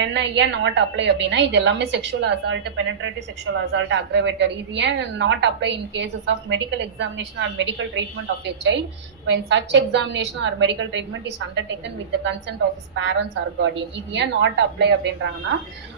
என்ன ஏன் நாட் அப்ளை அப்படின்னா இது எல்லாமே sexual assault, penetrative sexual assault, aggravated. இது ஏன் not apply in cases of medical examination or medical treatment of a child when such examination or medical treatment is undertaken with the consent of his parents or guardian. இது ஏன் not apply அப்படின்றாங்கன்னா,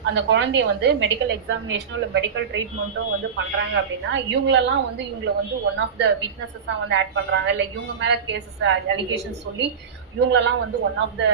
அந்த குழந்தைய வந்து medical எக்ஸாமினேஷனோ இல்லை medical ட்ரீட்மெண்ட்டோ வந்து பண்றாங்க அப்படின்னா இவங்களெல்லாம் வந்து இவங்களை வந்து ஒன் ஆஃப் த விட்னஸஸாக வந்து ஆட் பண்றாங்க, இல்லை இவங்க மேல கேசஸ் அலிகேஷன்ஸ் சொல்லி இவங்களெல்லாம் வந்து ஒன் ஆஃப் த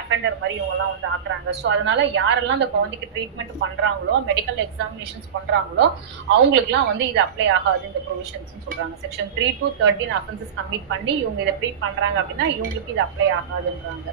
அஃபெண்டர் மாதிரி இவங்கெல்லாம் வந்து ஆக்குறாங்க. ஸோ அதனால யாரெல்லாம் அந்த குழந்தைக்கு ட்ரீட்மெண்ட் பண்றாங்களோ, மெடிக்கல் எக்ஸாமினேஷன்ஸ் பண்றாங்களோ அவங்களுக்குலாம் வந்து இது அப்ளை ஆகாது இந்த ப்ரொவிஷன்ஸ் சொல்றாங்க. செக்ஷன் 3 to 13 அஃபென்சஸ் கமிட் பண்ணி இவங்க இதை ட்ரீட் பண்றாங்க அப்படின்னா இவங்களுக்கு இது அப்ளை ஆகாதுன்றாங்க.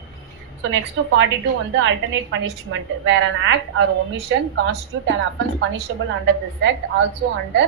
So next 42 வந்து alternate punishment, where an act or omission constitute an offense punishable under this act, also under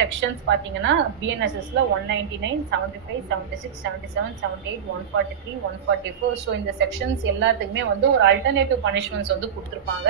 sections பாத்தீங்கன்னா BNSSல 199, 75, 76, 77, 78, 143, 144. ஸோ இந்த செக்ஷன்ஸ் எல்லாத்துக்குமே வந்து ஒரு அல்டர்னேட்டிவ் பனிஷ்மெண்ட்ஸ் வந்து கொடுத்துருப்பாங்க.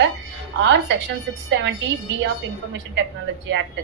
Or section 670 B of Information Technology Act.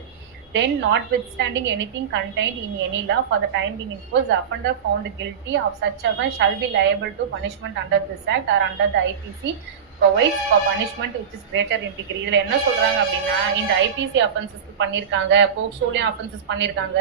Then, notwithstanding anything contained in any law for the time being enforced, the offender found guilty of such offense shall be liable to punishment under this act or under the IPC provides for punishment which is greater in degree. இதுல என்ன சொல்றாங்க அப்படின்னா, இந்த IPC offenses பண்ணிருக்காங்க, போக்சோலையும் offenses பண்ணிருக்காங்க,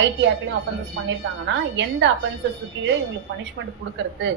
ID ஆக்ட்லயும் offences பண்ணிருக்காங்கன்னா எந்த offences கீழே இவங்களுக்கு பனிஷ்மெண்ட் கொடுக்கறது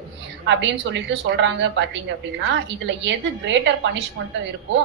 அப்படின்னு சொல்லிட்டு சொல்றாங்க. பாத்தீங்க அப்படின்னா இதுல எது கிரேட்டர் பனிஷ்மெண்ட்டோ இருக்கோ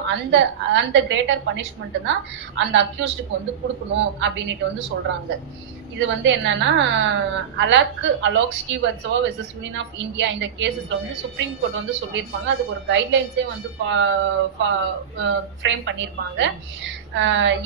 அந்த கிரேட்டர் பனிஷ்மெண்ட் தான் அந்த அக்யூஸ்டுக்கு வந்து கொடுக்கணும் அப்படின்ட்டு வந்து சொல்றாங்க. இது வந்து என்னன்னா Alok Srivastava versus union of India இந்த கேசஸ்ல வந்து சுப்ரீம் கோர்ட் வந்து சொல்லியிருப்பாங்க. அதுக்கு ஒரு கைட்லைன்ஸே வந்து ஃப்ரேம் பண்ணியிருப்பாங்க,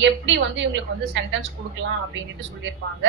எப்படி வந்து இவங்களுக்கு வந்து சென்டென்ஸ் கொடுக்கலாம் அப்படின்ட்டு சொல்லியிருப்பாங்க.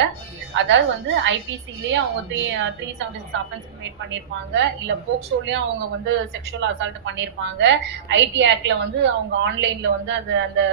அதாவது வந்து ஐபிசிலேயே அவங்க 376 அஃபென்ஸ் மேட் பண்ணியிருப்பாங்க, இல்லை போக்சோலையும் அவங்க வந்து செக்ஷுவல் அசால்ட் பண்ணியிருப்பாங்க, ஐடி ஆக்ட்ல வந்து அவங்க ஆன்லைன்ல வந்து அந்த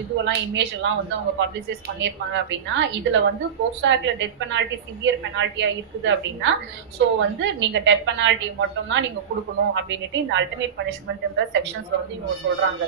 இதுவெல்லாம் இமேஜ் எல்லாம் வந்து அவங்க பப்ளிசைஸ் பண்ணியிருப்பாங்க. அப்படின்னா இதுல வந்து போக்சோ ஆக்ட்ல டெத் பெனால்ட்டி சிவியர் பெனால்ட்டியா இருக்குது அப்படின்னா ஸோ வந்து நீங்க டெத் பெனால்ட்டி மட்டும் தான் நீங்க கொடுக்கணும் அப்படின்ட்டு இந்த அல்டர்னேட் பனிஷ்மெண்ட்ன்ற செக்ஷன்ஸ்ல வந்து இவங்க சொல்றாங்க.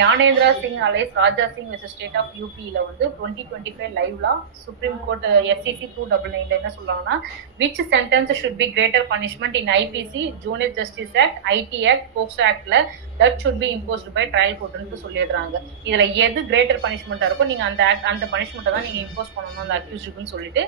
Gyanendra Singh alias Raja Singh with state of யூபியில வந்து 2025 லைவ்லா சுப்ரீம் கோர்ட் SCC 299 என்ன சொல்றாங்கன்னா, which sentence should be greater punishment in IPC, juvenile justice act, IT act, POCSO ஆக்ட்ல that should be imposed by trial court ன்னு சொல்லிடுறாங்க. இதுல எது கிரேட்டர் பனிஷ்மெண்டா இருக்கோ நீங்க அந்த பனிஷ்மெண்ட்டை தான் நீங்க இம்போஸ் பண்ணணும் அந்த அக்யூஸ்டுக்குன்னு சொல்லிட்டு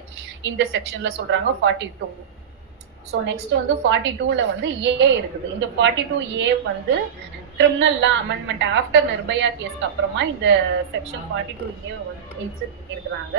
இந்த செக்ஷன்ல சொல்றாங்க 42. ஸோ நெக்ஸ்ட் வந்து 42ல வந்து ஏ இருக்குது. இந்த 42A வந்து criminal law amendment after Nirbhaya கேஸ்க்கு அப்புறமா இந்த செக்ஷன் 42A வந்து இன்சர்ட் பண்ணியிருக்கிறாங்க.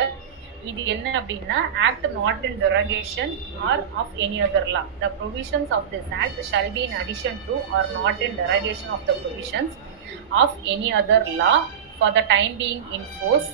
இது என்ன அப்படின்னா, act not in derogation or of any other law. The provisions of this act shall be in addition to or not in derogation of the provisions of any other law for the time being in force,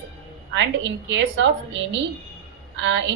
and in case of any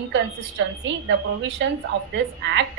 inconsistency, the provisions of this act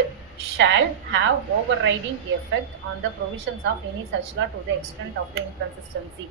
shall have overriding effect on the provisions of any such law to the extent of the inconsistency.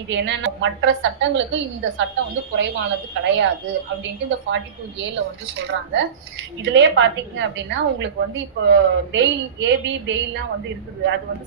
இது என்னன்னா, மற்ற சட்டங்களுக்கு இந்த சட்டம் வந்து குறைவானது கிடையாது அப்படின்ட்டு இந்த 42A வந்து சொல்றாங்க. இதுலயே பாத்தீங்க அப்படின்னா உங்களுக்கு வந்து இப்போ பெயில் ஏபி பெயில்லாம் வந்து இருக்குது. அது வந்து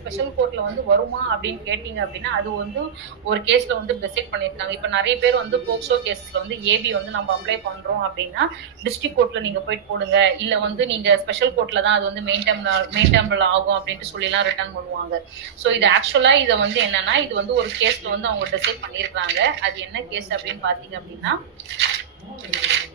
ஸ்பெஷல் கோர்ட்ல வந்து வருமா அப்படின்னு கேட்டீங்க அப்படின்னா அது வந்து ஒரு கேஸ்ல வந்து டிசைட் பண்ணியிருக்காங்க. இப்போ நிறைய பேர் வந்து போக்சோ கேஸ்ல வந்து ஏபி வந்து நம்ம அப்ளை பண்றோம் அப்படின்னா டிஸ்ட்ரிக்ட் கோர்ட்ல நீங்க போயிட்டு போடுங்க, இல்ல வந்து நீங்க இந்த ஸ்பெஷல் கோர்ட்ல தான் அது வந்து மெயின்டெனபிள் ஆகும் அப்படின்ட்டு சொல்லிலாம் ரிட்டர்ன் பண்ணுவாங்க. ஸோ இது ஆக்சுவலா இதை வந்து என்னன்னா இது வந்து ஒரு கேஸ்ல வந்து அவங்க டிசைட் பண்ணியிருக்காங்க. அது என்ன கேஸ் அப்படின்னு பாத்தீங்க அப்படின்னா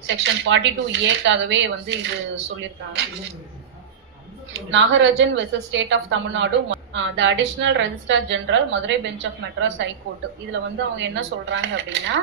செக்ஷன் 42A வந்து இது சொல்லியிருக்காங்க. Nagarajan versus State of Tamil Nadu, the Additional Registrar General, Madurai Bench of Madras High Court. இதுல வந்து அவங்க என்ன சொல்றாங்க அப்படின்னா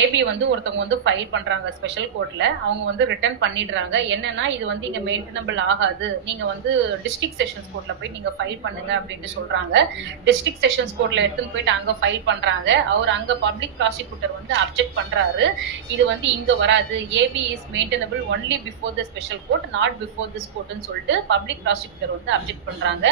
ஏபி வந்து ஒருத்தவங்க வந்து ஃபைல் பண்றாங்க ஸ்பெஷல் கோர்ட்ல. அவங்க வந்து ரிட்டர்ன் பண்ணிடுறாங்க. என்னன்னா இது வந்து இங்க மெயின்டெனபிள் ஆகாது, நீங்க வந்து டிஸ்ட்ரிக்ட் செஷன்ஸ் கோர்ட்ல போய் நீங்க ஃபைல் பண்ணுங்க அப்படின்ட்டு சொல்றாங்க. டிஸ்ட்ரிக்ட் செஷன்ஸ் கோர்ட்ல எடுத்துன்னு போயிட்டு அங்க ஃபைல் பண்றாங்க. அவர் அங்க பப்ளிக் ப்ராசிக்யூட்டர் வந்து அப்ஜெக்ட் பண்றாரு. இது வந்து இங்க வராது, AP is maintainable only before the special court, not before this கோர்ட்னு சொல்லிட்டு பப்ளிக் ப்ராசிக்யூட்டர் வந்து அப்ஜெக்ட் பண்றாங்க.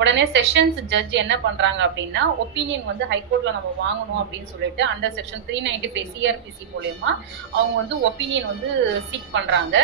உடனே செஷன்ஸ் ஜட்ஜ் என்ன பண்றாங்க அப்படின்னா ஒப்பீனியன் வந்து ஹைகோர்ட்ல நம்ம வாங்கணும் அப்படின்னு சொல்லிட்டு அண்டர் செக்ஷன் 395 CRPC மூலமா அவங்க வந்து ஒப்பீனியன் வந்து சீக் பண்றாங்க.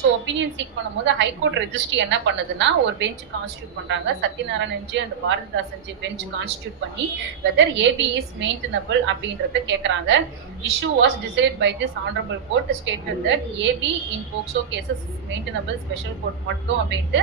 ஸோ ஒப்பீனியன் சீக் பண்ணும்போது ஹைகோர்ட் ரெஜிஸ்ட்ரி என்ன பண்ணுதுன்னா ஒரு பெஞ்ச் கான்ஸ்டியூட் பண்றாங்க. Sathyanarayanan ji and Bharathidasan ji bench constitute பண்ணி வெதர் ஏபி இஸ் மெயின்டெனபிள் அப்படின்றத கேட்கறாங்க. Issue was decide by this honourable court stated that AP in POCSO cases maintainable special court மட்டும் அப்படின்ட்டு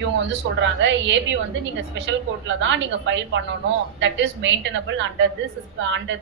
இவங்க வந்து சொல்றாங்க. ஏபி வந்து நீங்க ஸ்பெஷல் கோர்ட்ல தான் நீங்க ஃபைல் பண்ணணும், that is maintainable under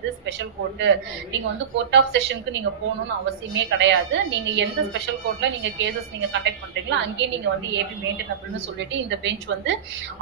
this special court. நீங்க வந்து கோர்ட் ஆஃப் செஷனுக்கு நீங்க போகணும்னு அவசியமே கிடையாது. நீங்க எந்த ஸ்பெஷல் கோர்ட்ல நீங்க கேசஸ் நீங்க கண்டக்ட் பண்றீங்களோ அங்கேயே நீங்க வந்து ஏபி மெயின்டெனபிள்னு சொல்லிட்டு இந்த பெஞ்ச் வந்து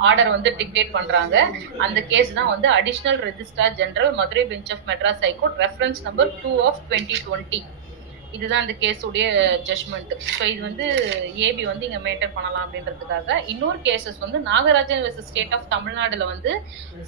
ஆர்டர் வந்து டிக்டேட் பண்றாங்க. அந்த கேஸ் தான் வந்து additional registrar general Madurai bench of Madras high court reference number 2/2020. இதுதான் இந்த கேஸ் உடைய ஜட்மெண்ட். ஸோ இது வந்து ஏபி வந்து இங்க மெயின்டைன் பண்ணலாம் அப்படின்றதுக்காக. இன்னொரு கேசஸ் வந்து நாகராஜன் வெர்சஸ் ஸ்டேட் ஆஃப் தமிழ்நாடுல வந்து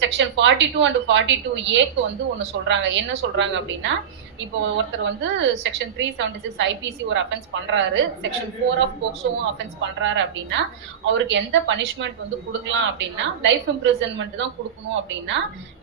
செக்ஷன் 42 and 42A வந்து ஒன்னு சொல்றாங்க. என்ன சொல்றாங்க அப்படின்னா இப்போ ஒருத்தர் வந்து செக்ஷன் 376 IPC ஒரு அஃபென்ஸ் பண்றாரு, செக்ஷன் 4 ஆஃப் போக்சோவும் அஃபென்ஸ் பண்றாரு அப்படின்னா அவருக்கு எந்த பனிஷ்மெண்ட் வந்து கொடுக்கலாம் அப்படின்னா லைஃப் இம்ப்ரிசன்மெண்ட் தான் கொடுக்கணும். அப்படின்னா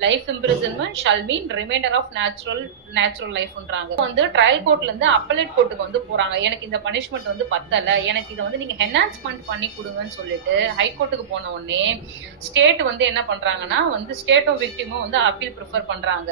life imprisonment shall mean remainder of natural லைஃப்ன்றாங்க. வந்து ட்ரையல் கோர்ட்ல இருந்து அப்பலேட் கோர்ட்டுக்கு வந்து போறாங்க. எனக்கு இந்த பனிஷ்மெண்ட் வந்து பத்தல, எனக்கு இதை வந்து நீங்க என்ஹான்ஸ்மெண்ட் பண்ணி கொடுங்கன்னு சொல்லிட்டு ஹைகோர்ட்டுக்கு போன உடனே ஸ்டேட் வந்து என்ன பண்றாங்கன்னா வந்து ஸ்டேட்டும் விக்டிமும் வந்து அப்பீல் ப்ரிஃபர் பண்றாங்க.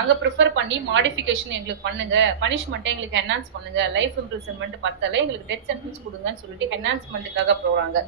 அங்க ப்ரிஃபர் பண்ணி மாடிஃபிகேஷன் எங்களுக்கு பண்ணுங்க, பனிஷ்மெண்ட் எங்களுக்கு என்ஹான்ஸ் பண்ணுங்க, லைஃப் இம்ப்ரிசன்மெண்ட் பத்தல, எங்களுக்கு டெத் சென்டென்ஸ் கொடுங்கன்னு சொல்லிட்டு என்ஹான்ஸ்மெண்ட்டுக்காக போறாங்க.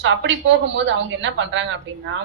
ஸோ அப்படி போகும்போது அவங்க என்ன பண்றாங்க அப்படின்னா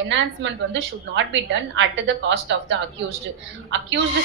enhancement வந்து should not be done at the cost of the accused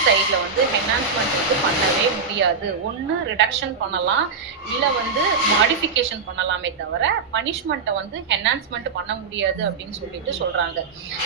சைட்ல வந்து enhancement வந்து பண்ணவே முடியாது. ஒன்னு ரிடக்ஷன் பண்ணலாம், இல்ல வந்து மாடிஃபிகேஷன் பண்ணலாமே தவிர பனிஷ்மெண்ட்டை வந்து enhancement பண்ண முடியாது அப்படின்னு சொல்லிட்டு சொல்றாங்க.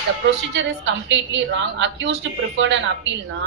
The procedure is completely wrong. Accused preferred an appeal na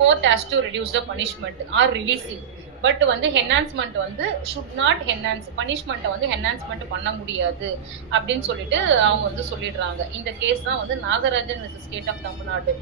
court has to reduce the punishment or release him. But வந்து என்ஹான்ஸ்மெண்ட் வந்து ஷுட் நாட் என்ஹான்ஸ், பனிஷ்மெண்ட்டை வந்து என்ஹான்ஸ்மெண்ட் பண்ண முடியாது அப்படின்னு சொல்லிட்டு அவங்க வந்து சொல்லிடுறாங்க. இந்த கேஸ் தான் வந்து Nagarajan versus state of Tamil Nadu.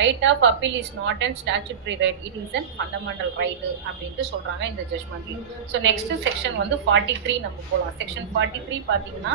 Right of appeal is not and statutory right, it is and fundamental right அப்படின்ட்டு சொல்றாங்க இந்த ஜட்மெண்ட்ல. ஸோ நெக்ஸ்ட் செக்ஷன் வந்து 43 நம்ம போகலாம். செக்ஷன் 43 பார்த்தீங்கன்னா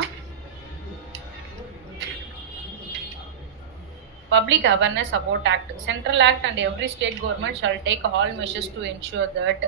Public Awareness About Act. Central Act and every state government shall take all measures to ensure that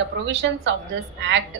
the provisions of this Act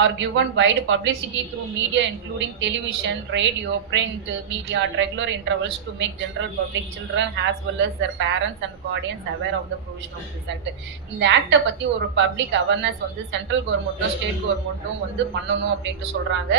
are given wide publicity through media including television, radio, print media at regular intervals to make general public, children as well as their parents and guardians aware of the provision of this act. இந்த ஆக்டை பத்தி ஒரு public awareness வந்து central கவர்மெண்ட்டும் state கவர்மெண்ட்டும் வந்து பண்ணணும் அப்படின்ட்டு சொல்றாங்க.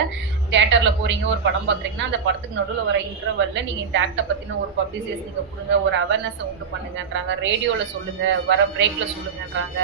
தியேட்டர்ல போறீங்க, ஒரு படம் பாக்குறீங்கன்னா அந்த படத்துக்கு நடுவில் வர இன்டர்வல்ல நீங்க இந்த ஆக்டை பத்தின ஒரு பப்ளிசிட்டி நீங்க கொடுங்க, ஒரு அவேர்னஸ் உண்டு பண்ணுங்கன்றாங்க. ரேடியோல சொல்லுங்க, வர பிரேக்ல சொல்லுங்கன்றாங்க.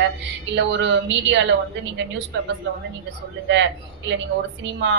இல்ல ஒரு மீடியால வந்து நீங்க நியூஸ் பேப்பர்ஸ்ல வந்து நீங்க சொல்லுங்க, இல்ல நீங்க ஒரு சினிமா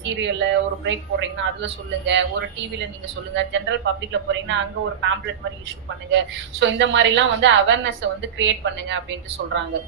சீரியல்ல ஒரு பிரேக் போடுறீங்கன்னா அதுல சொல்லுங்க, ஒரு டிவில நீங்க சொல்லுங்க, ஜெனரல் பப்ளிக்ல போறீங்கன்னா அங்க ஒரு பேம்ப்ளெட் மாதிரி இஷ்யூ பண்ணுங்க. ஸோ இந்த மாதிரிலாம் வந்து அவேர்னஸ் வந்து கிரியேட் பண்ணுங்க அப்படின்ட்டு சொல்றாங்க.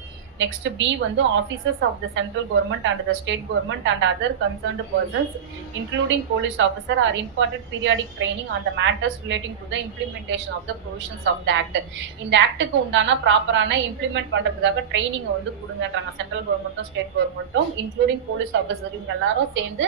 Next B வந்து officers of the central government and the state government and other concerned persons including police officer are imparted periodic training on the matters relating to the implementation of the provisions of the act. இந்த ஆக்டுக்கு உண்டான ப்ராப்பரான implement பண்றதுக்காக training வந்து கொடுங்கன்றாங்க central கவர்மெண்ட்டும் state கவர்மெண்ட்டும் including police officer இவங்க எல்லாரும் சேர்ந்து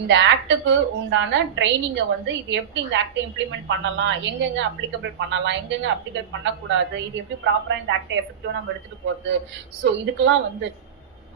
இந்த ஆக்டுக்கு உண்டான ட்ரைனிங்கை வந்து இது எப்படி இந்த ஆக்டை இம்ப்ளிமெண்ட் பண்ணலாம், எங்கெங்க அப்ளிகபிள் பண்ணலாம், எங்கெங்க அப்ளிகபிள் பண்ணக்கூடாது, இது எப்படி ப்ராப்பரா இந்த ஆக்டை எஃபெக்டிவா நம்ம எடுத்துட்டு போகுது, ஸோ இதுக்கெல்லாம் வந்து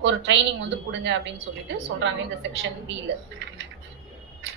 ஒரு ட்ரைனிங் வந்து கொடுங்க அப்படின்னு சொல்லிட்டு சொல்றாங்க இந்த செக்ஷன் பில.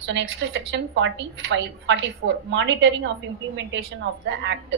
So next section 44 monitoring of implementation of the act.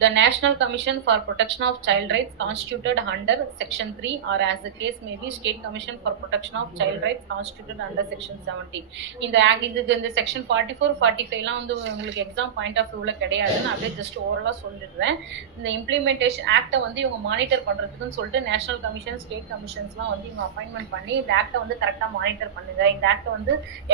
The National Commission for Protection of Child Rights constituted under Section 3 or as the case may be State Commission for Protection of Child Rights constituted under Section 17. இந்த section 44 45லாம் வந்து உங்களுக்கு exam point of வியூவில் கிடையாது. நான் அப்படியே just ஓவரலாக சொல்லிடுறேன். இந்த implementation ஆக்டை வந்து இவங்க மானிட்டர் பண்ணுறதுக்குன்னு சொல்லிட்டு நேஷனல் கமிஷன் ஸ்டேட் கமிஷன்ஸ்லாம் வந்து இவங்க அப்பாயின்மெண்ட் பண்ணி இந்த ஆக்டை வந்து கரெக்டாக மானிட்டர் பண்ணுங்க. இந்த ஆக்டை வந்து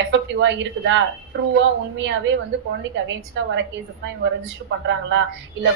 எஃபெக்டிவாக இருக்குதா, ட்ரூவாக உண்மையாகவே வந்து குழந்தைக்கு அகேன்ஸ்டாக வர கேசஸ்லாம் இவங்க ரெஜிஸ்டர் பண்ணுறாங்களா, இல்லை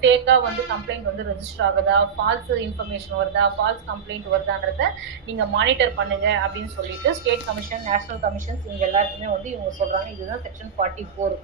ஃபேக்காக வந்து கம்ப்ளைண்ட் வந்து ரெஜிஸ்டர் ஆகுதா, ஃபால்ஸ் இன்ஃபர்மேஷன் வருதா, ஃபால்ஸ் கம்ப்ளைண்ட் வருதான்றத நீங்கள் மானிட்டர் பண்ணுங்க அப்படின்னு சொல்லிட்டு ஸ்டேட் கமிஷன் நேஷனல் கமிஷன்ஸ் இவங்க எல்லாருக்குமே வந்து இவங்க சொல்கிறாங்க. இதுதான் செக்ஷன் 44.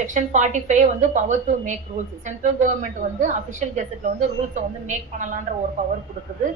செக்ஷன் 45 வந்து power to make rules. Central government வந்து அஃபிஷியல் கெசட்ல வந்து ரூல்ஸை வந்து மேக் பண்ணலான்ற ஒரு பவர் கொடுக்குது.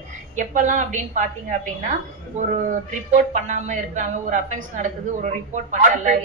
எப்பெல்லாம் அப்படின்னு பார்த்தீங்க அப்படின்னா, ஒரு ரிப்போர்ட் பண்ணாமல் இருக்கிறாங்க, ஒரு அஃபென்ஸ் நடக்குது, ஒரு ரிப்போர்ட் பண்ணல.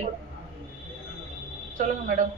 சொல்லுங்க மேடம்.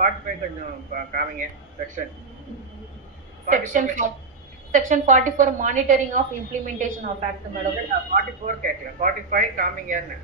45 கொஞ்சம் காமிங்க. Section 44 monitoring of implementation of act madam. 44 கேட்கல, 45 காமிங்கன்னு.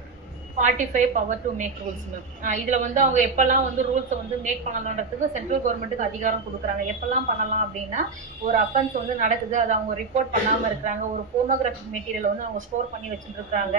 45 power to make rules ma'am. இதில் வந்து அவங்க எப்பெல்லாம் வந்து ரூல்ஸை வந்து மேக் பண்ணலான்றதுக்கு சென்ட்ரல் கவர்மெண்ட்டுக்கு அதிகாரம் கொடுக்குறாங்க. எப்பெல்லாம் பண்ணலாம் அப்படின்னா, ஒரு அஃபென்ஸ் வந்து நடக்குது, அதை அவங்க ரிப்போர்ட் பண்ணாமல் இருக்கிறாங்க, ஒரு போர்னோகிராஃபிக் மெட்டீரியல் வந்து அவங்க ஸ்டோர் பண்ணி வச்சுட்டு இருக்காங்க,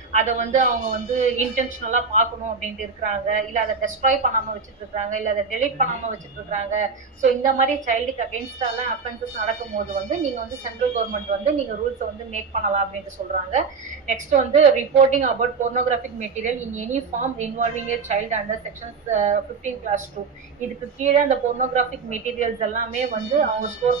அதை வந்து அவங்க வந்து இன்டென்ஷனலாக பார்க்கணும் அப்படின்ட்டு இருக்கிறாங்க, இல்லை அதை டெஸ்ட்ராய் பண்ணாமல் வச்சுட்டு இருக்காங்க, இல்லை அதை டெலிட் பண்ணாமல் வச்சுட்டு இருக்காங்க. ஸோ இந்த மாதிரி சைல்டுக்கு அகேன்ஸ்டாலாம் அஃபென்சஸ் நடக்கும் போது வந்து நீங்கள் வந்து சென்ட்ரல் கவர்மெண்ட் வந்து நீங்கள் ரூல்ஸை வந்து மேக் பண்ணலாம் அப்படின்ட்டு சொல்கிறாங்க. நெக்ஸ்ட் வந்து reporting about pornographic material in any form involving a child under sections 15 class 2. இதுக்கு கீழே அந்த போர்னோகிராஃபிக் மெட்டீரியல்ஸ் எல்லாமே வந்து அவங்க ஸ்டோர்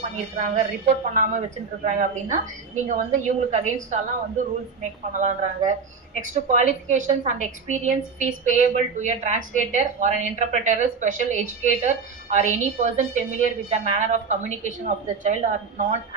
பண்ணியிருக்கிறாங்க, ரிப்போர்ட் பண்ணாமல் வச்சுட்டு இருக்காங்க அப்படின்னா நீங்கள் வந்து இவங்களுக்கு அகேன்ஸ்டாலாம் வந்து ரூல்ஸ் மேக் பண்ணலான்றாங்க. Next, qualifications and experience fees payable to a translator or an interpreter, special educator or any person familiar with the manner of communication of the child or not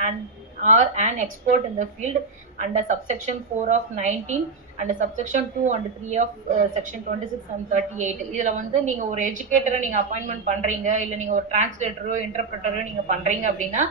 or an expert in the field under subsection 4 of 19 and subsection 2 and 3 of section 26 and 38. இதுல வந்து நீங்க ஒரு எஜுகேட்டரை நீங்க appointment பண்றீங்க, இல்ல நீங்க ஒரு டிரான்ஸ்லேட்டரோ இன்டர்பிரட்டரோ நீங்க பண்றீங்க அப்படின்னா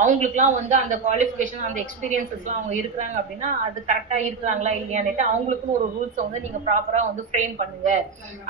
அவங்களுக்குலாம் வந்து அந்த குவாலிஃபிகேஷன் அந்த எக்ஸ்பீரியன்ஸஸ்லாம் அவங்க இருக்கிறாங்க அப்படின்னா அது கரெக்டா இருக்கிறாங்களா இல்லையான்னுட்டு அவங்களுக்குன்னு ஒரு ரூல்ஸை வந்து நீங்க ப்ராப்பரா வந்து ஃப்ரேம் பண்ணுங்க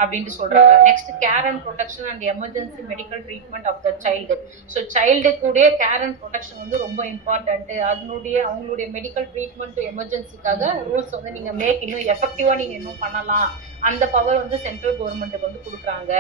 அப்படின்ட்டு சொல்றாங்க. Next, care and protection and emergency medical treatment of the child. So சைல்டுக்குடைய கேர் அண்ட் ப்ரொடெக்ஷன் வந்து ரொம்ப இம்பார்ட்டன்ட். அவங்களுடைய மெடிக்கல் ட்ரீட்மெண்ட் எமர்ஜென்சிக்காக ரூல்ஸ் வந்து நீங்க மேக் இன்னும் எஃபெக்டிவா நீங்க இன்னும் பண்ணலாம், அந்த பவர் வந்து சென்ட்ரல் கவர்மெண்ட்டுக்கு வந்து கொடுக்குறாங்க.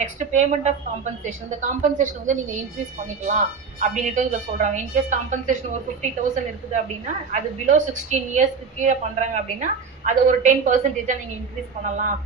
Next, payment of compensation. இந்த காம்பன்சேஷன் வந்து நீங்க இன்க்ரீஸ் பண்ணிக்கலாம் அப்படின்ட்டு இதில் சொல்றாங்க. இன்கேஸ் காம்பன்சேஷன் ஒரு 50,000 இருக்குது அப்படின்னா அது பிலோ 16 இயர்ஸ்க்கு கீழே பண்றாங்க அப்படின்னா அதை ஒரு 10% நீங்க இன்க்ரீஸ் பண்ணலாம்.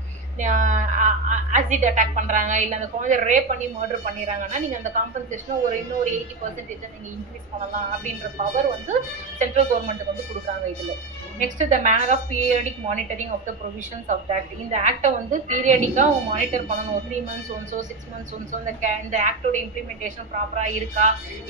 ஆசிட் அட்டாக் பண்றாங்க, இல்ல அந்த குழந்தை ரேப் பண்ணி மர்டர் பண்ணிடுறாங்கன்னா நீங்க அந்த காம்பன்சேஷனை இன்னொரு 80% நீங்க இன்க்ரீஸ் பண்ணலாம் அப்படின்ற பவர் வந்து சென்ட்ரல் கவர்மெண்ட்டுக்கு வந்து கொடுக்குறாங்க இதுல. Next, the manner of periodic monitoring of the provisions of the act. இந்த ஆக்டை வந்து பீரியடிக்கா அவங்க மானிட்டர் பண்ணணும். 3 months ஒன்ஸோ 6 months ஒன்ஸோ இந்த ஆக்டோட இம்ப்ளிமெண்டேஷன் ப்ராப்பரா இருக்கா,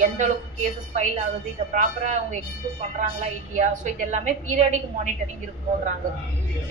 எந்த அளவுக்கு கேசஸ் ஃபைல் ஆகுது, இதை ப்ராப்பரா அவங்க எக்ஸிக்யூட் பண்றாங்களா இல்லையா, ஸோ இது எல்லாமே பீரியடிக் மானிட்டரிங் இருக்கணும்ன்றாங்க.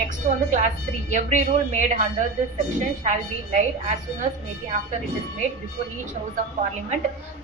நெக்ஸ்ட் வந்து clause 3, every rule made under this section shall be laid as soon as may be after it is made before each house of parliament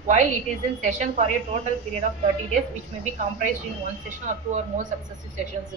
while it is in session for a total period of 30 days which may be comprised in one session or 2 or more successive sessions.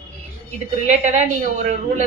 இதுக்கு ரிலேட்டடா நீங்க ஒரு ரூலை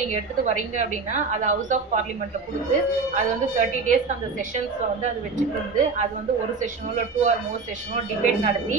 நீங்க எடுத்துட்டு வரீங்க அப்படின்னா அது ஹவுஸ் ஆஃப் பார்லிமெண்ட்ல கொடுத்து அது வந்து 30 days அந்த செஷன்ஸ்ல வந்து அது வச்சுட்டு வந்து அது வந்து ஒரு செஷனோ இல்லை 2 or more செஷனோ டிபேட் நடத்தி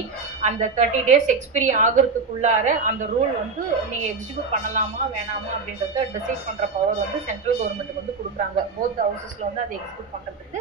அந்த 30 days எக்ஸ்பீரி ஆகிறதுக்குள்ளார அந்த ரூல் வந்து நீங்க எக்ஸிக்யூட் பண்ணலாமா வேணாமா அப்படின்றத டிசைட் பண்ற பவர் வந்து சென்ட்ரல் கவர்மெண்ட்டுக்கு வந்து கொடுக்குறாங்க. போத் ஹவுசஸ்ல வந்து அதை எக்ஸிக்யூட் பண்றதுக்கு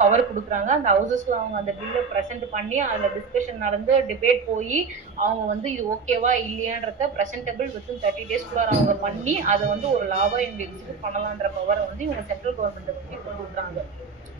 பவர் கொடுக்குறாங்க. அந்த ஹவுசஸ்ல அவங்க அந்த பில்லை ப்ரெசென்ட் பண்ணி அதுல டிஸ்கஷன் நடந்து டிபேட் போய் அவங்க வந்து இது ஓகேவா இல்லையான்றத ப்ரெசென்டபிள் வித்தின் 30 days அவங்க பண்ணி அதை வந்து ஒரு லாவா இவங்க எக்ஸிக்யூட் பண்ணலான்ற பவரை வந்து இவங்க சென்ட்ரல் கவர்மெண்ட்டுக்கு வந்து கொடுக்குறாங்க.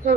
ஸோ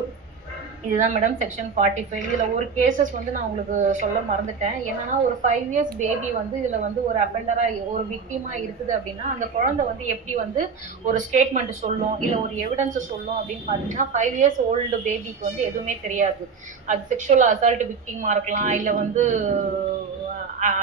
இதுதான் மேடம் செக்ஷன் 45. இதுல ஒரு கேசஸ் வந்து நான் உங்களுக்கு சொல்ல மறந்துட்டேன். என்னன்னா ஒரு 5 years பேபி வந்து இதுல வந்து ஒரு அஃபெண்டரா ஒரு விக்டிமா இருக்குது அப்படின்னா அந்த குழந்தை வந்து எப்படி வந்து ஒரு ஸ்டேட்மெண்ட் சொல்லும் இல்ல ஒரு எவிடன்ஸ் சொல்லும் அப்படின்னு பாத்தீங்கன்னா 5 years ஓல்டு பேபிக்கு வந்து எதுவுமே தெரியாது. அது செக்ஷுவல் அசால்ட் விக்டிமா இருக்கலாம், இல்ல வந்து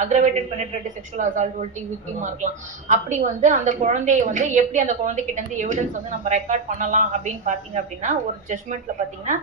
அக்ரவேட்டட் பெனிட்ரேட்டிவ் செக்ஷுவல் அசால்ட் விக்டிமா இருக்கலாம். அப்படி வந்து அந்த குழந்தைய வந்து எப்படி அந்த குழந்தைகிட்ட இருந்து எவிடன்ஸ் வந்து நம்ம ரெக்கார்ட் பண்ணலாம் அப்படின்னு பாத்தீங்க அப்படின்னா ஒரு ஜட்மெண்ட்ல பாத்தீங்கன்னா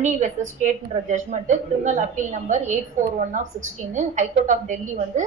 ஹன்னி வெர்சஸ் ஸ்டேட்ன்ற judgment criminal appeal number 841/16 high court of Delhi வந்து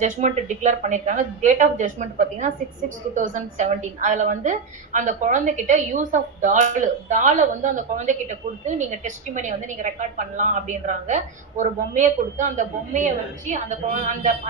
ஜட்மெண்ட் டிக்ளேர் பண்ணியிருக்காங்க. டேட் ஆஃப் ஜட்மெண்ட் பார்த்தீங்கன்னா 6/6/2017. அதில் வந்து அந்த குழந்தைகிட்ட யூஸ் ஆஃப் டாலை வந்து அந்த குழந்தைகிட்ட கொடுத்து நீங்கள் டெஸ்டிமனி வந்து நீங்கள் ரெக்கார்ட் பண்ணலாம் அப்படின்றாங்க. ஒரு பொம்மையை கொடுத்து அந்த பொம்மையை வச்சு அந்த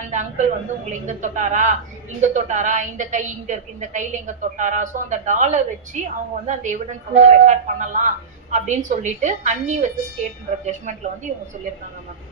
அந்த அங்கிள் வந்து உங்களை இங்கே தொட்டாரா, இந்த கை இங்கே இருக்கு, இந்த கையில் இங்கே தொட்டாரா, ஸோ அந்த டாலை வச்சு அவங்க வந்து அந்த எவிடன்ஸ் வந்து ரெக்கார்ட் பண்ணலாம் அப்படின்னு சொல்லிட்டு ஹன்னி வெர்சஸ் ஸ்டேட்ன்ற ஜட்மெண்ட்ல வந்து இவங்க சொல்லியிருக்காங்க மேம்.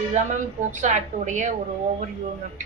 இதுதான் மேம் போக்சோ ஆக்டோடைய ஒரு ஓவர்வியூ மேம்.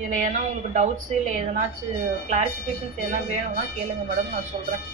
இதில் ஏன்னா உங்களுக்கு டவுட்ஸ் இல்லை எதனாச்சும் கிளாரிஃபிகேஷன்ஸ் எதனா வேணும்னா கேளுங்க மேடம், நான் சொல்கிறேன்.